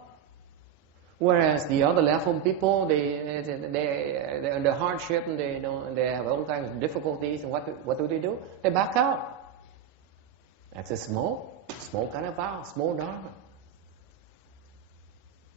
Whereas the other level people, they're under hardship and they have all kinds of difficulties. And what do? They back out. That's a small kind of vow, small dharma.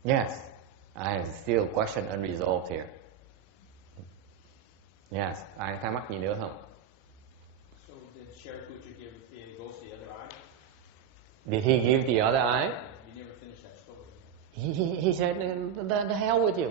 Yes, I still question unresolved here. Yes, ai thắc mắc gì nữa không? So did Shariputra give the ghost the other eye? Did he give the other eye? You never finished that story. He said, the hell with you.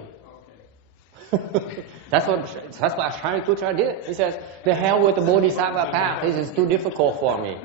Okay. That's what Shariputra did. He says, the hell with the Bodhisattva path. This is too difficult for me.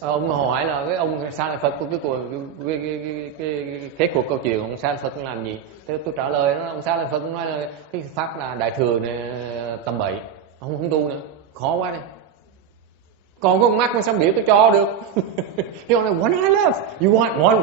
Ông hỏi là cái ông Sa La Phật của cái cuộc câu chuyện ông Sa La Phật làm gì? Tôi trả lời đó, ông Sa La Phật nói là cái pháp là đại thừa này tầm bậy, ông không tu nữa, khó quá đi. Còn có con mắt mà sao biểu tôi cho được? You know, one eye left. You want one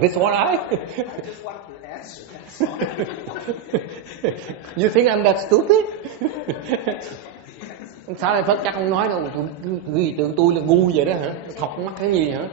this one eye? I just want to answer that. You think I'm that stupid? Ông Sa La Phật chắc không nói đâu, nghĩ tưởng tôi là ngu vậy đó hả? Thọc mắt cái gì hả?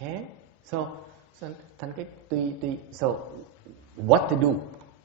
Okay, so thành cái tùy. So what to do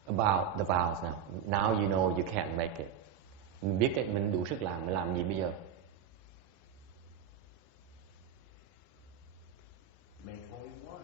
about the vows now? Now you know you can't make it. Mình biết cái mình đủ sức làm, mình làm gì bây giờ? Make only one.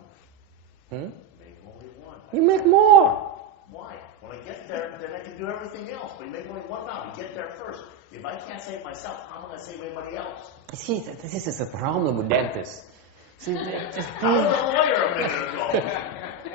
Make only one. You make more. Why? When I get there, then I can do everything else. But you make only one vow. You get there first. If I can't save myself, how am I going to save anybody else? See, this is a problem with dentists. See, just I was a lawyer a minute ago.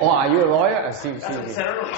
Oh, are you a lawyer? See. That's what I said earlier.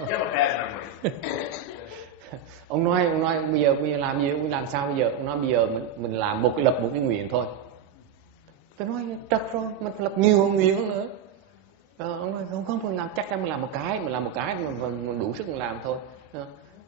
You have a bad memory. Ông nói bây giờ làm gì? Làm sao bây giờ? Ông nói bây giờ mình làm lập một cái nguyện thôi. Tôi nói trật rồi, mình phải lập nhiều nguyện nữa. Ông nói không làm, chắc chắn mình làm một cái mình đủ sức mình làm thôi.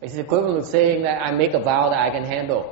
It's equivalent of saying that I make a vow that I can handle.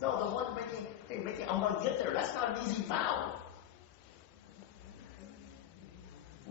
No, the one making I'm going to get there. That's not an easy vow.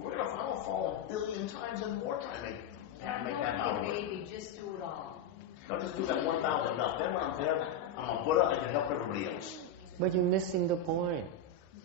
We're going to fall billion times and more trying to make that out. Baby, just do it all. Don't just do that 1,000 enough. Then when I'm there, I'm a Buddha, I can help everybody else. But you're missing the point.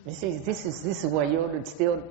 You see, this is why you still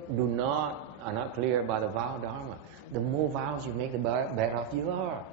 are not clear about the vow dharma. The more vows you make, the better off you are.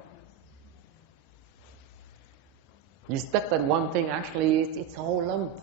You stuck at one thing, actually it's a whole lump.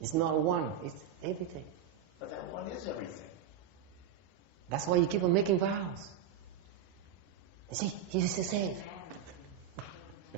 It's not one, it's everything. But that one is everything. That's why you keep on making vows. You see, he's the same.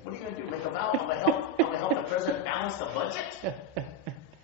What are you going to do? Make a vow? I'm going to help the president balance the budget?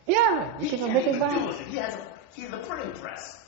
Yeah, you keep on making vows. He's the printing press.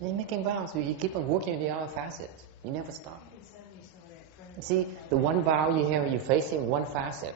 You're making vows. You keep on working on the other facets. You never stop. See, the one vow you have, you're facing one facet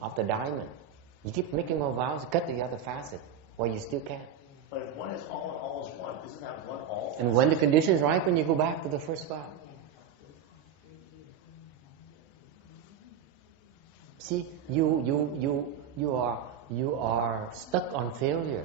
of the diamond. You keep making more vows, cut the other facet, while you still can. But if one is all and all is one, isn't that one all? And when the condition is right, when you go back to the first vow. See, you are stuck on failure.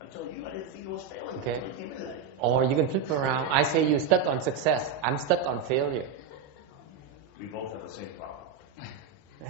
Until I didn't think it was failing. Okay. Until it came into that. Or you can flip around. I say you're stuck on success. I'm stuck on failure. We both have the same problem.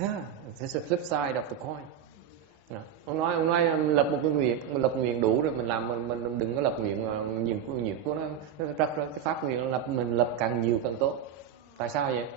Yeah, it's a flip side of the coin. Ông nói lập một cái nguyện, lập nguyện đủ rồi mình làm, mình đừng có lập nguyện nhiều của nó rắc rối. Cái pháp nguyện mình lập càng nhiều càng tốt. Tại sao vậy?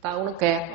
Ông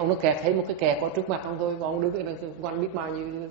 nó kẹt thấy một cái kẹt có trước mặt ông thôi, còn ông đứng quanh biết bao nhiêu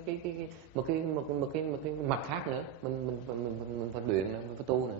một cái mặt khác nữa, mình phải luyện nữa, mình phải tu nữa.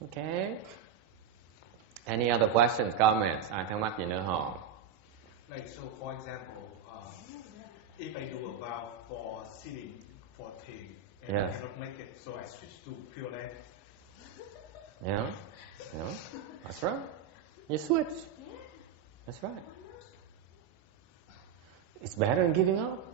Okay. Any other questions, comments? Ai thắc mắc gì nữa hả? Like so, for example, if I do a vow for sitting for tea and I cannot make it, so I switch to Pureland. Yeah, that's right. You switch. That's right. It's better than giving up.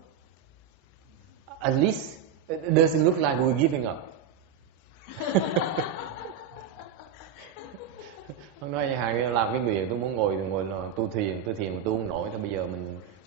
At least it doesn't look like we're giving up. Ông nói Hải làm cái nguyện tôi muốn ngồi là tu thiền mà tu không nổi, thì bây giờ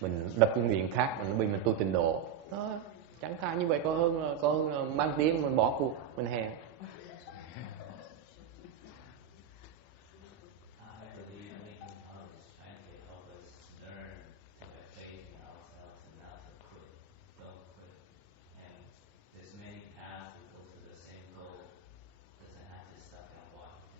mình đập cái nguyện khác, mình tu tịnh độ. Đó, chẳng thà như vậy có hơn là mang tiếng mình bỏ cuộc, mình hè.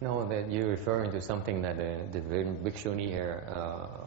No, that you're referring to something that the Bhikshuni here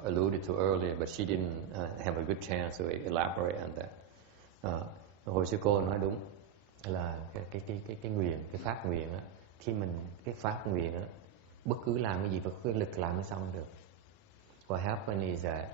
alluded to earlier, but she didn't have a good chance to elaborate on that. Hồi sư cô nói đúng là cái nguyện, cái phát nguyện á, khi mình cái phát nguyện á, bất cứ làm cái gì phải có cái lực làm mới xong được. What happens is that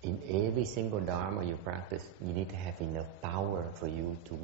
in every single dharma you practice, you need to have enough power for you to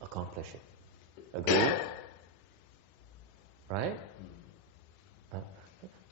accomplish it. Agree? Right?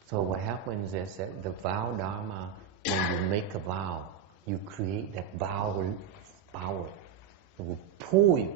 So what happens is that the vow dharma, when you make a vow, you create that vow power. It will pull you,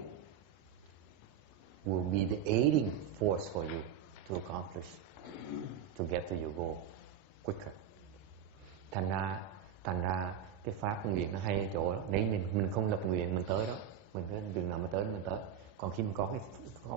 will be the aiding force for you to accomplish, to get to your goal quicker. Thành ra cái pháp nguyện nó hay ở chỗ đó. Nếu mình không lập nguyện mình tới đó, mình cứ đừng nào mà tới mình tới. Còn khi mình có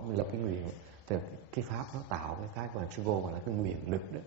lập cái nguyện thì cái pháp nó tạo cái mà sư cô gọi là cái nguyện lực đó.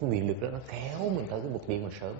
Cái nguyện lực đó nó kéo mình tới cái mục tiêu mình sớm.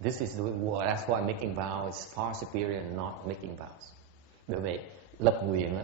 That's why making vows is far superior than not making vows. Bởi vậy lập nguyện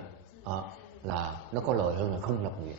là nó có lợi hơn là không lập nguyện.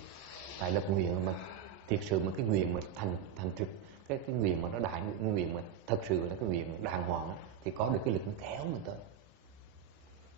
Tại lập nguyện mà thiệt sự mà cái nguyện mà thành thực, cái nguyện mà nó đại nguyện mà thật sự là cái nguyện đàng hoàng đó, thì có được cái lực nó kéo mình tới.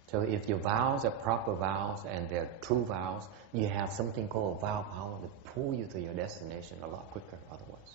So if your vows are proper vows and they're true vows, you have something called vow power to pull you to your destination a lot quicker otherwise.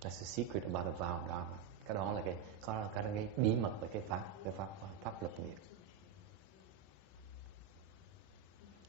That's the secret about the vow dharma. Cái đó là cái bí mật về cái pháp lập nguyện.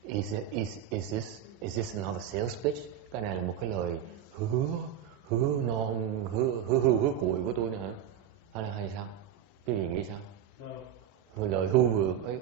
Is this another sales pitch? Cái này là một cái lời hứa non hứa cuội của tôi nữa hả? Hay sao? Cái gì nghĩ sao? No. lời hưu vượng, cái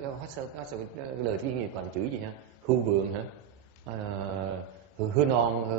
lời tiếng Việt còn chữ gì ha? Hưu vượng hả? Hư non,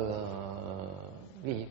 cái gì?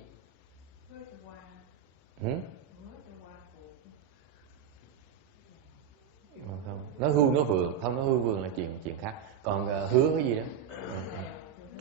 Không, nói hưu nói vượng, không nói hưu vượng là chuyện khác. Còn hứa cái gì đó?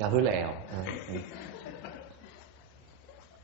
Hứa lèo.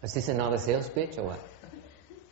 Is this another sales pitch or what?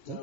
No.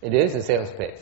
It is a sales pitch.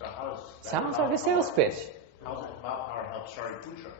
So how is Sounds like a sales pitch. How does about power help Shariputra?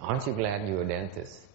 Aren't you glad you're a dentist?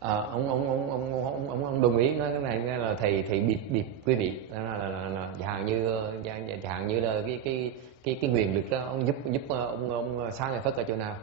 Ông đồng ý nói cái này nghe là thầy bịp quý vị, là dạng như là cái quyền lực đó, ông giúp ông sáng ngày Phật ở chỗ nào?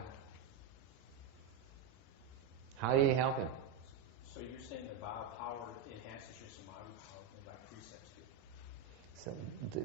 How do you help him? So you're saying the vow power enhances your samadhi power like precepts do? So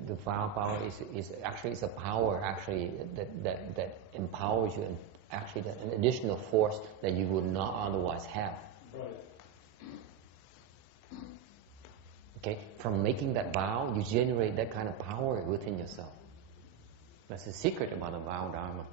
the vow power is actually a power actually that empowers you, and actually an additional force that you would not otherwise have. Right. Okay, from making that vow, you generate that kind of power within yourself. That's the secret about the vow dharma.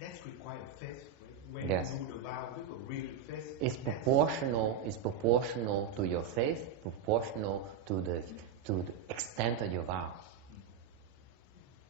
That's required faith, right? When Yes. you do the vow with a real faith. It's proportional to your faith, proportional to the extent of your vow.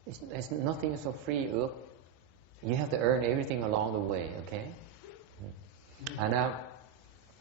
It's nothing so free. You have to earn everything along the way, okay?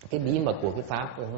Cái bí mật của cái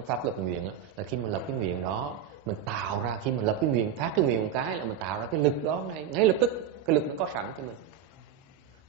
pháp lập nguyện đó, là khi mình lập cái nguyện đó, mình tạo ra, khi mình lập cái nguyện, phát cái nguyện một cái là mình tạo ra cái lực đó ngay lập tức, cái lực nó có sẵn cho mình.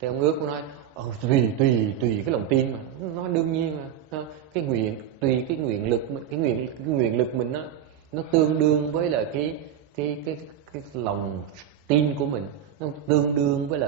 Thì ông Ước cũng nói tùy cái lòng tin mà, nó đương nhiên mà cái nguyện, tùy cái nguyện lực, cái nguyện lực mình đó, nó tương đương với là cái lòng tin của mình, nó tương ưng với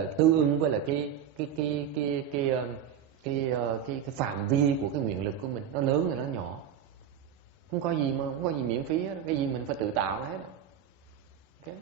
là cái phạm vi của cái nguyện lực của mình, nó lớn hay nó nhỏ. Không có gì miễn phí hết, cái gì mình phải tự tạo hết. Okay?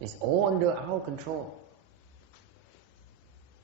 It's all under our control.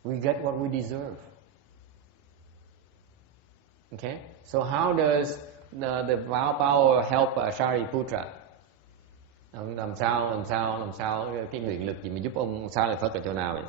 We get what we deserve. Okay? So how does the vow power help Shariputra? Làm sao cái nguyện lực gì mà giúp ông Sa Lợi Phất ở chỗ nào vậy?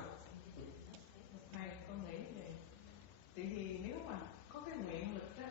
Này, con nghĩ vậy. Thì nếu mà có cái nguyện lực đó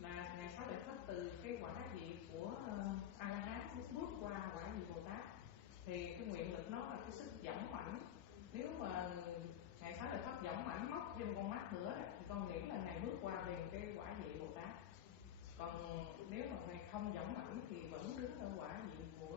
là ngày Sa Lợi Phất từ cái quả vị của A La Hán bước qua quả vị Bồ Tát, thì cái nguyện lực nó là cái sức dõng mãnh. Nếu mà ngày Sa Lợi Phất dõng mãnh móc thêm con mắt nữa thì con nghĩ là ngày bước qua liền cái quả vị Bồ Tát. Còn nếu mà ngày không dõng mãnh thì vẫn đứng ở quả vị của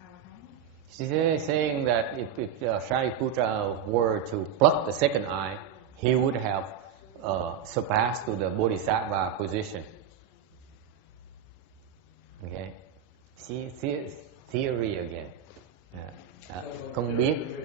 A La Hán. She's saying that if Shariputra were to pluck the second eye, he would have surpassed to the Bodhisattva position. Okay, see theory again.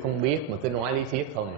Không biết mà cứ nói lý thuyết không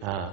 à.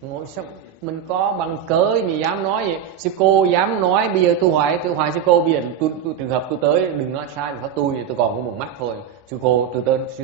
Ngồi sao mình có bằng cớ gì dám nói vậy? Sư cô dám nói, bây giờ tôi hỏi sư cô, bây giờ tôi trường hợp tôi tới, đừng nói sai thì tôi còn có một mắt thôi. Sư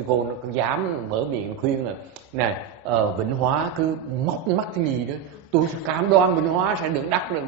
cô nó dám mở miệng khuyên là này, Vĩnh Hóa cứ móc mắt cái gì đó, tôi cam đoan Vĩnh Hóa sẽ được đắc được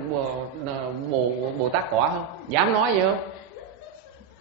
Bồ Tát quả không? Dám nói vậy không?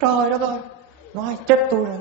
Trời đất ơi, nói chết tôi rồi.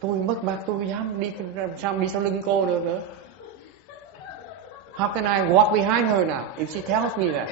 Tôi mất mặt, tôi dám đi, sao đi sau lưng cô được nữa? How can I walk behind her now if she tells me that?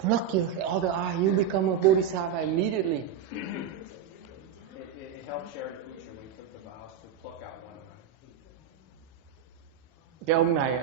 Pluck your other eye, you become a Bodhisattva immediately. It helped Shariputra when he took the vows to pluck out one eye. Cái ông này,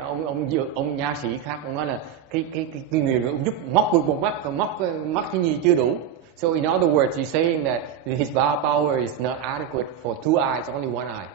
ông nha sĩ khác, ông nói là cái người ông giúp móc một mắt, còn móc mắt cái gì chưa đủ. So in other words, he's saying that his vow power is not adequate for two eyes, only one eye.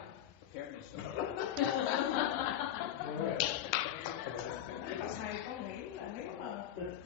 Apparently so. Thầy con nghĩ là nếu mà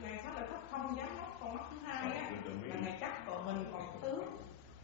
ngày Sa Lợi Phất không dám móc con mắt thứ hai á, là ngày chắc còn mình còn tướng.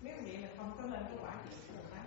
Nếu vậy là không có lên cái quả vị của Bồ Tát.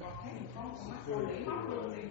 Còn thấy mình con mắt con nghĩ móc luôn đi.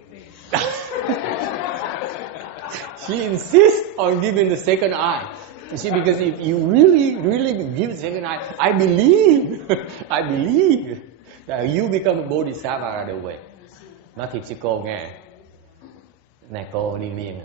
She insists on giving the second eye. You see, because if you really give the second eye, I believe that you become a Bodhisattva right away. Nói thiệt cho cô nghe. Này cô đi viên,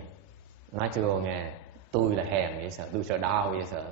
nói cho cô nghe, tôi là hèn vậy sợ, tôi sợ đau vậy sợ.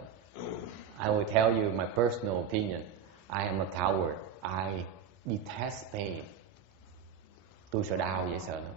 I will tell you my personal opinion. I am a coward. I detest pain. Tôi sợ đau dễ sợ lắm.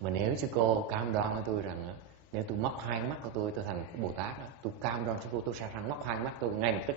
Mà nếu sư cô cam đoan với tôi rằng nếu tôi móc hai mắt của tôi thành Bồ Tát, tôi cam đoan sư cô tôi sẽ móc hai mắt tôi ngay lập tức.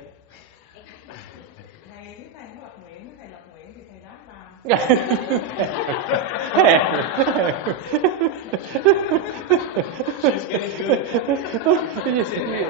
Thầy nếu thầy có lập nguyện, nếu thầy lập nguyện thì thầy đáp là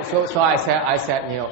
So I said, you know,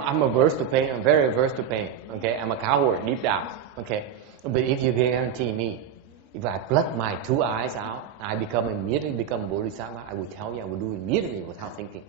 I'm averse to pain. I'm very averse to pain. Okay, I'm a coward deep down. Okay, but if you guarantee me, if I pluck my two eyes out, I immediately become Bodhisattva, I will tell you, I will do it immediately without thinking.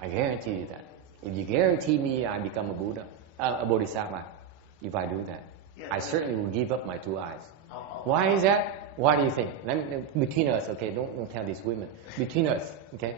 I guarantee you that. If you guarantee me I become a Buddha, a Bodhisattva, if I do that, I certainly will give up my two eyes. Why is that? Why do you think? Between us, okay, don't tell these women. Between us, okay?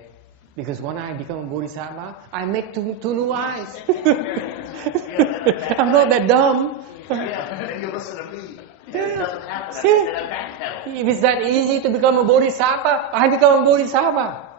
Because when I become a Bodhisattva, I make two new eyes. I'm not that dumb. Yeah, and you listen to me. It doesn't happen. See? Then I'm backpedal. If it's that easy to become a Bodhisattva, I become a Bodhisattva.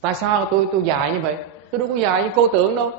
Tại sao tôi dài như vậy? Tôi đâu có dài như cô tưởng đâu.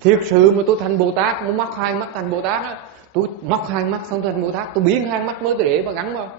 Thiệt sự mà tôi thành Bồ Tát, muốn móc hai mắt thành Bồ Tát á, tôi móc hai mắt xong tôi thành Bồ Tát, tôi biến hai mắt mới tôi để và gắn vào.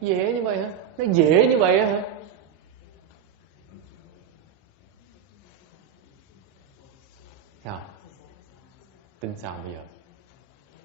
Dễ như vậy hả? Nó dễ như vậy hả? Sao? Tin sao bây giờ?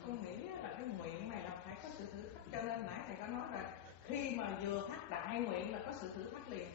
con nghĩ là cái nguyện này là phải có sự thử thách, cho nên nãy thầy có nói là khi mà vừa phát đại nguyện là có sự thử thách liền.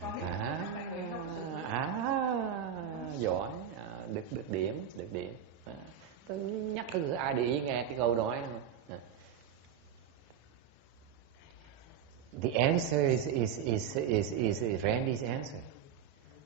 Còn nếu phát đại nguyện không có sự thử thách. Giỏi, được điểm. Tôi nhắc cái ai để ý nghe cái câu nói không? The answer is Randy's answer.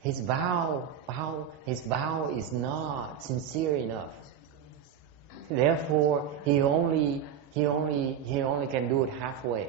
His vow is not sincere enough. Therefore, he only can do it halfway.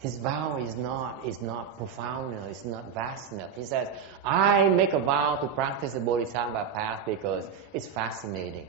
His vow is not profound enough, it's not vast enough. He says, I make a vow to practice the Bodhisattva path because it's fascinating.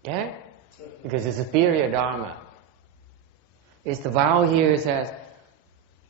Okay? Because it's superior Dharma. It's the vow here says,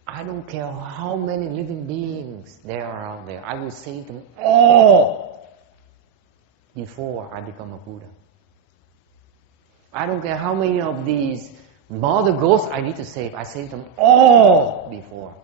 I don't care how many living beings there are out there, I will save them all before I become a Buddha. I don't care how many of these mother ghosts I need to save, I save them all before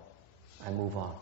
I move on.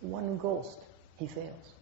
One ghost, he fails.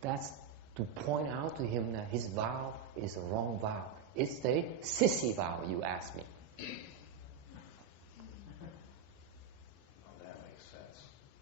That's to point out to him that his vow is a wrong vow. It's the sissy vow, you ask me. Well, that makes sense.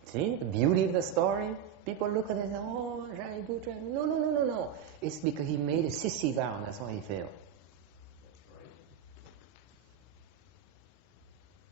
See the beauty of the story? People look at it and say, oh, Rebirth. No. It's because he made a sissy vow and that's why he failed.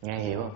Nghe hiểu không?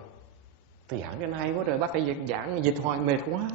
Tôi giảng cái này quá rồi, bác phải giảng dịch hoài mệt quá.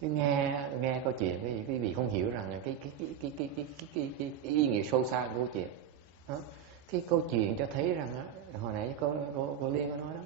Cứ nghe câu chuyện quý vị không hiểu rằng cái ý nghĩa sâu xa của câu chuyện. Đó. Cái câu chuyện cho thấy rằng á, hồi nãy cô Liên có nói đó,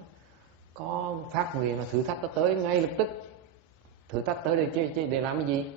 có phát nguyện là thử thách nó tới ngay lập tức. Thử thách tới đây chứ để làm cái gì?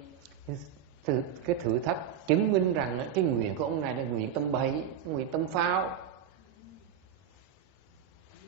Cái thử thách chứng minh rằng á, cái nguyện của ông này là nguyện tâm bậy, nguyện tâm phao.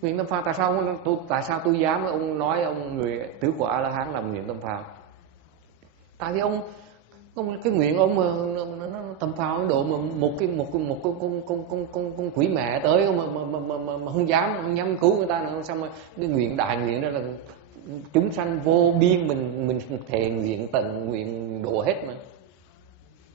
Nguyện tâm phao tại sao tôi dám ông nói ông người tứ quả A-la-hán làm nguyện tâm phao? Tại vì ông cái nguyện ông mà nó tâm phao độ mà một con quỷ mẹ tới mà không dám cứu người ta nữa, xong rồi cái nguyện đại nguyện đó là chúng sanh vô biên, mình thề nguyện tận nguyện độ hết mà.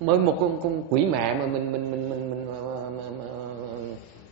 Mới một con quỷ mẹ mà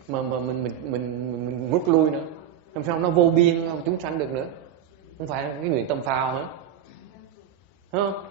mình rút lui nữa, làm sao nó vô biên chúng sanh được nữa? Không phải cái nguyện tâm phao nữa, đúng không?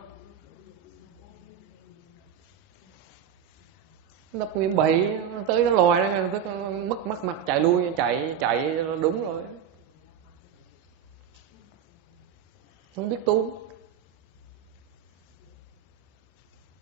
Nó nguyện bậy, tới nó lòi nó tức mất mặt chạy lui, chạy đúng rồi, không biết tu.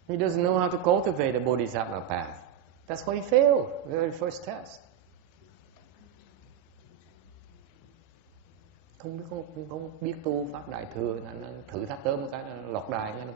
He doesn't know how to cultivate the Bodhisattva path. That's why he failed the very first test. Không biết tu pháp đại thừa, nó thử thách tới một cái lọt đài nó.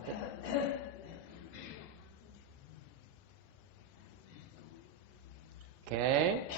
Okay.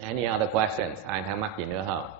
Any other questions? Ai thắc mắc gì nữa không?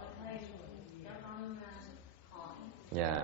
Yeah.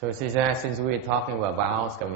So she says, since we're talking about vows, can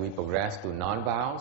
we progress to non-vows?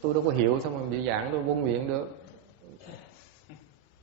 Tôi đâu có hiểu sao mà bị giảng tôi vô nguyện được.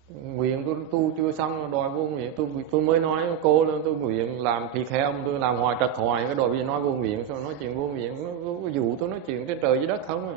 Nguyện tôi tu chưa xong đòi vô nguyện. Tôi mới nói cô là tôi nguyện làm tỳ kheo, tôi làm hoài trật hoài cái đòi bây giờ nói vô nguyện, sao nói chuyện vô nguyện, nó có dụ tôi nói chuyện cái trời với đất không à.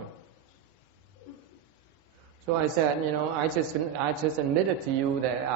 So I said, I just admitted to you that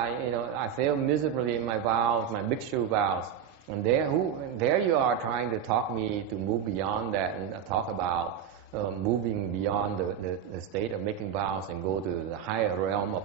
I failed miserably in my vows, my bhikshu vows. And there you are trying to talk me to move beyond that and talk about moving beyond the state of making vows and go to the higher realm of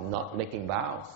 not making vows.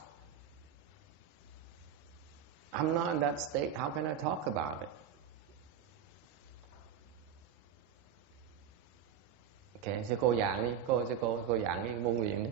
I'm not in that state. How can I talk about it? Okay, so cô giảng đi, cô giảng đi vô nguyện đi.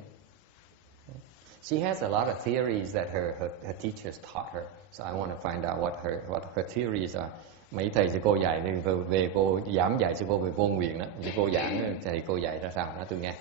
She has a lot of theories that her teachers taught her. So I want to find out what her theories are. Mấy thầy sư cô dạy về cô giảng dạy sư cô về vô nguyện đó. Thì cô giảng thầy cô dạy ra sao? Nói tôi nghe.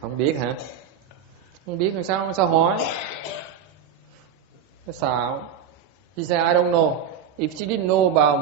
Không biết hả? Không biết sao hỏi? Sao? She said I don't know. If she didn't know about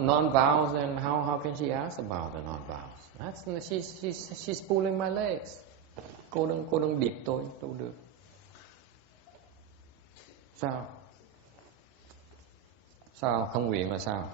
non-vows, then how can she ask about the non-vows? She's pulling my legs. Cô đừng bịt tôi được. Sao không nguyện là sao?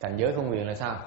Cảnh giới không nguyện là sao?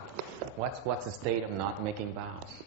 What's the state of not making vows?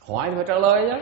Hỏi thì phải trả lời chứ.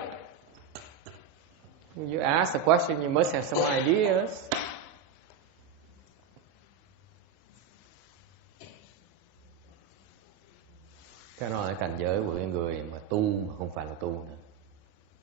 You ask the question, you must have some ideas. Cái đó là cảnh giới của cái người mà tu mà không phải là tu nữa.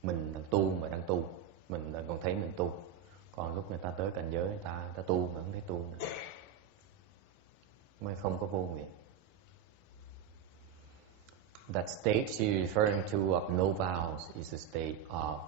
Mình đang tu mà đang tu, mình đang còn thấy mình tu. Còn lúc người ta tới cảnh giới người ta tu mà không thấy tu nữa. Mới không có vô nguyện. That state she's referring to of no vows is a state of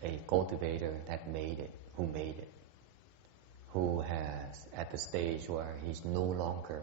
a cultivator that made it, who has at the stage where he's no longer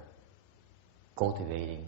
cultivating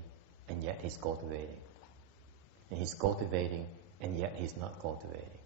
and yet he's cultivating. And he's cultivating and yet he's not cultivating.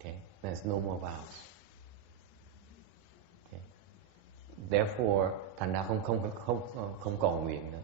Okay, there's no more vows. Therefore, thành ra không còn nguyện nữa.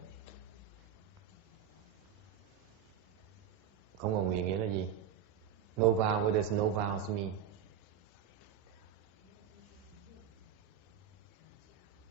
Không còn nguyện nghĩa là gì? No vow, what does no vows mean?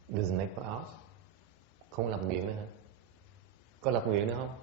Doesn't make vows? Không lập nguyện nữa hả? Có lập nguyện nữa không?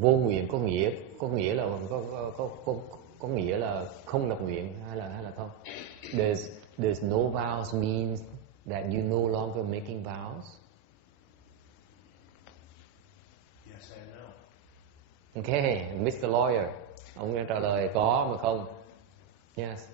Vô nguyện có nghĩa là không lập nguyện hay là không? Does no vows mean that you no longer making vows? Yes and no. Okay, Mr. Lawyer, ông nghe trả lời có mà không? Yes.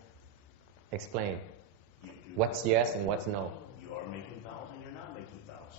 Explain. What's yes and what's no? You are making vows and you're not making vows.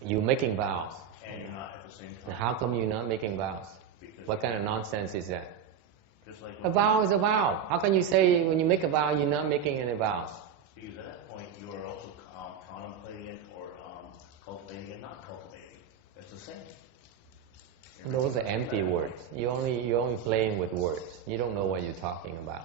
You're making vows. And you're not at the same time. How come you're not making vows? What kind of nonsense is that? Like a vow is a vow. How can you say when you make a vow you're not making any vows? Because at that point you are also contemplating or cultivating and not cultivating. It's the same. Those are empty words. You're only playing with words. You don't know what you're talking about.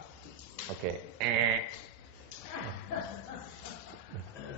Okay.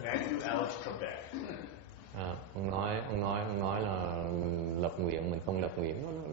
Matthew Alex Trebek. Ông nói là lập nguyện mình không lập nguyện.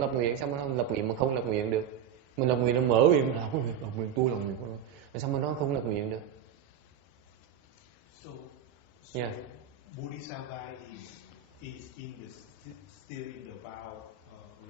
Lập nguyện sao mà nó lập nguyện mà không lập nguyện được? Mình lập nguyện nó mở miệng lập nguyện tôi lập nguyện. Mà sao mà nó không lập nguyện được? So yeah. Bodhisattva is still in the vow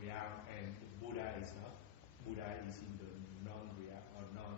realm, and Buddha is not. Buddha is in the non-realm or non.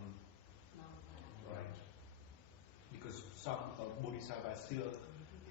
some Bodhisattva still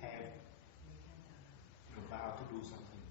have the vow to do something.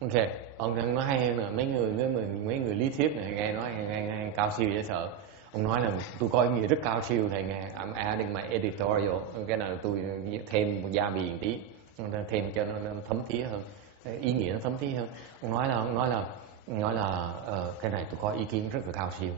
Ok, ông nói hay mà mấy người lý thuyết này nghe nói nghe cao siêu dễ sợ. Ông nói là tôi có ý nghĩa rất cao siêu thầy nghe. I'm adding my editorial, cái nào tôi thêm một gia bì một tí, thêm cho nó thấm thía hơn, ý nghĩa nó thấm thía hơn. Ông nói là cái này tôi có ý kiến rất là cao siêu.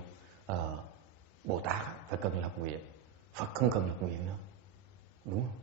Bồ Tát phải cần lập nguyện, Phật không cần lập nguyện nữa, đúng không?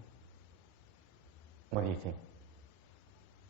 What do you think?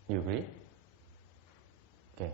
You agree? Okay.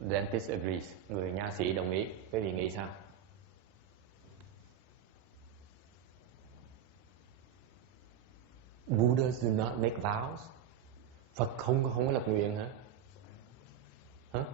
Dentist agrees. Người nha sĩ đồng ý. Cái gì nghĩ sao? Buddhas do not make vows. Phật không có lập nguyện hả? Hả?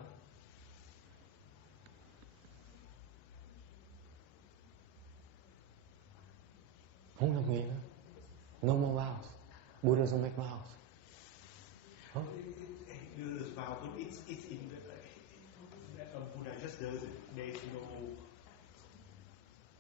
Không lập nguyện hả? No more vows. Buddhas don't make vows. Huh? Buddha's vow, but it's in the Buddha just does it. There's no,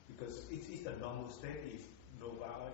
because it's the normal state. It's no vow.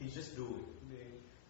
He just do it.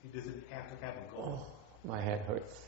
He doesn't have to have a goal. Oh, my head hurts.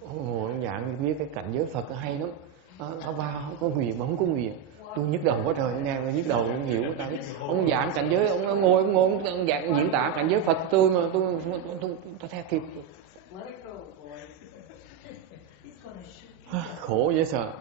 Ông giảng biết cái cảnh giới Phật hay lắm. Nó vào có nguyện mà không có nguyện. Tôi nhức đầu quá trời, nghe nhức đầu không hiểu. Ông giảng cảnh giới, ông ngồi ông giảng diễn tả cảnh giới Phật tôi mà tôi theo kịp. Khổ dễ sợ.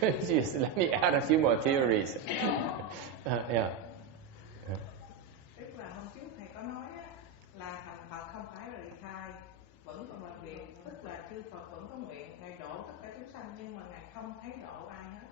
Yes, let me add a few more theories. Yeah. Tức là hôm trước thầy có nói là thành Phật không phải là ly khai, vẫn còn là nguyện, tức là chư Phật vẫn có nguyện, ngài độ tất cả chúng sanh nhưng mà ngài không thấy độ ai hết,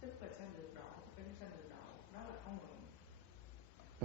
tức là sẽ được độ, tất cả chúng sanh được độ, đó là không nguyện.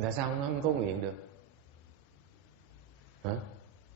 Tại sao nó không có nguyện được? Hả?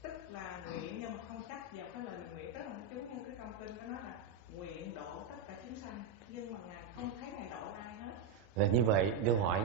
Tức là nguyện nhưng mà không chắc vào cái lời nguyện, tức là chúng như cái trong kinh có nói là nguyện độ tất cả chúng sanh nhưng mà ngài không thấy ngài độ ai hết. Là như vậy, tôi hỏi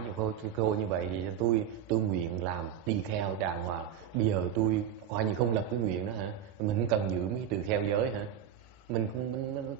cô như vậy thì tôi nguyện làm tỳ kheo đàng hoàng. Bây giờ tôi coi như không lập cái nguyện đó hả? Mình không cần giữ mấy tỳ kheo giới hả? Mình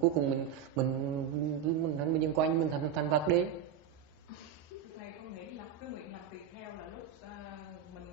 cuối cùng mình coi như mình thành Phật đi. Thầy có nghĩ lập cái nguyện làm tỳ kheo là lúc mình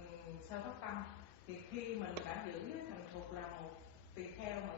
sơ phát tâm, thì khi mình đã giữ thành thục là một tỳ kheo mà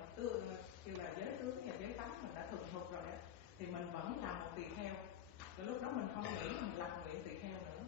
kêu là giới tướng và giới tánh mình đã thuần thục rồi đó, thì mình vẫn là một tỳ kheo. Rồi lúc đó mình không nghĩ mình lập nguyện tỳ kheo nữa.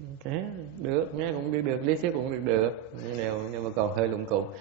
Ok, được, nghe cũng được, lý thuyết cũng được, nhưng mà còn hơi lụng cụng.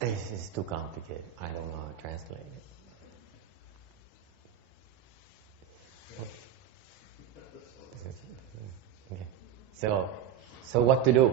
This is too complicated. I don't know how to translate it. Okay. So what to do?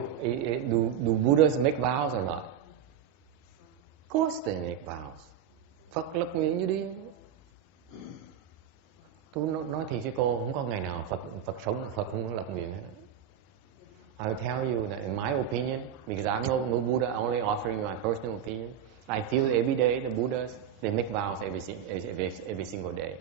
Do Buddhas make vows or not? Of course they make vows. Phật lập nguyện như đi. Tôi nói thiệt với cô, không có ngày nào Phật sống Phật không có lập nguyện hết. I will tell you that in my opinion, because I'm no Buddha, only offering you my personal opinion. I feel every day the Buddhas they make vows every single day.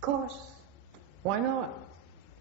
Of course. Why not?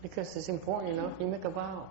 Because it's important, you know. You make a vow.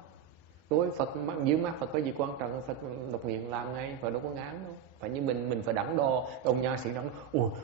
Đối với Phật, dưới mắt Phật có gì quan trọng, Phật lập nguyện làm ngay, Phật đâu có ngán đâu. Phải như mình phải đắn đo, ông nha sĩ đắn,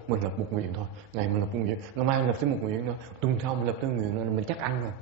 mình lập một nguyện thôi, ngày mình lập một nguyện, ngày mai mình lập thêm một nguyện nữa, tuần sau mình lập thêm một nguyện nữa, mình chắc ăn rồi.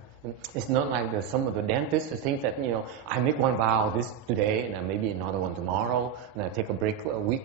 It's not like some of the dentists who think that, you know, I make one vow this today and maybe another one tomorrow, and I take a break a week,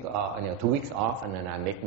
2 weeks off, and then I make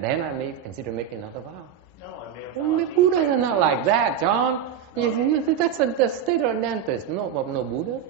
then I may consider making another vow. No, I made a vow. Buddha is not like that, John. That's the state of a dentist, no Buddha.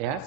Yes?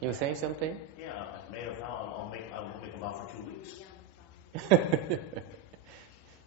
You were saying something? Yeah, I made a vow. I will make a vow for 2 weeks.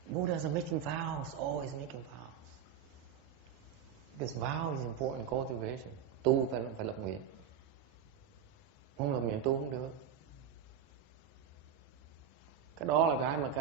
Buddhas are making vows, always making vows. Because vow is important cultivation. Tu phải lập nguyện. Không lập nguyện tu không được. Cái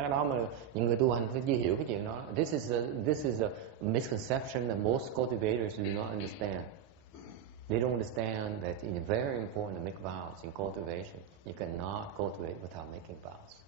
đó mà những người tu hành phải chưa hiểu cái chuyện đó. This is a misconception that most cultivators do not understand. They don't understand that it's very important to make vows in cultivation. You cannot cultivate without making vows.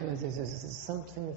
Because there's something,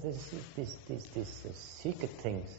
these secret things.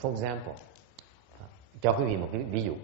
For example, cho quý vị một cái ví dụ.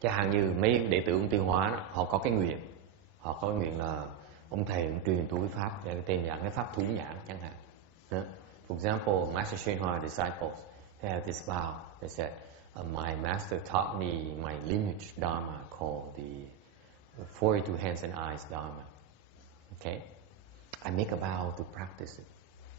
Chẳng hạn như mấy đệ tử ông Tiêu Hóa đó, họ có cái nguyện là ông thầy ông truyền tu cái pháp, cái tên dạng cái pháp thủ nhãn chẳng hạn. For example, Master Shen Hoa disciples, they have this vow. They said, my master taught me my lineage dharma called the 42 hands and eyes dharma. Okay, I make a vow to practice it,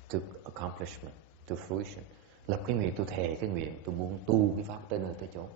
to accomplishment, to fruition. Lập cái nguyện, tôi thề cái nguyện, tôi muốn tu cái pháp tới nơi tới chỗ.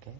Okay,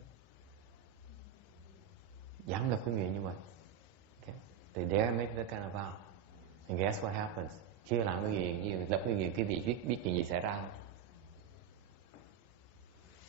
dám lập cái nguyện như vậy. Okay, they dare make that kind of vow, and guess what happens? Khi làm cái nguyện, lập cái nguyện, cái vị biết chuyện gì xảy ra không?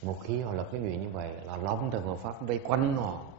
Một khi họ lập cái nguyện như vậy là long thần hộ pháp vây quanh họ,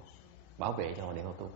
bảo vệ cho họ để họ tu.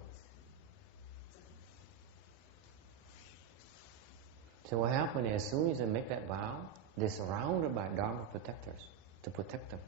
So what happened as soon as they make that vow, they're surrounded by Dharma protectors to protect them.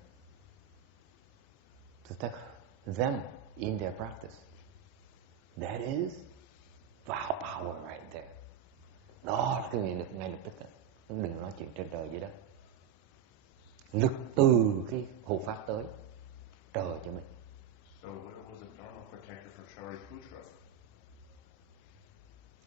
To protect them in their practice. That is vow power right there. Đó là cái nguyện lực ngay lập tức. Đừng nói chuyện trên trời dưới đất. Lực từ cái hộ pháp tới trời cho mình. So where was the Dharma protector for Shariputra?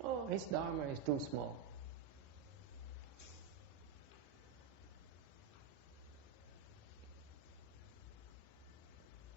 Oh, his Dharma is too small.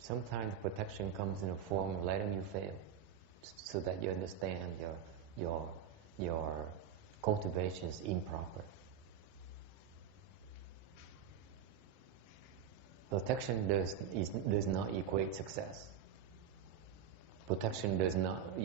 Sometimes protection comes in a form of letting you fail, so that you understand your cultivation is improper. Protection does not equate success. Protection does not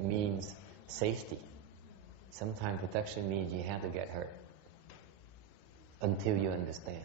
means safety. Sometimes protection means you have to get hurt until you understand.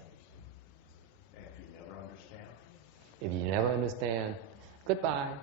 If you never understand, goodbye.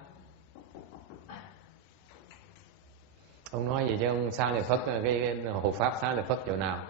Ông nói vậy chứ ông Sa Lợi Phất, cái hộ pháp Sa Lợi Phất chỗ nào?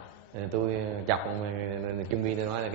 Tôi chọc chuyên viên tôi nói là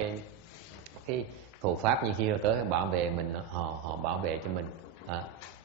cái hộ pháp như khi họ tới bảo vệ mình, họ bảo vệ cho mình,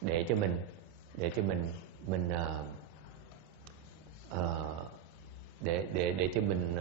để cho mình để cho mình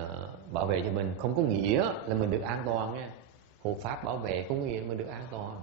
bảo vệ cho mình, không có nghĩa là mình được an toàn nha. Hộ pháp bảo vệ không có nghĩa là mình được an toàn.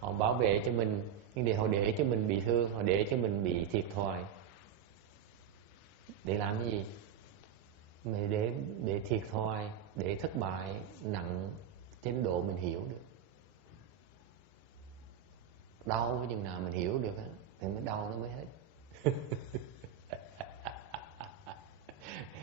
Họ bảo vệ cho mình, nhưng họ để cho mình bị thương, họ để cho mình bị thiệt thòi. Để làm cái gì? Để thiệt thòi, để thất bại nặng trên độ mình hiểu được. Đau chừng nào mình hiểu được thì mới đau nó mới hết.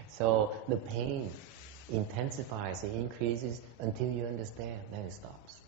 So the pain intensifies, it increases until you understand, then it stops.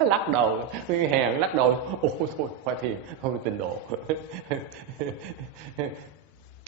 Lắc đầu, cái hèn lắc đầu, ôi thôi, phải thiền, không tịnh độ.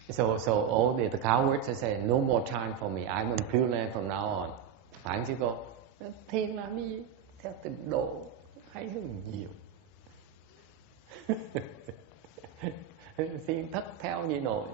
So all the cowards say, no more time for me, I'm in Pureland from now on. Phải chứ cô? Thiền làm gì? Theo tịnh độ, hay hơn nhiều. Thiền thất theo gì nổi.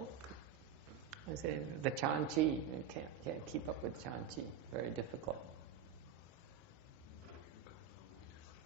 I say, the chan chi, you can't keep up with chan chi, very difficult.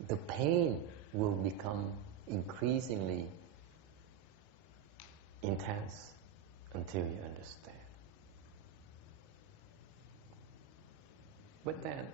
The pain will become increasingly intense until you understand. But then,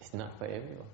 it's not for everyone.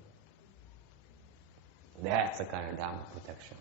That's the kind of Dharma protection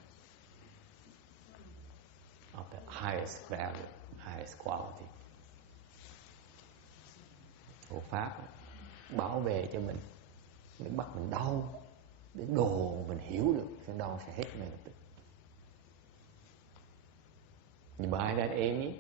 of the highest value, highest quality. Hộ pháp bảo vệ cho mình, để bắt mình đau, để đồ mình hiểu được, cái đau sẽ hết ngay lập tức. You buy that, Amy?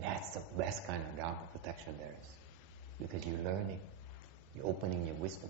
That's the best kind of Dharma protection there is, because you're learning, you're opening your wisdom.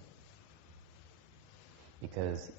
Because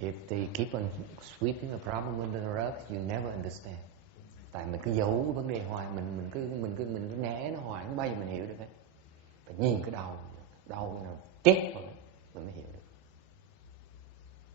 if they keep on sweeping the problem under the rug, you never understand. Tại mình cứ giấu cái vấn đề hoài, mình cứ né nó hoài, không bao giờ mình hiểu được hết. Phải nhìn cái đau cái nào chết rồi mình mới hiểu được.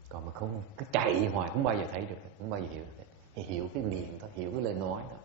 Còn mà không cứ chạy hoài không bao giờ thấy được, không bao giờ hiểu được. Thì hiểu cái miệng thôi, hiểu cái lời nói thôi,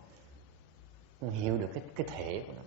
không hiểu được cái thể của nó.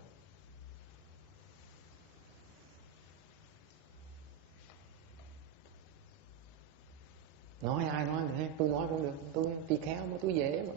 Nói ai nói được hết, tôi nói cũng được, tôi tỳ kheo mà tôi dễ mà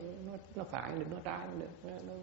nó phải được, nó trái cũng được. Nó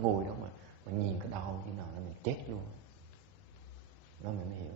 ngồi đó mà nhìn cái đau như nào là mình chết luôn. Đó mình mới hiểu.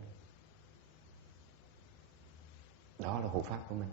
Đó là hộ pháp của mình.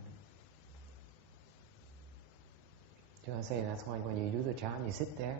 So I say that's why when you do the chant, you sit there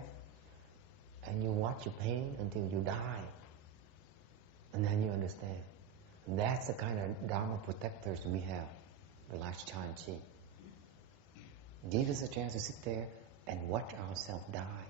and you watch your pain until you die, and then you understand. And that's the kind of Dharma protectors we have. Relax Chan Chi. Give us a chance to sit there and watch ourselves die.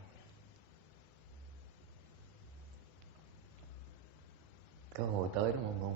Cơ hội tới đó một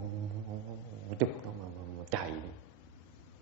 chút đó mà chạy đi.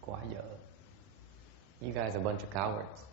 Quá dở. You guys are a bunch of cowards.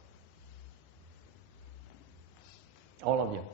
All of you.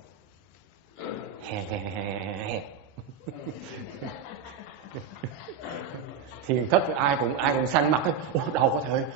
Thiền thất ai cũng xanh mặt ấy. Đâu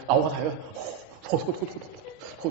có thể. Thôi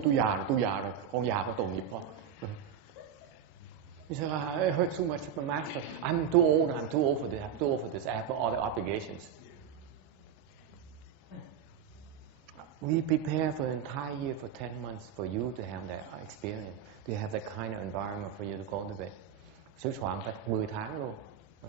tôi già rồi, con già có tội nghiệp quá. You say, I heard so much of my master. I'm too old for this. I have other obligations. We prepare for an entire year, for 10 months, for you to have that experience, to have that kind of environment for you to cultivate. Sửa soạn phải 10 tháng luôn,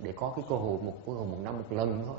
để có cái cơ hội một năm một lần thôi.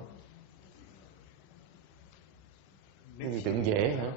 Cái tưởng dễ hả?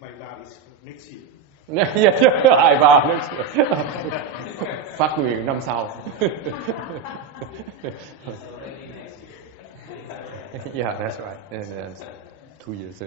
My dad is next year. Ai vào next year. Phát nguyện năm sau. Yeah, that's right. That's 2 years.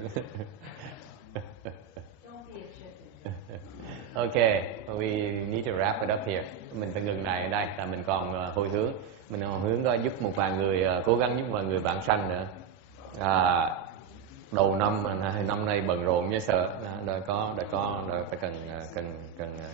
Okay, we need to wrap it up here. Mình phải ngừng này ở đây, tại mình còn hồi hướng. Mình còn hướng có giúp một vài người, cố gắng giúp một vài người vãng sanh nữa. Đầu năm nay bận rộn như sợ, đợi phải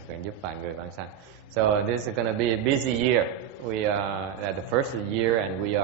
cần giúp vài người vãng sanh. So this is going to be a busy year. We are at the first of the year, and we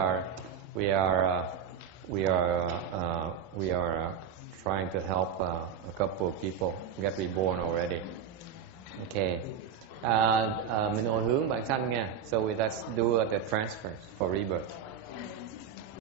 are trying to help a couple of people get reborn already. Okay. Mình hồi hướng vãng sanh nha. So let's do the transfer for rebirth.